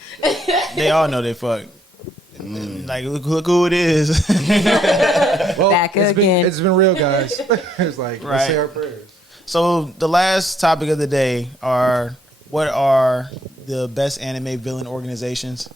they all know they fucked. Like look who it is. Well, Back it's again. It's been real, guys. It's like, Right. let's say our prayers. So the last topic of the day are what are the best anime villain organizations?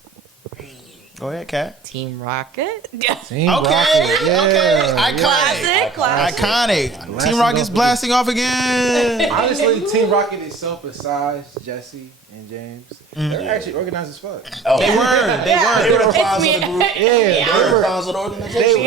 Go ahead, Kat. Team Rocket. Team Okay, Rocket. Yeah. okay. Classic. Iconic. Team Rocket's blasting off again. Honestly, Team Rocket itself, besides Jesse and James, they're actually organized as fuck. Oh. They were. They were the files of the group. Yeah, They were the files of the organization.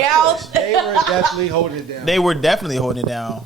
they were definitely holding it down. They were definitely holding it down.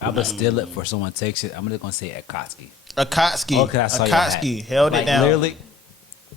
I'm gonna steal it for someone takes it. I'm just gonna say Akatsuki. Akatsuki. Okay, I saw your Akatsuki held Like, it down. Literally,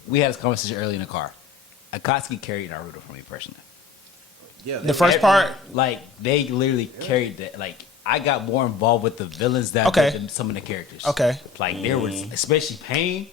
we had this conversation early in the car. Akatsuki carried Naruto for me personally. Yeah, The first part. Like they literally carried that. Like I got more involved with the villains than some of the characters. Okay. Like there was, especially Pain.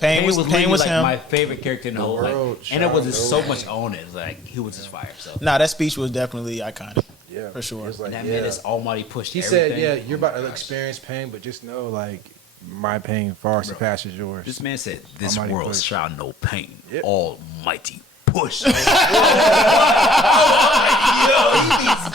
Pain was literally, like, him. my favorite character in the whole. world, Like, and it was just so Shadow. much on it. Like he was just fire. So Nah, that speech was definitely iconic. Yeah, For sure. It was like, and that man is almighty pushed. He everything. said, "Yeah, you're about to experience pain, but just know, like, my pain far surpasses yours." This man said, "This Almighty world push. shall know pain. Yep. Almighty push."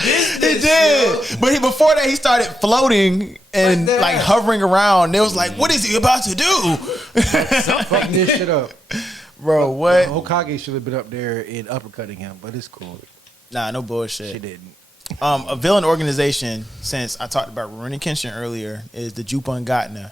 He did. But before that, he started floating and like hovering around. They was like, what is he about to do? Fuck this shit up. Bro, what? Hokage should have been up there and uppercutting him, but it's cool. Nah, no She bullshit. didn't. A villain organization, since I talked about Rurouni Kenshin earlier, is the Jupan Gatna.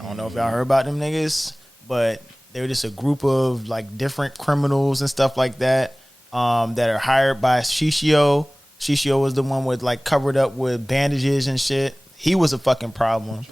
I don't know if y'all heard about them niggas, but they were just a group of like different criminals and stuff like that that are hired by Shishio. Shishio was the one with like covered up with bandages and shit. He was a fucking problem.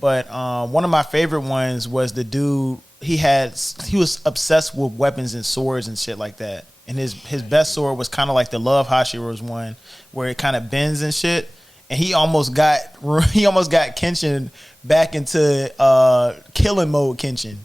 But one of my favorite ones was the dude. He was obsessed with weapons and swords and shit like that. And his best sword was kind of like the Love Hashiro's one, where it kind of bends and shit. And he almost got Kenshin back into killing mode Kenshin,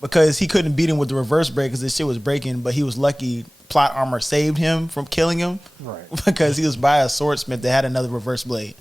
because he couldn't beat him with the reverse break because this shit was breaking. But he was lucky. Plot armor saved him from killing him, Right. because he was by a swordsmith that had another reverse blade,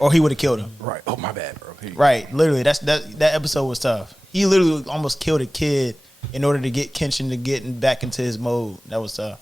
or he would have killed him. Right. Oh, my bad, bro. Here you go. Right, literally, that episode was tough. He literally almost killed a kid in order to get Kenshin to get back into his mode. That was tough.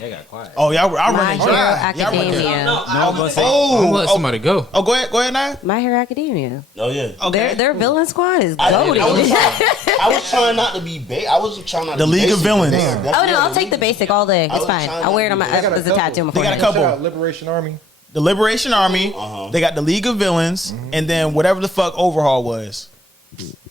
Yeah, got quiet. Oh, y'all My running Hero dry. Y'all running Academia. dry. No, I'm gonna say. I'm gonna let somebody go. Oh, go ahead, Naya. My Hero Academia. Oh yeah. Okay. Their villain squad is I goated. was trying not to be bait. I wasn't trying not The to be League of basic, Villains. but Oh no, I'll take the basic all day. I It's was fine. trying I'll wear it on to my be- as a tattoo on my They got a forehead. couple. Shout out Liberation Army. The Liberation Army. They got the League of Villains, and then whatever the fuck Overhaul was.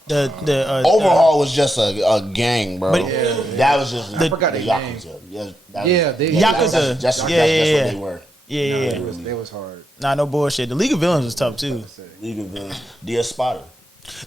The Overhaul was just a gang, bro. But- that was just I forgot the their Yakuza. name. Yeah, Yeah, they- Yakuza. That's Yeah, what yeah. they were. Yeah. They was hard. Nah, no bullshit. The League of Villains was tough too. League of Villains. The Espada.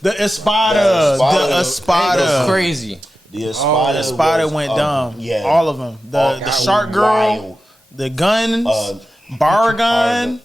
The Espada. The Espada. Crazy. The Espada. Espada was, went dumb. Yeah. All of them. The Shark Girl. Wild. The guns. Baragon.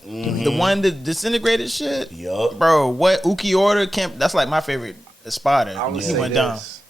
The one that disintegrated shit. Yup. Bro, what Uki Order camp? That's like my favorite Espada. I would He say went this.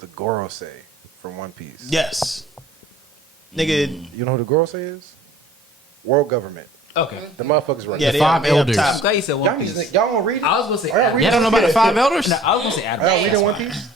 down. The Gorosei from One Piece. Yes. Nigga. You know who the Gorosei is? World government. Okay. The motherfuckers right Yeah, there. they Five they up elders. top. I'm glad you said Y'all, One need Piece. to- y'all want to read it? I was gonna say. Are y'all Adam. reading Y'all don't know about the five elders? No, I was gonna say Adam. Are y'all That's reading One why. Piece?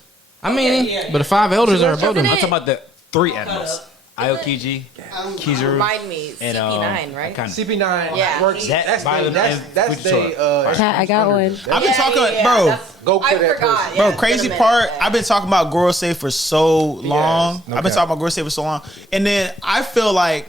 I mean, but the five elders are above them. I'm talking about the three Admirals. Aokiji, Kizaru, Remind me, and CP9, right? Akane. CP9 Yeah. works. That That's by they. the- That's Fujitora. they. Cat, I got one. I've been talking, bro. that's- Go for I that forgot. person. Yeah, Bro, crazy it's been a part, minute. I've been talking about Gorosei for so long. no I've been cap. talking about Gorosei for so long. And then I feel like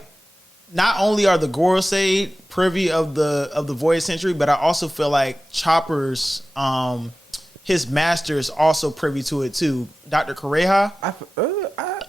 not only are the Gorosei privy of the Void Century, but I also feel like Chopper's his master is also privy to it too. Dr. Kureha.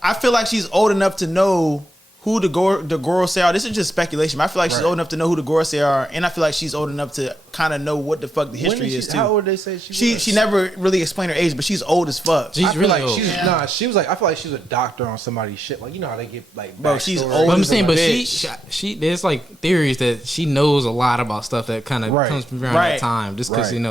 I feel like she's old enough to know who the Gorosei are. This is just speculation. But I feel like she's old enough to know who the Gorosei are, and I feel like she's old enough to kind of know what the fuck the history is too. How old did they say she was? She never really explained her age, but she's old as fuck. She's I feel really like old. she's nah. She was like I feel like she was a doctor on somebody's shit. Like you know how they get like Bro, she's backstories. old But I'm as a saying, but bitch. she there's like theories that she knows a lot about stuff that kind of Right. comes from around Right. that time. Just because Right.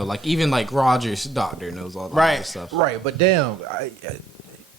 like even like Roger's doctor knows all that Right. stuff. Right, but damn,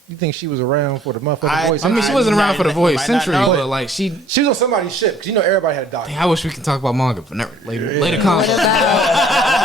you think she was around for the motherfucking voice? I mean, she I wasn't around might- for the Void might not Century, know. but like she. She was on somebody's ship because you know everybody had a doctor. Dang, I wish we could talk about manga, but never later. Later What conversation. about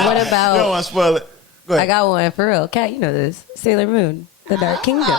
You don't what want to spoil it. Go I ahead. got one for real. Cat, you know this. Sailor Moon, the Dark Kingdom.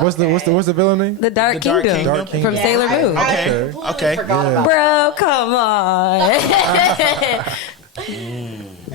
What's the villain name? The Dark The Dark Kingdom, Kingdom. Dark Kingdom. from Sailor Moon. Okay. Okay. Bro, come on.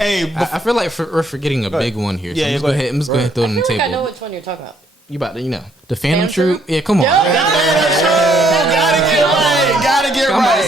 Hey, I feel like we're forgetting a big one here. So I'm just go ahead. I'm just going to throw it on the I feel table. like I know which one you're talking about. You about to, the Phantom Troop? Yeah, come on. Gotta get right.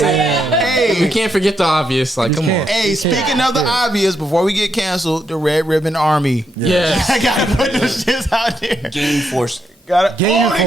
Hey, we can't forget the obvious. Like, come on. Hey, speaking of the obvious, before we get canceled, the Red Ribbon Army. Yes. I gotta put those shits out there. Game Force. Got Game Force.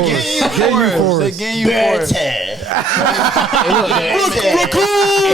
Hey,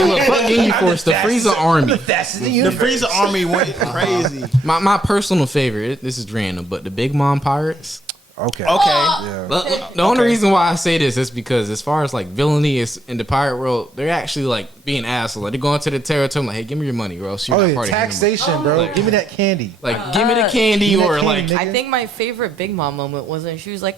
look, fuck Ginyu Force. The Frieza Army. The Frieza Army went crazy. My personal favorite. This is random, but the Big Mom Pirates. Okay. Okay. The only reason why I say this is because as far as like villainy is in the pirate world, they're actually like being assholes. Like they're going to the territory, like, hey, give me your money, bro. So you're not part taxation, bro. Like, give me that candy. Like, give me the candy, or like. I think my favorite Big Mom moment was when she was like,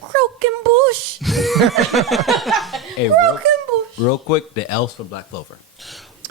"Broken bush." Hey, Broken bush. real quick, the elves from Black Clover.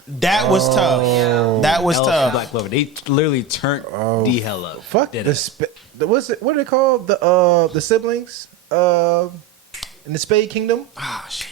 That was tough. That was Elves tough. from Black Clover. They literally turned the hell up. Fuck Did what's it? What are they called? The siblings in the Spade Kingdom. Ah, shit.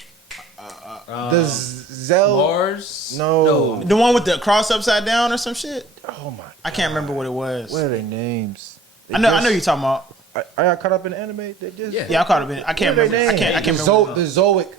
The Zell Mars? No. The one with the cross upside down or some shit. Oh my! I can't remember what it was. What are their names? I know you're talking about. I got caught up in anime. They just Yeah, I caught up in it. I can't remember. I can't remember. Zoldyck.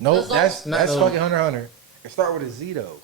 No, that's fucking Hunter x Hunter. It start with a Z though.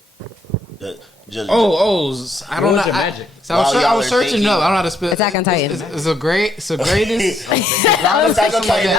I don't know. Magic? So I was searching up. I don't know how to spell. Attack on Titan. It's a greatest. I was Attack on Titan.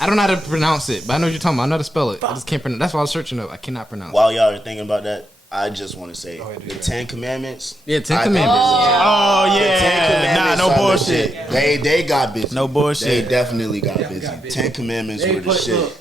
I don't know how to pronounce it, but I know what you're talking about. I know how to spell it. I just can't pronounce. That's why I was searching up. I cannot pronounce. While y'all are thinking about that, I just want to say the 10 Commandments. Yeah, 10 Commandments. Oh The 10 yeah. Commandments Nah, no are bullshit. legit. They got busy. No bullshit. They definitely got busy. 10 Commandments were the shit.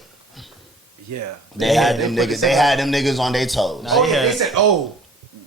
Yeah. They had them niggas. They had them niggas on their toes. Oh yeah. They said, "Oh,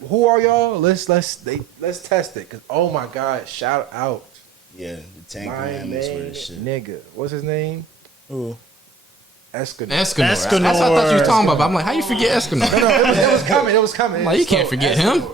who are y'all? Let's test it." Cause oh my god, shout out. Yeah, the 10 Commandments were the shit. Nigga, what's his name? Who? Escanor. That's what I thought you was talking about. But I'm like, how you forget Escanor? No, it was coming. I'm like, you can't forget him.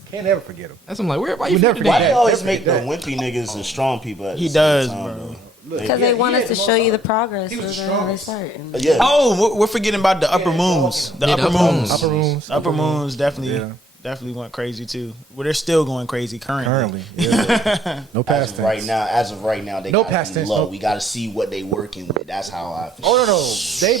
Can't ever forget him. That's I'm like, why you never forget Why that? they always make the wimpy niggas the strong people? At He the does, same time, bro. though? Because they want us to show you the progress of how they start. Yeah. Oh, we're forgetting about the upper moons. The upper moons. Upper moons. Definitely went crazy too. Well, they're still going crazy currently. Yeah. No past tense. As of right now, they No gotta past be tense, low. no. We gotta see what they working with. That's how I feel. Oh no. They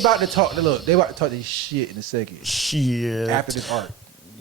about to talk. Look, they about to talk this shit in a second. Shit. After this arc.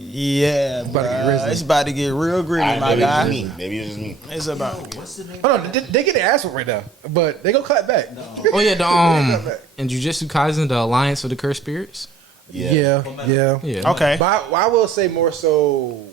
Yeah, About to get grisly. it's about to get real gritty, my Maybe guy. it's just me. It's about. Hold on, they get their ass whooped right now, but they gonna clap back. Oh yeah, in Jujutsu Kaisen, the Alliance of the Cursed Spirits. Yeah. Okay. But I will say more so.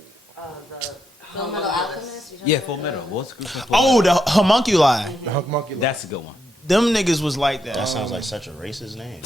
Full Metal Alchemist? Yeah, Full Metal. What's the group from Full Oh, Metal? the homunculi. The Hunk Monkey. That's a good one. Them niggas was like that. That sounds like such a racist name.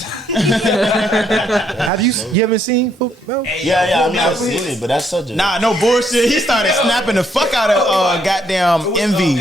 Have you haven't seen Full Metal? Yeah. I mean, I've seen it, but that's such a Nah, no bullshit. He started snapping the fuck out of goddamn Envy.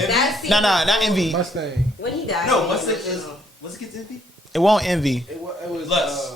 Nah, not Envy. Mustang. When he died. No, what's it get Envy? It won't Envy. It was Lust.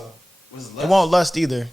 Was it Lust? It won't Lust either.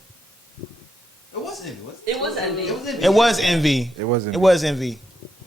It was Envy. It was Envy. It was Envy. It was Envy. It wasn't. It was Envy.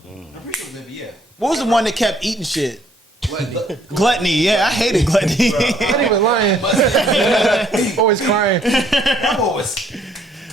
I'm pretty sure it was Envy, yeah. What was the one that kept eating shit? Gluttony. Gluttony. Yeah, I hated Gluttony. Not even lying. Always crying.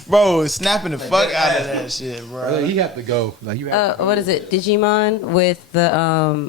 Bro, snapping the fuck out of that shit, bro. He have to go. Like you have to go. What is it? Digimon with the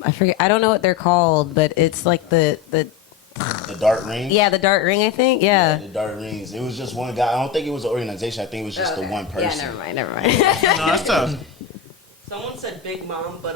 I forget. I don't know what they're called, but it's like the Dart Ring. yeah, the dart ring. I think. Yeah. The Dart Rings. It was just one guy. I don't think it was an organization. I think it was just the one person. Yeah, never mind. No, that's tough. Someone said Big Mom, but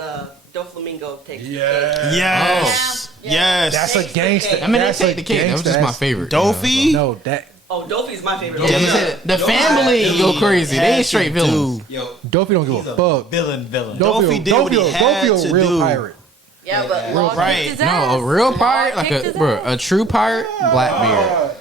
Doflamingo takes the cake. Yes. Yeah. Yes. That's a gangster. I mean, they That's take a the cake. That was just gangsta my ass- favorite. Dofi? No, that Oh, Dofi's my favorite. Yeah, the family go crazy. They ain't straight villains. Yo, Dofi don't give a fuck. villain. Dofi did what he had Dofi to a real do. pirate. Yeah, but Real Law right. kicked his ass. No, a real pirate, Law like kicked his a ass. true pirate, Blackbeard.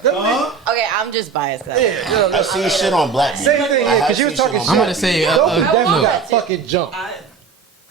Okay, I'm just biased. I seen shit on Blackbeard. Same thing, yeah, because you was talking shit. I'm gonna say, Dofi definitely look. got fucking jumped.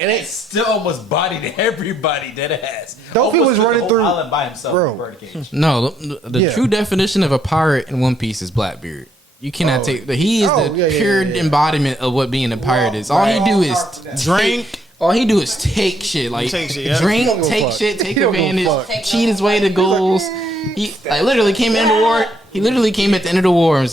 And it still almost bodied everybody dead ass. Dofi was running the whole through- island by himself. Bro. In Birdcage. No, the Yeah. true definition of a pirate in One Piece is Blackbeard. You cannot take. He is the pure embodiment of what being a pirate is. All he do is Drink. All he do is take shit, like Take shit, yeah. drink, take shit, take advantage, cheat his way to goals. He like literally came into the war. He literally came at the end of the war and was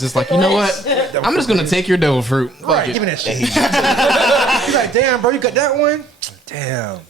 just like, you know what? I'm just gonna take your devil fruit. Right, give me that shit. He's like, damn, bro, you got that one? Damn.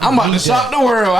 I'm about to shock the world.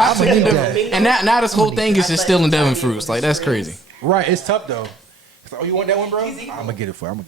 And now this whole thing is just stealing devil fruits. Like that's crazy. Right, it's tough though. It's like, oh, you want that one, bro? I'm gonna get it for you.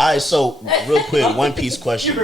All right, so real quick, One Piece question.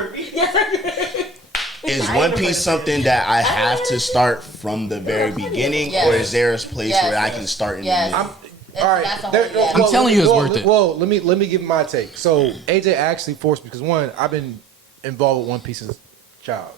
Is One Piece something that I have to start from the very beginning, or is there a place where I can start in the middle? All right, I'm telling you, it's worth it. Well, let me give my take. So AJ actually forced me because one, I've been involved with One Piece as a child,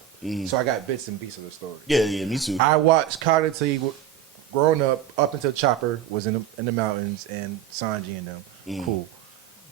so I got bits and pieces of the story. Yeah, me too. I watched Cognitive growing up until Chopper was in the mountains and Sanji and them. Cool,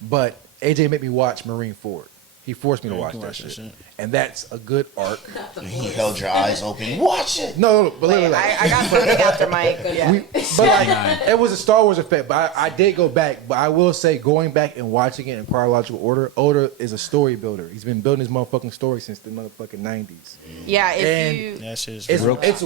but AJ made me watch Marineford. He forced me to watch that shit. And that's a good arc. He held your eyes open. Watch it. No, but literally, I got something after Mike. But like, it was a Star Wars effect. But I did go back. But I will say, going back and watching it in chronological order, Oda is a story builder. He's been building his motherfucking story since the motherfucking 90s. Yeah, it's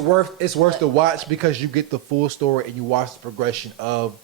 worth to watch because you get the full story and you watch the progression of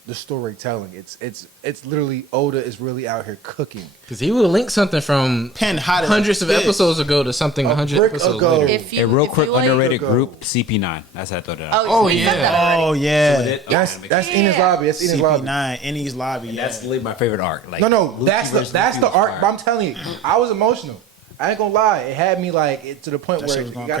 the storytelling. It's literally Oda is really out here cooking. Because he would link something from hundreds of episodes ago to something 100 episodes later. A real quick underrated group, CP9. That's how I thought it out. Oh yeah. That's Enies Lobby. That's Enies Lobby. CP9, Enies Lobby. And that's literally my favorite arc. Like, No, that's the arc. But I'm telling you, I was emotional. I ain't gonna lie. It had me like to the point where it got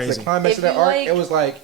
to the climax of that arc. It was like,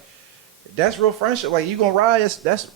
that's real friendship. Like, you gonna ride? That's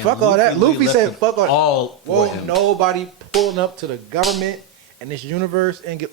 fuck all that. Luffy said, "Fuck all." Well, nobody pulling up to the government and this universe and get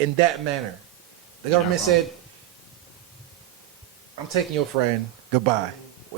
in that manner. The government said, "I'm taking your friend. Goodbye."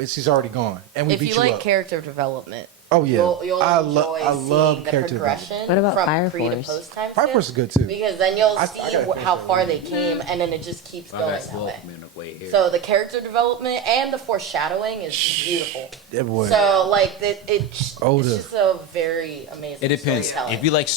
She's already gone, and we if beat you you like up. character development. Oh yeah, you'll I the love character progression. What about from Fire pre to Force? post time Fire Force is good too. Because then you'll I see gotta how far they came, and then it just keeps going that way. Here. So the character development and the foreshadowing is beautiful. That boy. So like it's just a very amazing. It depends. storytelling. If you like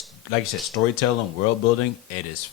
you said, storytelling, world building, it is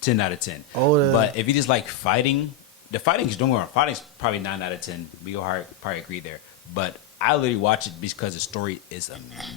10 out of 10. But if you just like fighting, the fighting is fighting's probably 9 out of 10. We all probably agree there. But I literally watch it because the story is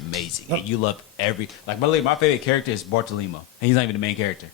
amazing. And you love my favorite character is Bartolimo. And he's not even the main character.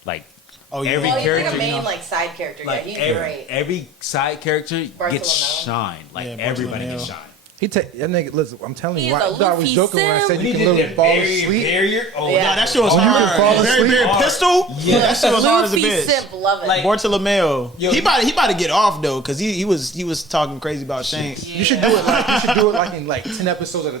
Like, every character. He's like a main side character. Like, he's great. Every side character gets Bartolomeo. shine. Like, everybody gets shine. That nigga, listen, I'm telling you, He is I a was Luffy joking when I said sim. you can literally fall asleep. Yeah, that shit was hard. Very pistol. Yeah, that shit was hard as a bitch. Simp, love it. Like Bartolomeo, he about to get off though, because he was talking crazy about Shanks. You should do it like in 10 episodes at a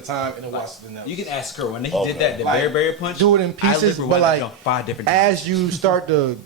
time and then watch the next. You can ask her when he did that, the Bear punch. Do it in pieces, but like 5 different times. as you start to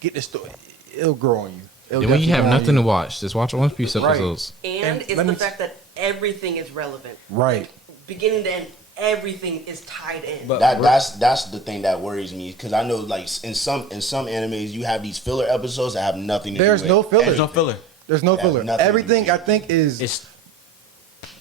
get the story, it'll grow on you. And when you have nothing to watch, just watch One Piece episodes. And it's the fact that everything is relevant. Right. Like, beginning to end, everything is tied in. But that's the thing that worries me, because I know like in some animes you have these filler episodes that have nothing to do with There's no filler. There's no filler. Everything I think is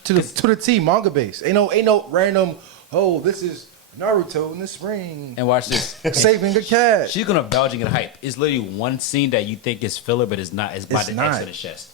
to the T manga base. Ain't no random. Oh, this is Naruto in the spring. And watch this. Saving the cat. She's gonna belching and hype. It's literally one scene that you think is filler, but it's not. It's by the X of the chest.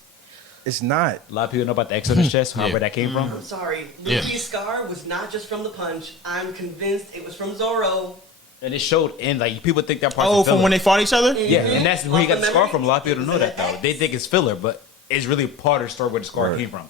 It's not. A lot of people know about the X of the chest, where that came from. I'm sorry. Luffy's scar was not just from the punch. I'm convinced it was from Zoro. And it showed in, like, people think that part. Oh, from when they fought each other? Yeah, and that's where he got the scar from. A lot of people don't know that though. They think it's filler, but it's really part of the story where the scar came from.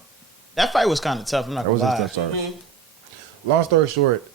That fight was kind of tough. I'm not gonna lie. Long story short,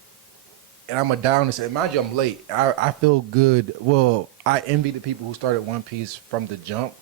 and I'm a down and say, mind you, I'm late. I feel good. Well, I envy the people who started One Piece from the jump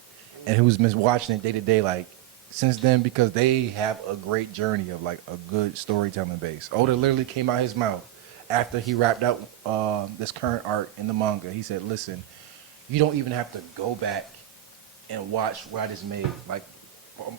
and who's been watching it day to day, like since then, because they have a great journey of like a good storytelling base. Oda literally came out his mouth after he wrapped up this current arc in the manga. He said, "Listen, you don't even have to go back and watch what I just made. Like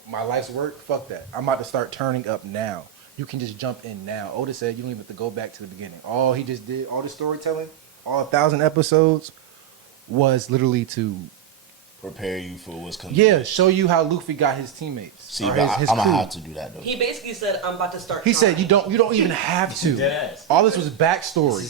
my life's work, fuck that. I'm about to start turning up now. You can just jump in now." Oda said you don't even have to go back to the beginning. All he just did, all the storytelling, all 1,000 episodes, was literally to prepare you for what's coming. Yeah, show you how Luffy got his teammates. See, but I'm gonna have to do that though. He basically said, "I'm about to start." He said, "You don't even have to." All this was backstory.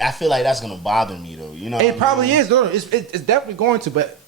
I feel like that's gonna bother me though. You know, it probably is. No, it's definitely going to. But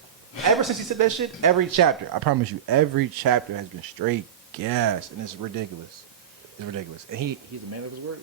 ever since he said that shit, every chapter, I promise you, every chapter has been straight gas, and it's ridiculous. It's ridiculous, and he's a man of his word.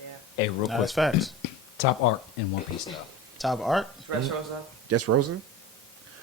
Yeah. Hey, real quick, That's facts. top arc in One Piece though. Top art. Just Rosa.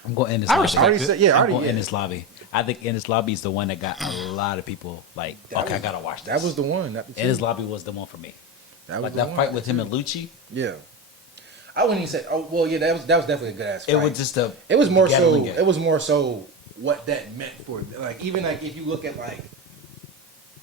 I'm going in this. I lobby. respect already it. said, yeah, I'm going in this lobby. I think in this lobby is the one that got a lot of people like. I gotta watch this. That was the one. In his lobby was the one for me. That was Like the that one. fight with him and Lucci. Yeah. I wouldn't even say. Oh well, yeah, that was definitely a good ass fight. It was just a. It was more so. Gatling gun. It was more so what that meant for like even like if you look at like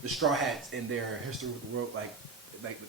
the Straw Hats and their history with the world, like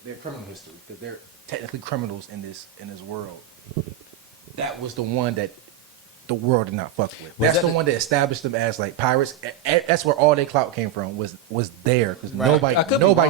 their criminal history because they're technically criminals in this world. That was the one that the world did not fuck with. That's the one that established them as like pirates. That's where all their clout came from. Was there because nobody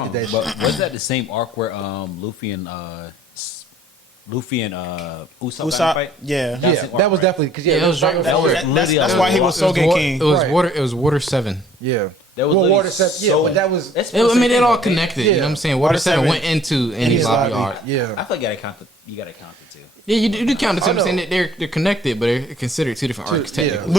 did that. But shit. was that the same arc where Luffy and Usopp got in a fight? Yeah. That was definitely because it was right That was literally That's why he was Sogen King. It was Right. water. It was Water 7. Yeah. That was Water literally 7. Yeah, but that was. I mean, it all connected. You know what I'm saying? Water Water 7 7 went into any lobby arc. Yeah. I feel like you gotta count the two. Yeah, you do count the two. I I'm know. saying that they're connected, but they're considered two different arcs yeah. technically.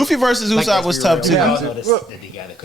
Luffy versus Usopp was tough too. Yeah.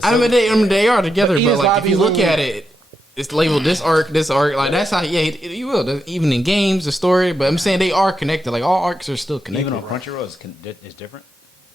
I mean, they are together, But but his like if you lobby look was- at it, it's labeled this arc. Like that's how. Yeah, you will. Even in games, the story. But I'm saying they are connected. Like all arcs are still connected. Even on Crunchyroll, it's different.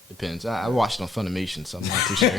Depends. I watched it on Funimation, so I'm not too sure.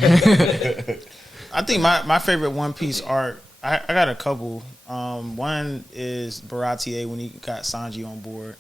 I think my favorite One Piece arc. I got a couple. One is Baratie when he got Sanji on board,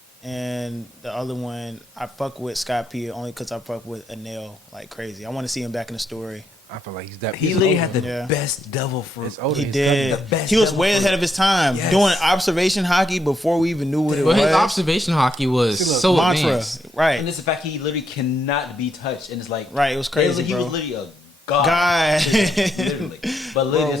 and the other one I fuck with Scott P only because I fuck with Anel like crazy. I want to see him back in the story. I feel like he's He literally had the Yeah. best devil fruit. He did. He was way ahead of his time, doing observation hockey before we even knew what it But was. his observation hockey was so mantra, advanced. right? And it's the fact he literally cannot be touched, and it's like Right, it was crazy, He bro. was literally a god. Literally, but literally, this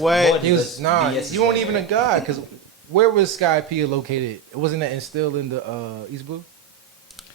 what? boy He was just nah. BS You weren't even a god because where was Sky P located? Wasn't that instilled in the East Blue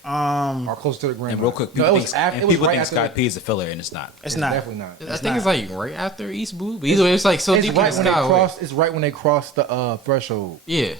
or close to the Grand? And real quick, No, people it was think, after. and It was people right think after Sky the- P is a filler, and it's not. It's not. Definitely not. I think it's like right after East Blue. But either way, it's like so It's deep right in when the they sky. crossed. It's right when they crossed the threshold. Yeah.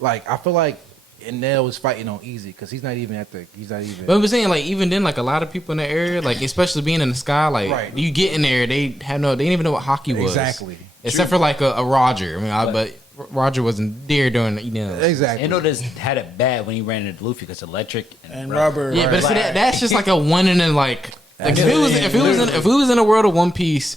Like I feel like Enel was fighting on easy because he's not even at the. He's not even. But I'm saying, like, even then, like, a lot of people in the area, like, especially being in the sky, like, Right. you get in there, they didn't even know what hockey was. Exactly. Except for, like, a Roger. I mean, but Roger wasn't there during, Exactly. Endo just had it bad when he ran into Luffy because electric and rubber. Yeah, but see, that's just like a one in and, like if it was in a world of One Piece,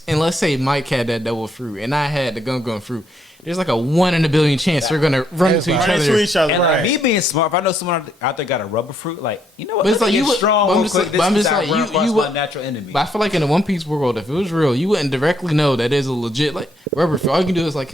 and let's say Mike had that double fruit, and I had the gun fruit, there's like a 1 in a billion chance we're gonna run into each other. And like me being smart, if I know someone out there got a rubber fruit, like you know what, But it's like you would, strong. but I'm just like you would, my natural enemy. But I feel like in the One Piece world, if it was real, you wouldn't directly know that is a legit like rubber fruit. All you can do is like,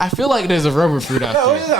I feel like there's a rubber fruit out there.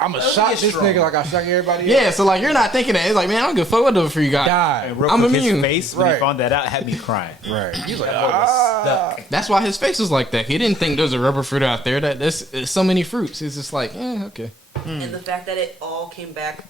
I'm a shot this nigga like I shot everybody else. Yeah, so like you're not thinking that. It's like, man, I don't give a fuck what the fruit you got. And real I'm quick, immune. his face when he found that out had me crying. Right. He's like, stuck. That's why his face was like that. He didn't think there was a rubber fruit out there. That there's so many fruits. It's just like, okay. And the fact that it all came back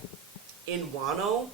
in Wano.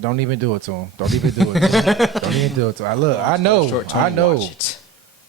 Don't even do it to him. Don't even do it to him. Don't even do it to him. Look, I know. I know.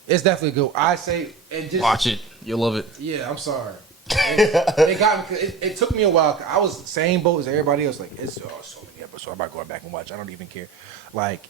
It's definitely good. I say, and just Watch it. You'll love it. Yeah, I'm sorry. It got me. It took me a while. I was the same boat as everybody else. Like it's so many episodes. I'm not going back and watch. I don't even care. Like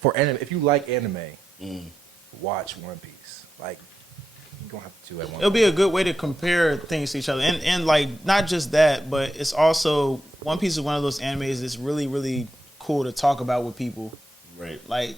for anime, if you like anime, watch One Piece. Like you don't have to do that one. It'll be a good way to compare things to each other, and like not just that, but it's also One Piece is one of those animes that's really really cool to talk about with people. Right. Like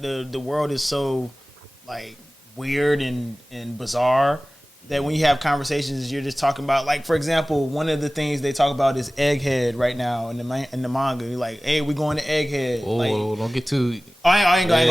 the world is so like weird and bizarre that when you have conversations, you're just talking about, like, for example, one of the things they talk about is Egghead right now in the manga. You're like, hey, we going to Egghead. Oh, like, don't get too. I ain't going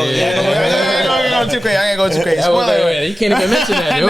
too crazy. I ain't going too crazy. You can't even mention that.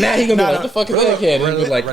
Now he gonna be like, what the fuck is Egghead? And be like,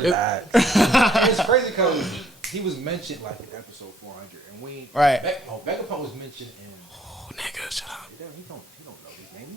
It's crazy because he was mentioned like in episode 400, and we right. Vegapunk was mentioned in. Oh, nigga, shut up. He don't know his name.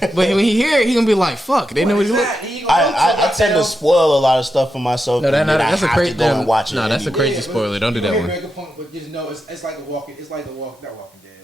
But when he hear it, he gonna be like, "Fuck!" They know what he look. I tend to spoil a lot of stuff for myself. No, that's a crazy. No, that's a crazy spoiler. Don't do that one. But just know it's like not Walking Dead,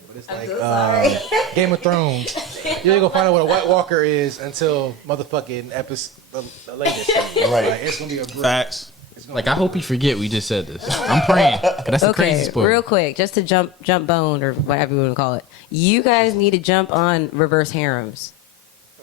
but it's like Game of Thrones. You ain't gonna find out what a White Walker is until motherfucking episode the latest. Right. Like, it's gonna be a group. Facts. Like I hope he forget we just said this. I'm praying. 'Cause that's a crazy spoiler. Real quick, just to jump bone or whatever you want to call it. You guys need to jump on reverse harems.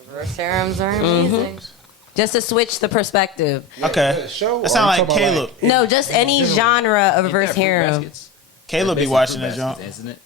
Reverse harems are amazing. Just to switch the perspective. Okay. That sounds like Caleb. No, just any genre of reverse harem. Caleb be watching that jump, isn't it?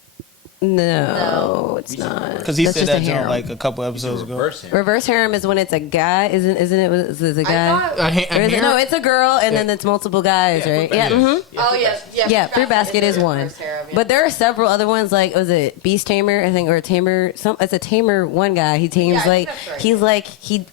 No, it's not. Because he That's said just that a jump harem. like a couple episodes ago. Reverse harem is when it's a guy, isn't it? Is it a guy? Or is it, no, it's a girl, and then it's multiple guys, right? Yeah. Mm-hmm. Oh yeah. Yeah, Fruit Basket is one, reverse harem, yeah. but there are several other ones. Like, was it Beast Tamer? I think, or Tamer. It's a Tamer. One guy. He tames Yeah, I like think that's right. he's like he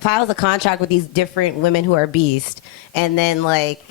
files a contract with these different women who are beast, and then like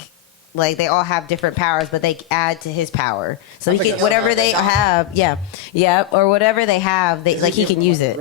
they all have different powers, but they add to his power. So he can whatever they have, or whatever they have, they like he can use it.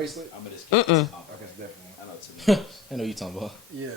I know you talking about. Yeah.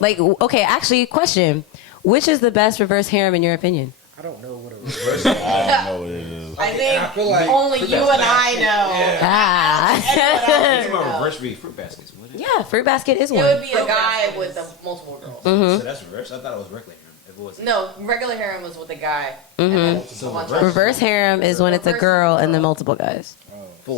Like, okay, actually, question: which is the best reverse harem in your opinion? I don't know what a reverse. I don't know what it is. I think feel like only you and I know. Ah, Reverse read fruit baskets. What is it? yeah, Fruit Basket is It one. would be a guy with multiple girls. So that's reverse. I thought it was regular harem. If it wasn't. No, regular harem was with a guy. Reverse harem is when it's a girl and then multiple guys. For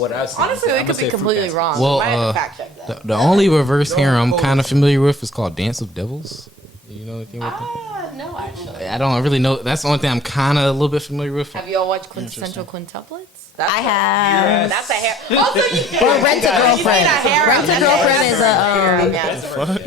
what I've seen, Honestly, we could be completely wrong. Well, I have to fact check that. the only reverse harem I'm kind of familiar with is called Dance of Devils. You know anything about that? No, actually. I don't really know. That's the only thing I'm kind of a little bit familiar with. Have you all watched Quintessential Quintuplets? I have. That's a harem. Also, Or Rent a Girlfriend. Rent a Girlfriend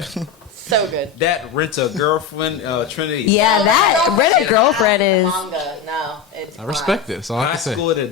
is a so good. That Rent a Girlfriend Trinity. yeah, that Rent a Girlfriend is. Manga. No, it's I respect it. So all I High can say. school to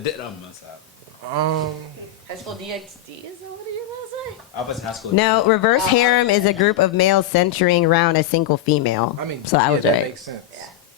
High School DxD. Is that what you're gonna say? I was high school. No, reverse harem is a group of males centering around a single female. I mean, so I was that right. makes sense.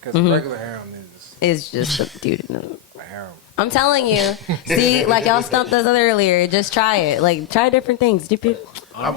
Because regular harem is It's just a dude. No. a harem. I'm telling you. See, like y'all stumped us earlier. Just try it. Like try different things. I think I'll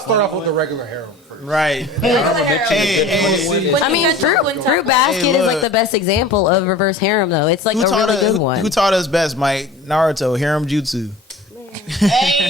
start off with the regular harem first. Right. I mean, Fruit Basket is like the best example of reverse harem, though. It's like a really good one. Who taught us best, Mike? Naruto, harem jutsu.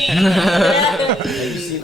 Have you seen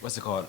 what's it called?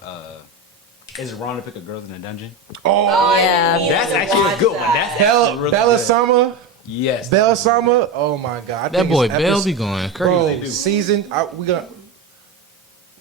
Is it wrong to pick a girl in a dungeon? Oh, yeah. That's actually a good one. That's really Bella good. Sama. Yes. Bella Sama. Oh my god. That boy Bell be going crazy. Bro, season. We gonna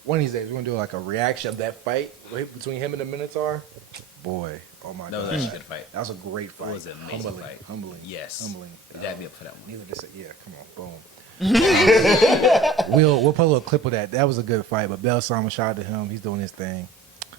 one of these days we're gonna do like a reaction of that fight between him and the Minotaur. Boy, oh my That was god. actually a good fight. That was a great fight. It was an amazing fight. Humbling. Yes. Humbling. That'd be up for that one. Neither to say, yeah, come on, boom. We'll put a little clip of that. That was a good fight, but Bell Sama, shout out to him. He's doing his thing.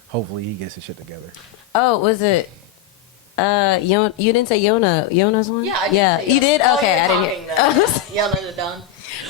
Hopefully he gets his shit together. Oh, was it? You didn't say Yona's one? Yeah, I did say you Yona. did. Oh, Okay, you're I didn't hear. Yona the Don.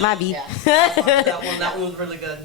My B. That one was really good.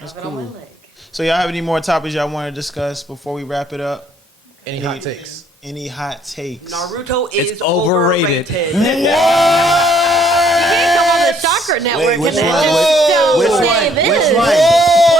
That's cool. On my leg. So y'all have any more topics y'all want to discuss before we wrap it up? Any hot takes? Any hot takes? Naruto is overrated. overrated. You can't come on the Chakra Network which and then one? just don't Which say one? this. Which one?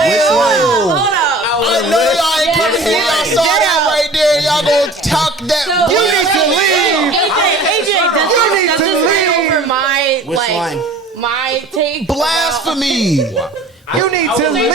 Which one? Hold up. I know y'all ain't coming here. Y'all saw that right there. Y'all gonna talk that. You need to leave. AJ, does this over my Which one? my take? Blasphemy. You need to leave.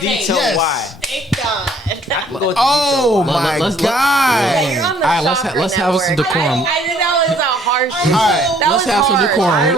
Detail Yes. why. Thank God. Oh my let's- God. You're on the All right, Chakra let's have some Network. decorum. I think that was a harsh. right, that let's was have some harsh. decorum.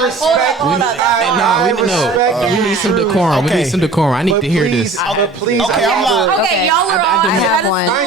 Hold up. We need some decorum. We Okay. need some decorum. I need to hear this. Please. Okay, I'm live. Okay, y'all are I on. demand- I have one. Mind I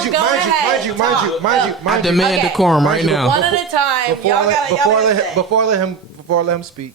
you. demand Okay. decorum right now. One at a time. Y'all gotta Before I let him speak,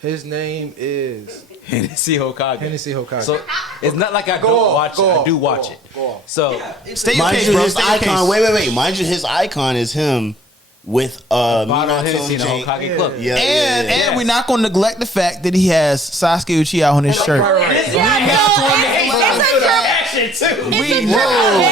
his name is Hennessy Hokage. Hennessy Hokage. So it's not like I Go don't off, watch go it. I off, do go watch off, it. go off. So Stay your Mind case, you, bro. his Stay your icon. case. Wait. Mind you, his icon is him with bottle Minato Hennessy in the Jane. Hokage Club. Yeah, And we're not going to neglect the fact that he has Sasuke Uchiha on his shirt. Wait, hold on.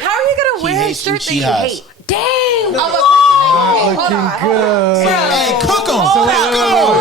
How are you gonna wear a hates shirt that you Uchihas. hate? Damn. Looking good. Hey, cook him. So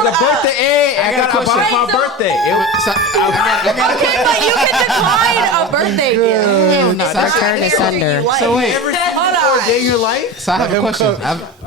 the birthday question. bought it for my birthday. Okay, but you can decline a birthday gift. No, That's turn asunder. So wait, Hold on. Day in your life. so I have a question.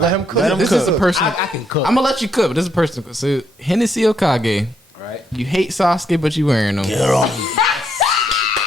Let him cook. This is a person. I can cook. I'm gonna let you cook, but this is a person. So Hennessy Okage. Right. You hate Sasuke, but you wearing them. Get on.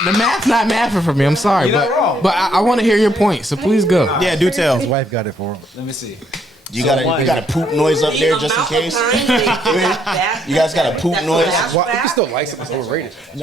The math's not mathing for me. I'm sorry, You're not but wrong. I want to hear your point. So please go. Yeah, do tell. His wife got it for him. Let me see. You got a poop noise up there just in case. You guys got a poop noise. Well, you can still like it. It's overrated. You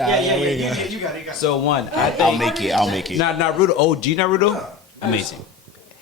got it. So one, I'll make it. Naruto, OG Naruto, amazing.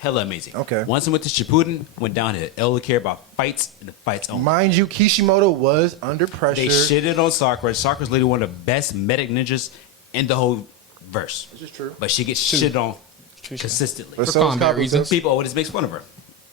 Hella amazing. Okay. Once I went to Shippuden, went down here. All care about fights and the fights only. Mind you, Kishimoto was under pressure. They shitted on Sakura. Sakura's literally one of the best medic ninjas in the whole verse. This is true. But she gets shit on consistently. But For so is combat Kabuto. reasons. People always makes fun of her.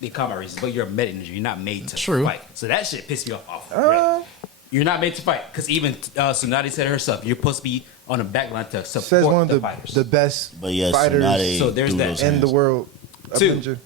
The combat reasons, but you're a medic ninja. You're not made to True. fight. So that shit pissed me off. Rip. You're not made to fight. Because even Tsunade said herself, you're supposed to be on the back line to support Says one of the fighters. the best But yes, fighters Tsunade So there's do that. those in the hands. world. Two. Avenger.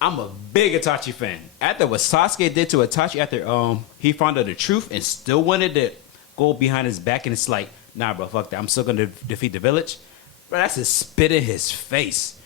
I'm a big Itachi fan. After what Sasuke did to Itachi after he found out the truth and still wanted to go behind his back and it's like, nah, bro, fuck that. I'm still gonna defeat the village. Bro, that's a spit in his face.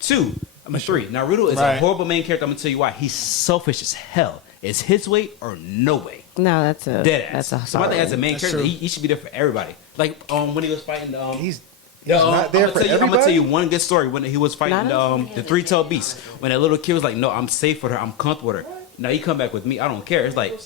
Two, three. Naruto is a horrible main character. I'm gonna tell you why. He's selfish as hell. It's his way or no way. No, that's a Dead that's ass. a So I think sorry. as a main character, he should be there for everybody. Like when he was fighting He's not there for I'm gonna everybody. tell you one good story when he was fighting the three-tailed beast. When that little kid was like, "No, I'm safe with her. I'm comfortable with her." Now you come back with me. I don't care. It's like,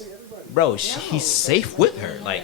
bro, he's safe with her. Like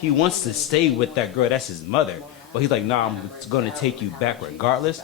he wants to stay with that girl. That's his mother. But he's like, "Nah, I'm gonna take you back regardless."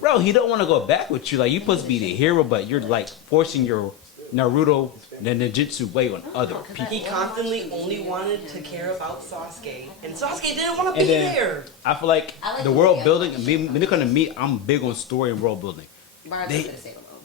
Bro, he don't want to go back with you. Like you're supposed to be the hero, but you're like forcing your Naruto the ninjutsu way on other people. He constantly only wanted to care about Sasuke, and Sasuke didn't want to be there. I feel like the world building. When it comes to me, I'm big on story and world building.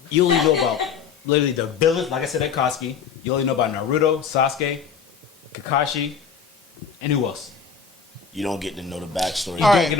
You only know about literally the villains, like I said, Akatsuki. You only know about Naruto, Sasuke, Kakashi, and who else? You don't get to know the backstory. You don't get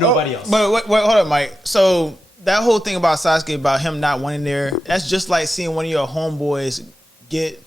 nobody else. But wait, hold up, Mike. So that whole thing about Sasuke, about him not wanting there, that's just like seeing one of your homeboys get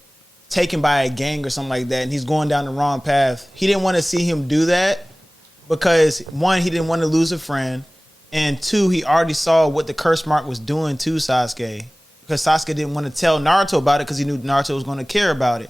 taken by a gang or something like that, and he's going down the wrong path. He didn't want to see him do that because, one, he didn't want to lose a friend, and two, he already saw what the curse mark was doing to Sasuke because Sasuke didn't want to tell Naruto about it because he knew Naruto was going to care about it.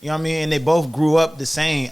You know what I mean? And they both grew up the same.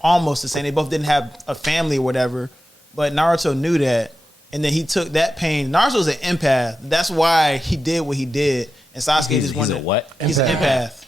Almost the same. They both didn't have a family or whatever. But Naruto knew that. And then he took that pain. Naruto's an empath. That's why he did what he did. And Sasuke just wanted... He's a what? He's an empath.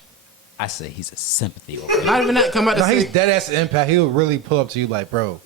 I say he's a sympathy. Not even that. Come out to No, say... he's dead ass impact. He'll really pull up to you like, bro,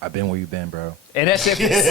I've been where you've been, bro. And that's it. It's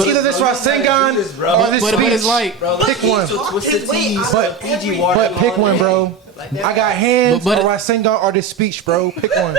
either this Rasengan or this But speech. it's like... Pick one. Twisted teas, But Fiji water. But pick one, bro. I got hands But- or Rasengan or this speech, bro. Pick one.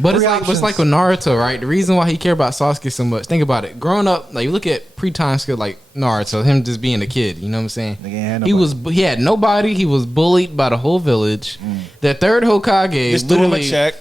But it's Three like options. with Naruto, right? The reason why he cared about Sasuke so much, think about it. Growing up, like you look at pre-time skill like Naruto, him just being a kid, you know what I'm saying? He had nobody, he was bullied by the whole village. The third Hokage Just threw him a literally check.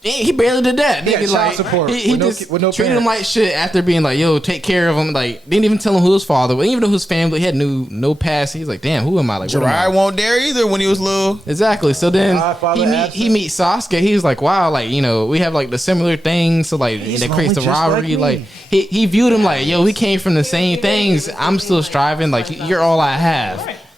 he barely did that. Yeah, Nigga, child like, support he with no- just with no treated him parents. like shit after being like, yo, take care of him. Like, didn't even tell him who his father was. Even though his family had no past. He's like, damn, who am I? Like, what am I? Jiraiya won't dare either when he was little. Exactly. So then Godfather he meets Sasuke. He was like, wow, like, you know, we have like the similar things. So like that creates the just rivalry. like Like he viewed him like, yo, we came from the same things. I'm still striving. Like you're all I have.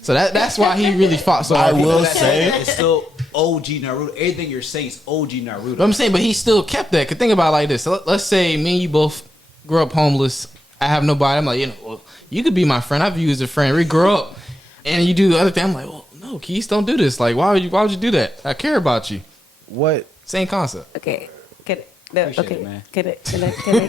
So that's why he really fought so hard. I will say it's still OG Naruto. Everything you're saying is OG Naruto. But I'm saying, but he still kept that. Cause think about it like this. So let's say me and you both grew up homeless. I have nobody. I'm like, you know, well, you could be my friend. I view you as a friend. We grow up, and you do the other thing. I'm like, well, no, Keith, don't do this. Like, why would you do that? I care about you. What? Same concept. Okay. Can Appreciate it, man. I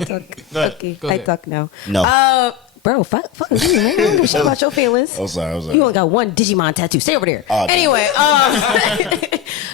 talk? Okay, Go I ahead. talk now. no. Bro, fuck you, man. You don't give a shit about your feelings. I'm sorry. You only got one Digimon tattoo. Stay over there. Oh, damn. Anyway,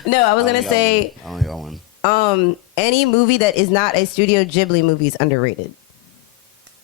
no, I was gonna say, I only got one. any movie that is not a Studio Ghibli movie is underrated.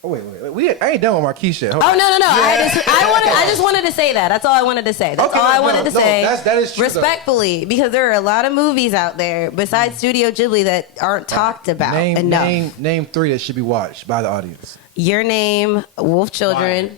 Oh, wait. I ain't done with Marquise yet. Hold Oh on. no! I just wanted to say that. That's all I wanted to say. That's Okay, all I no, wanted to no, say. that is true, respectfully, because there are a lot of movies out there besides Studio Ghibli that aren't talked about enough. Name three that should be watched by the audience. Your Name, Wolf Children.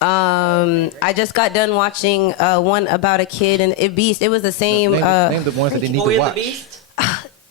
I just got done watching one about a kid and it Beast. It was the same. Name the ones that they need Boy to and the watch. Beast.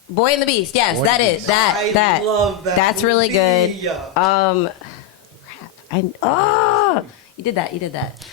Boy and the Beast. Yes, Boy that and the is that. I love that. That's really movie. good. You did that.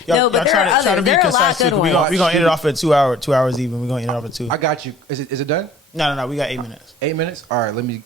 Y'all, No, but y'all there are others. try to be There are a lot concise of too. good We're ones. gonna end it off at 2 hours. 2 hours even. We're gonna end it off at 2. I got you. Is it done? No. We got 8 minutes. 8 minutes. All right. Let me.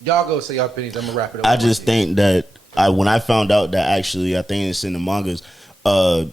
Y'all go say y'all opinions. I'm gonna wrap it up. I just think that when I found out that actually I think it's in the mangas,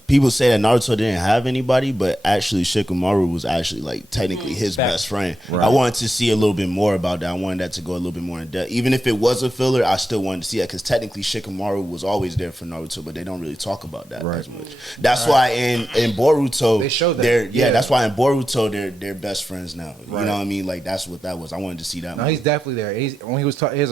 people say that Naruto didn't have anybody, but actually Shikamaru was actually like technically his best friend. Right. I wanted to see a little bit more about that. I wanted that to go a little bit more in depth. Even if it was a filler, I still wanted to see that because technically Shikamaru was always there for Naruto, but they don't really talk about that as much. That's why in Boruto They showed that. that's why in Boruto they're best friends now. Right. You know what I mean? Like that's what that was. I wanted to see that. No, he's definitely there. When he was talking, here's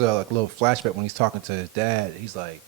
a little flashback when he's talking to his dad. He's like,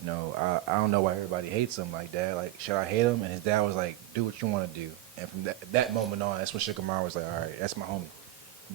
you know, I don't know why everybody hates him. Like, Dad, like, should I hate him? And his dad was like, do what you want to do. And from that moment on, that's when Shikamaru was like, all right, that's my homie.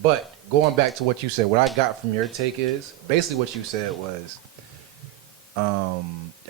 But going back to what you said, what I got from your take is basically what you said was, I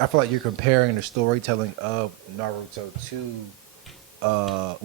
feel like you're comparing the storytelling of Naruto to,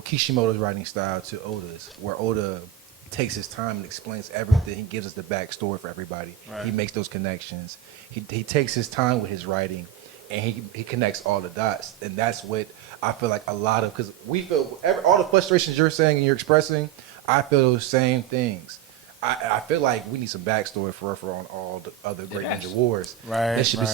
Kishimoto's writing style to Oda's, where Oda takes his time and explains everything. He gives us the backstory for everybody. Right. He makes those connections. He takes his time with his writing, and he connects all the dots. And that's what I feel like a lot of, because we feel all the frustrations you're saying and you're expressing, I feel those same things. I feel like we need some backstory for on all the other Great Ninja Wars. Right. There should be.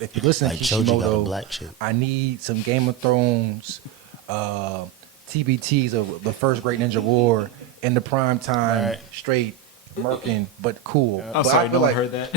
If you listen to Kishimoto, I need some Game of Thrones, TBTs of the first Great Ninja War in the prime time, straight murking, but cool. I'm sorry, no one heard that.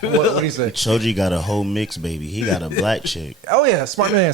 What do you say? Choji got a whole mix, baby. He got a black chick. Oh yeah, smart man.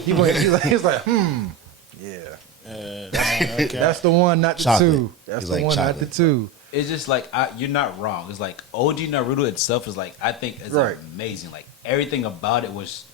He's like, yeah. Okay. That's the one, not the Chocolate. two. That's He's the like one, chocolate. not the two. It's just like you're not wrong. It's like OG Naruto itself is like I think it's amazing. Like everything about it was.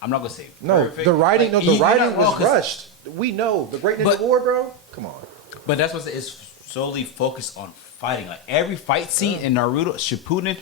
I'm not gonna say perfect. The writing. Like, The writing wrong, was rushed. We know the Great Ninja War, bro. Come on. But that's what it's solely focused on fighting. Like every fight scene in Naruto Shippuden,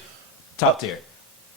top tier.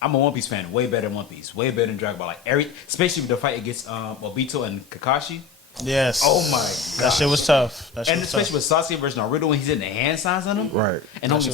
I'm a One Piece fan. Way better than One Piece. Way better than Dragon Ball. Like especially with the fight against Obito and Kakashi. Yes. Oh my god. That shit was tough. And especially with Sasuke versus Naruto when he's in the hand signs on him. Right. And another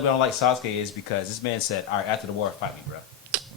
bit I don't like Sasuke is because this man said, "All right, after the war, fight me, bro."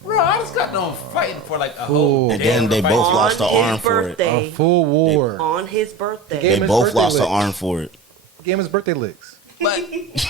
Bro, I just got done fighting for like a whole. And then they both lost the arm for it. A full war. On his birthday. They both lost the arm for it. Gave him his birthday licks. But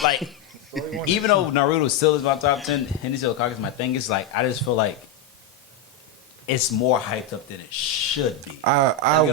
like, even though Naruto still is my top 10, Henry Hokage is my thing. It's like I just feel like it's more hyped up than it should be. I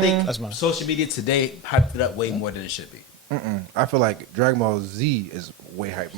think social media today hyped it up way more than it should be. I feel like Dragon Ball Z is way hyped.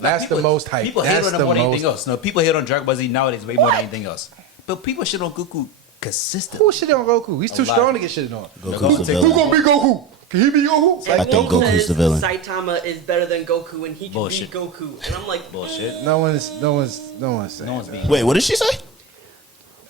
That's the most hyped. People hate on it more than anything else. No, people hate on Dragon Ball Z nowadays way more than anything else. But people shit on Goku consistently. Who shit on Goku? He's too strong to get shitted on. Goku's the Who villain. gonna be Goku? Can he be Goku? I think Goku's the villain. Saitama is better than Goku, and he can Bullshit. beat Goku. And I'm like, bullshit. No one's saying that. Wait, what did she say?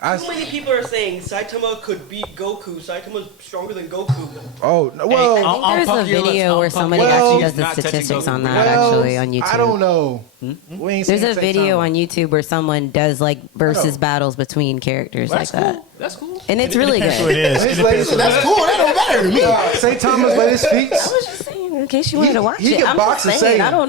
Too many people are saying Saitama could beat Goku. Saitama's stronger than Goku. Oh, no, well, I think there's a video where somebody actually does the statistics on that actually on YouTube. I don't know. There's a video on YouTube where someone does like versus battles between characters like that. That's cool. And it's really good. Who it is. That's cool. That don't matter to me. St. Thomas let his feet. I was just saying in case you wanted to watch he it. can I'm box just a saying. Saiyan. I don't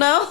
know.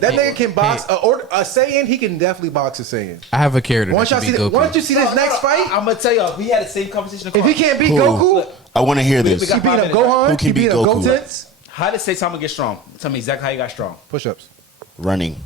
That nigga can box a Saiyan. He can definitely box a Saiyan. I have a character that Once should be Goku. you see this next fight, I'm gonna tell y'all, we had the same conversation. if he can't beat Goku, I want to hear this. he beat up Gohan. Who can He beat beat up Goku? Gotenks. How did Saitama get strong? Tell me exactly how he got strong. Push-ups, Running.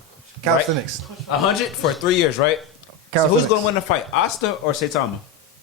calisthenics. 100 for 3 years, right? So Calisthenics. who's gonna win the fight, Asta or Saitama?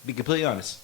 Be completely honest.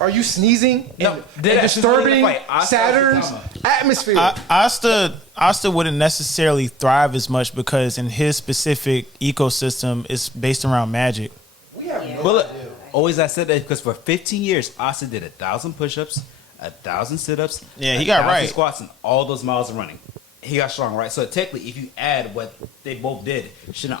Are you sneezing No, and dead ass. Who's gonna win the disturbing fight, Asta or Saturn's Saitama? atmosphere? Asta wouldn't necessarily thrive as much because in his specific ecosystem, it's based around magic. But look, always I said that because for 15 years, Asta did 1,000 push-ups, 1,000 sit-ups. Yeah, he got 1,000 right. squats and all those miles of running. He got strong, right? So technically, if you add what they both did, shouldn't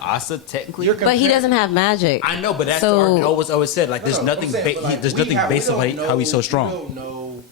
Asta technically? But he doesn't have magic. I know, but that's So- I always said. Like, there's nothing. There's nothing based on how he's so strong. We don't know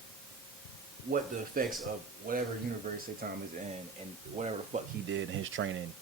what the effects of whatever universe Saitama is in and whatever the fuck he did in his training.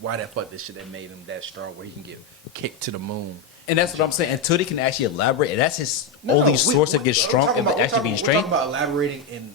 Why that fuck this shit that made him that strong, where he can get kicked to the moon And that's what I'm saying. Until they can actually elaborate, and that's his only source to get strong and actually being strength. We're talking about elaborating in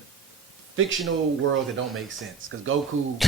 fictional worlds that don't make sense. Because Goku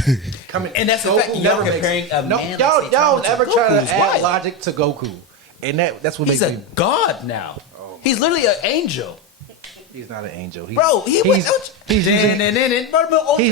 coming, and that's Goku the fact. Y'all comparing a man. Y'all ever try to add logic to Goku, and that's what he's makes a god now. He's literally an angel. He's not an angel. He's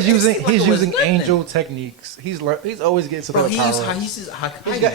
using angel techniques. He's always getting to the power.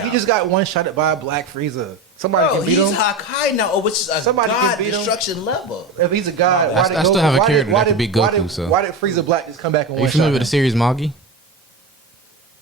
He just got one shot by a Black Frieza. Somebody can beat him. He's Hakai now, which is a god destruction level. If he's a god, I still have a character that could be Goku. So why did Frieza Black just come back and one shot? Are you familiar with the series Magi?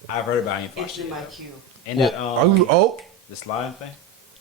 I've heard about it. It's in my queue. And that the slime thing.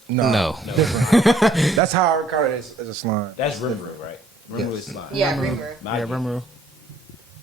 No. Different. That's how I regard it as a slime. That's Rimuru, right? Rimuru is slime. Yeah, Rimuru. Yeah, Rimuru.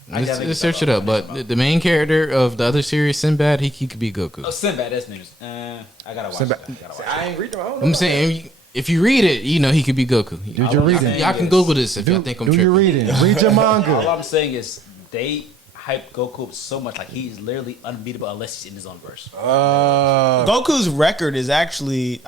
Let's search it up. But the main character of the other series, Sinbad, he could be Goku. Oh, Sinbad, that's names. I gotta watch that. I ain't read them. I'm saying, if you read it, you know he could be Goku. Did you read it? Y'all can Google this if y'all think I'm tripping. Do you read it? Read your manga. All I'm saying is they hype Goku up so much, like he's literally unbeatable unless he's in his own verse. Goku's record is actually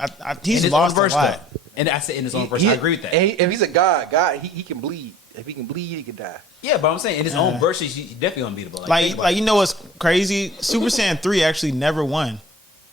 he's lost a lot. And I said in his own verse, I agree with that. If he's a god, he can bleed. If he can bleed, he can die. Yeah, but I'm saying in his own verse, he's definitely unbeatable. Like you know what's crazy? Super Saiyan 3 actually never won.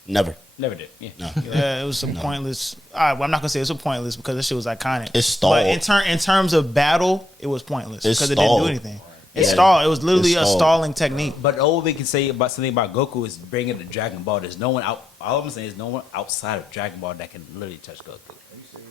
Never did. Yeah, no. Yeah, it was some pointless. Well, I'm not gonna say it was pointless because this shit was iconic. It stalled. But in terms of battle, it was pointless because it didn't do anything. It Yeah. stalled. It was literally a stalling technique. But all we can say about something about Goku is bringing the Dragon Ball. There's no one out. All I'm saying is no one outside of Dragon Ball that can literally touch Goku.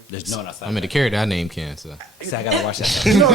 There's no one outside. I mean, the character I named can. So I gotta watch that. You know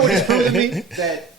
what it's proving me? That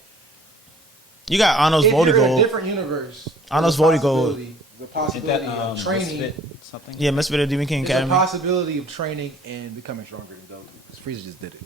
you got Anos if you're in a Vodigold. different universe, Anos Vodigold. The possibility of training. Something. Yeah, Misfit of Demon King There's Academy. a possibility of training and becoming stronger than Goku. Because Frieza just did it.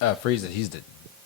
Frieza, he's the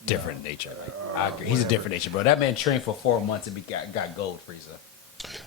different nature. I agree. He's a different nature, bro. That man trained for 4 months and got gold, Frieza.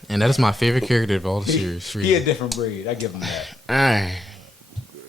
And that is my favorite character of all the series. Frieza. He a different breed. I give him that.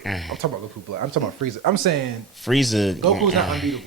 I'm talking about Goku Black. I'm talking about Frieza. I'm saying Frieza. Goku's not unbeatable.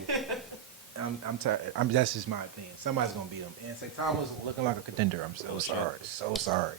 I'm tired. That's just my opinion. Somebody's gonna beat him. And Saitama's looking like a contender. I'm so sorry. So sorry.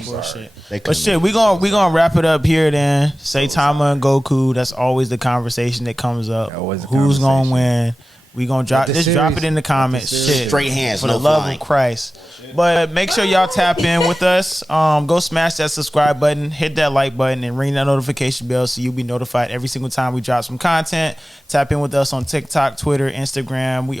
Bullshit. But shit, we gonna wrap it up here then. Saitama and Goku. That's always the conversation that comes up. Who's gonna win? We gonna drop it in the comments. Shit. Straight hands, for no the love flying. of Christ. But make sure y'all tap in with us. Go smash that subscribe button, hit that like button, and ring that notification bell so you'll be notified every single time we drop some content. Tap in with us on TikTok, Twitter, Instagram. We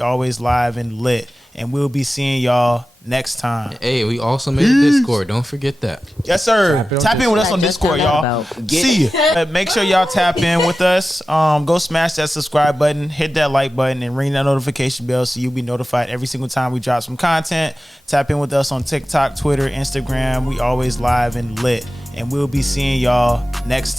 always live and lit. And we'll be seeing y'all next time. Hey, we also made a Discord. Don't forget that. Yes, sir. Tap in with us on Discord, y'all. See you. Make sure y'all tap in with us. Go smash that subscribe button, hit that like button, and ring that notification bell so you'll be notified every single time we drop some content. Tap in with us on TikTok, Twitter, Instagram. We always live and lit. And we'll be seeing y'all next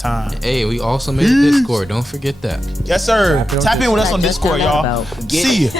time. Hey, we also made a Discord. Don't forget that. Yes, sir. Tap in with us on Discord, y'all. See you.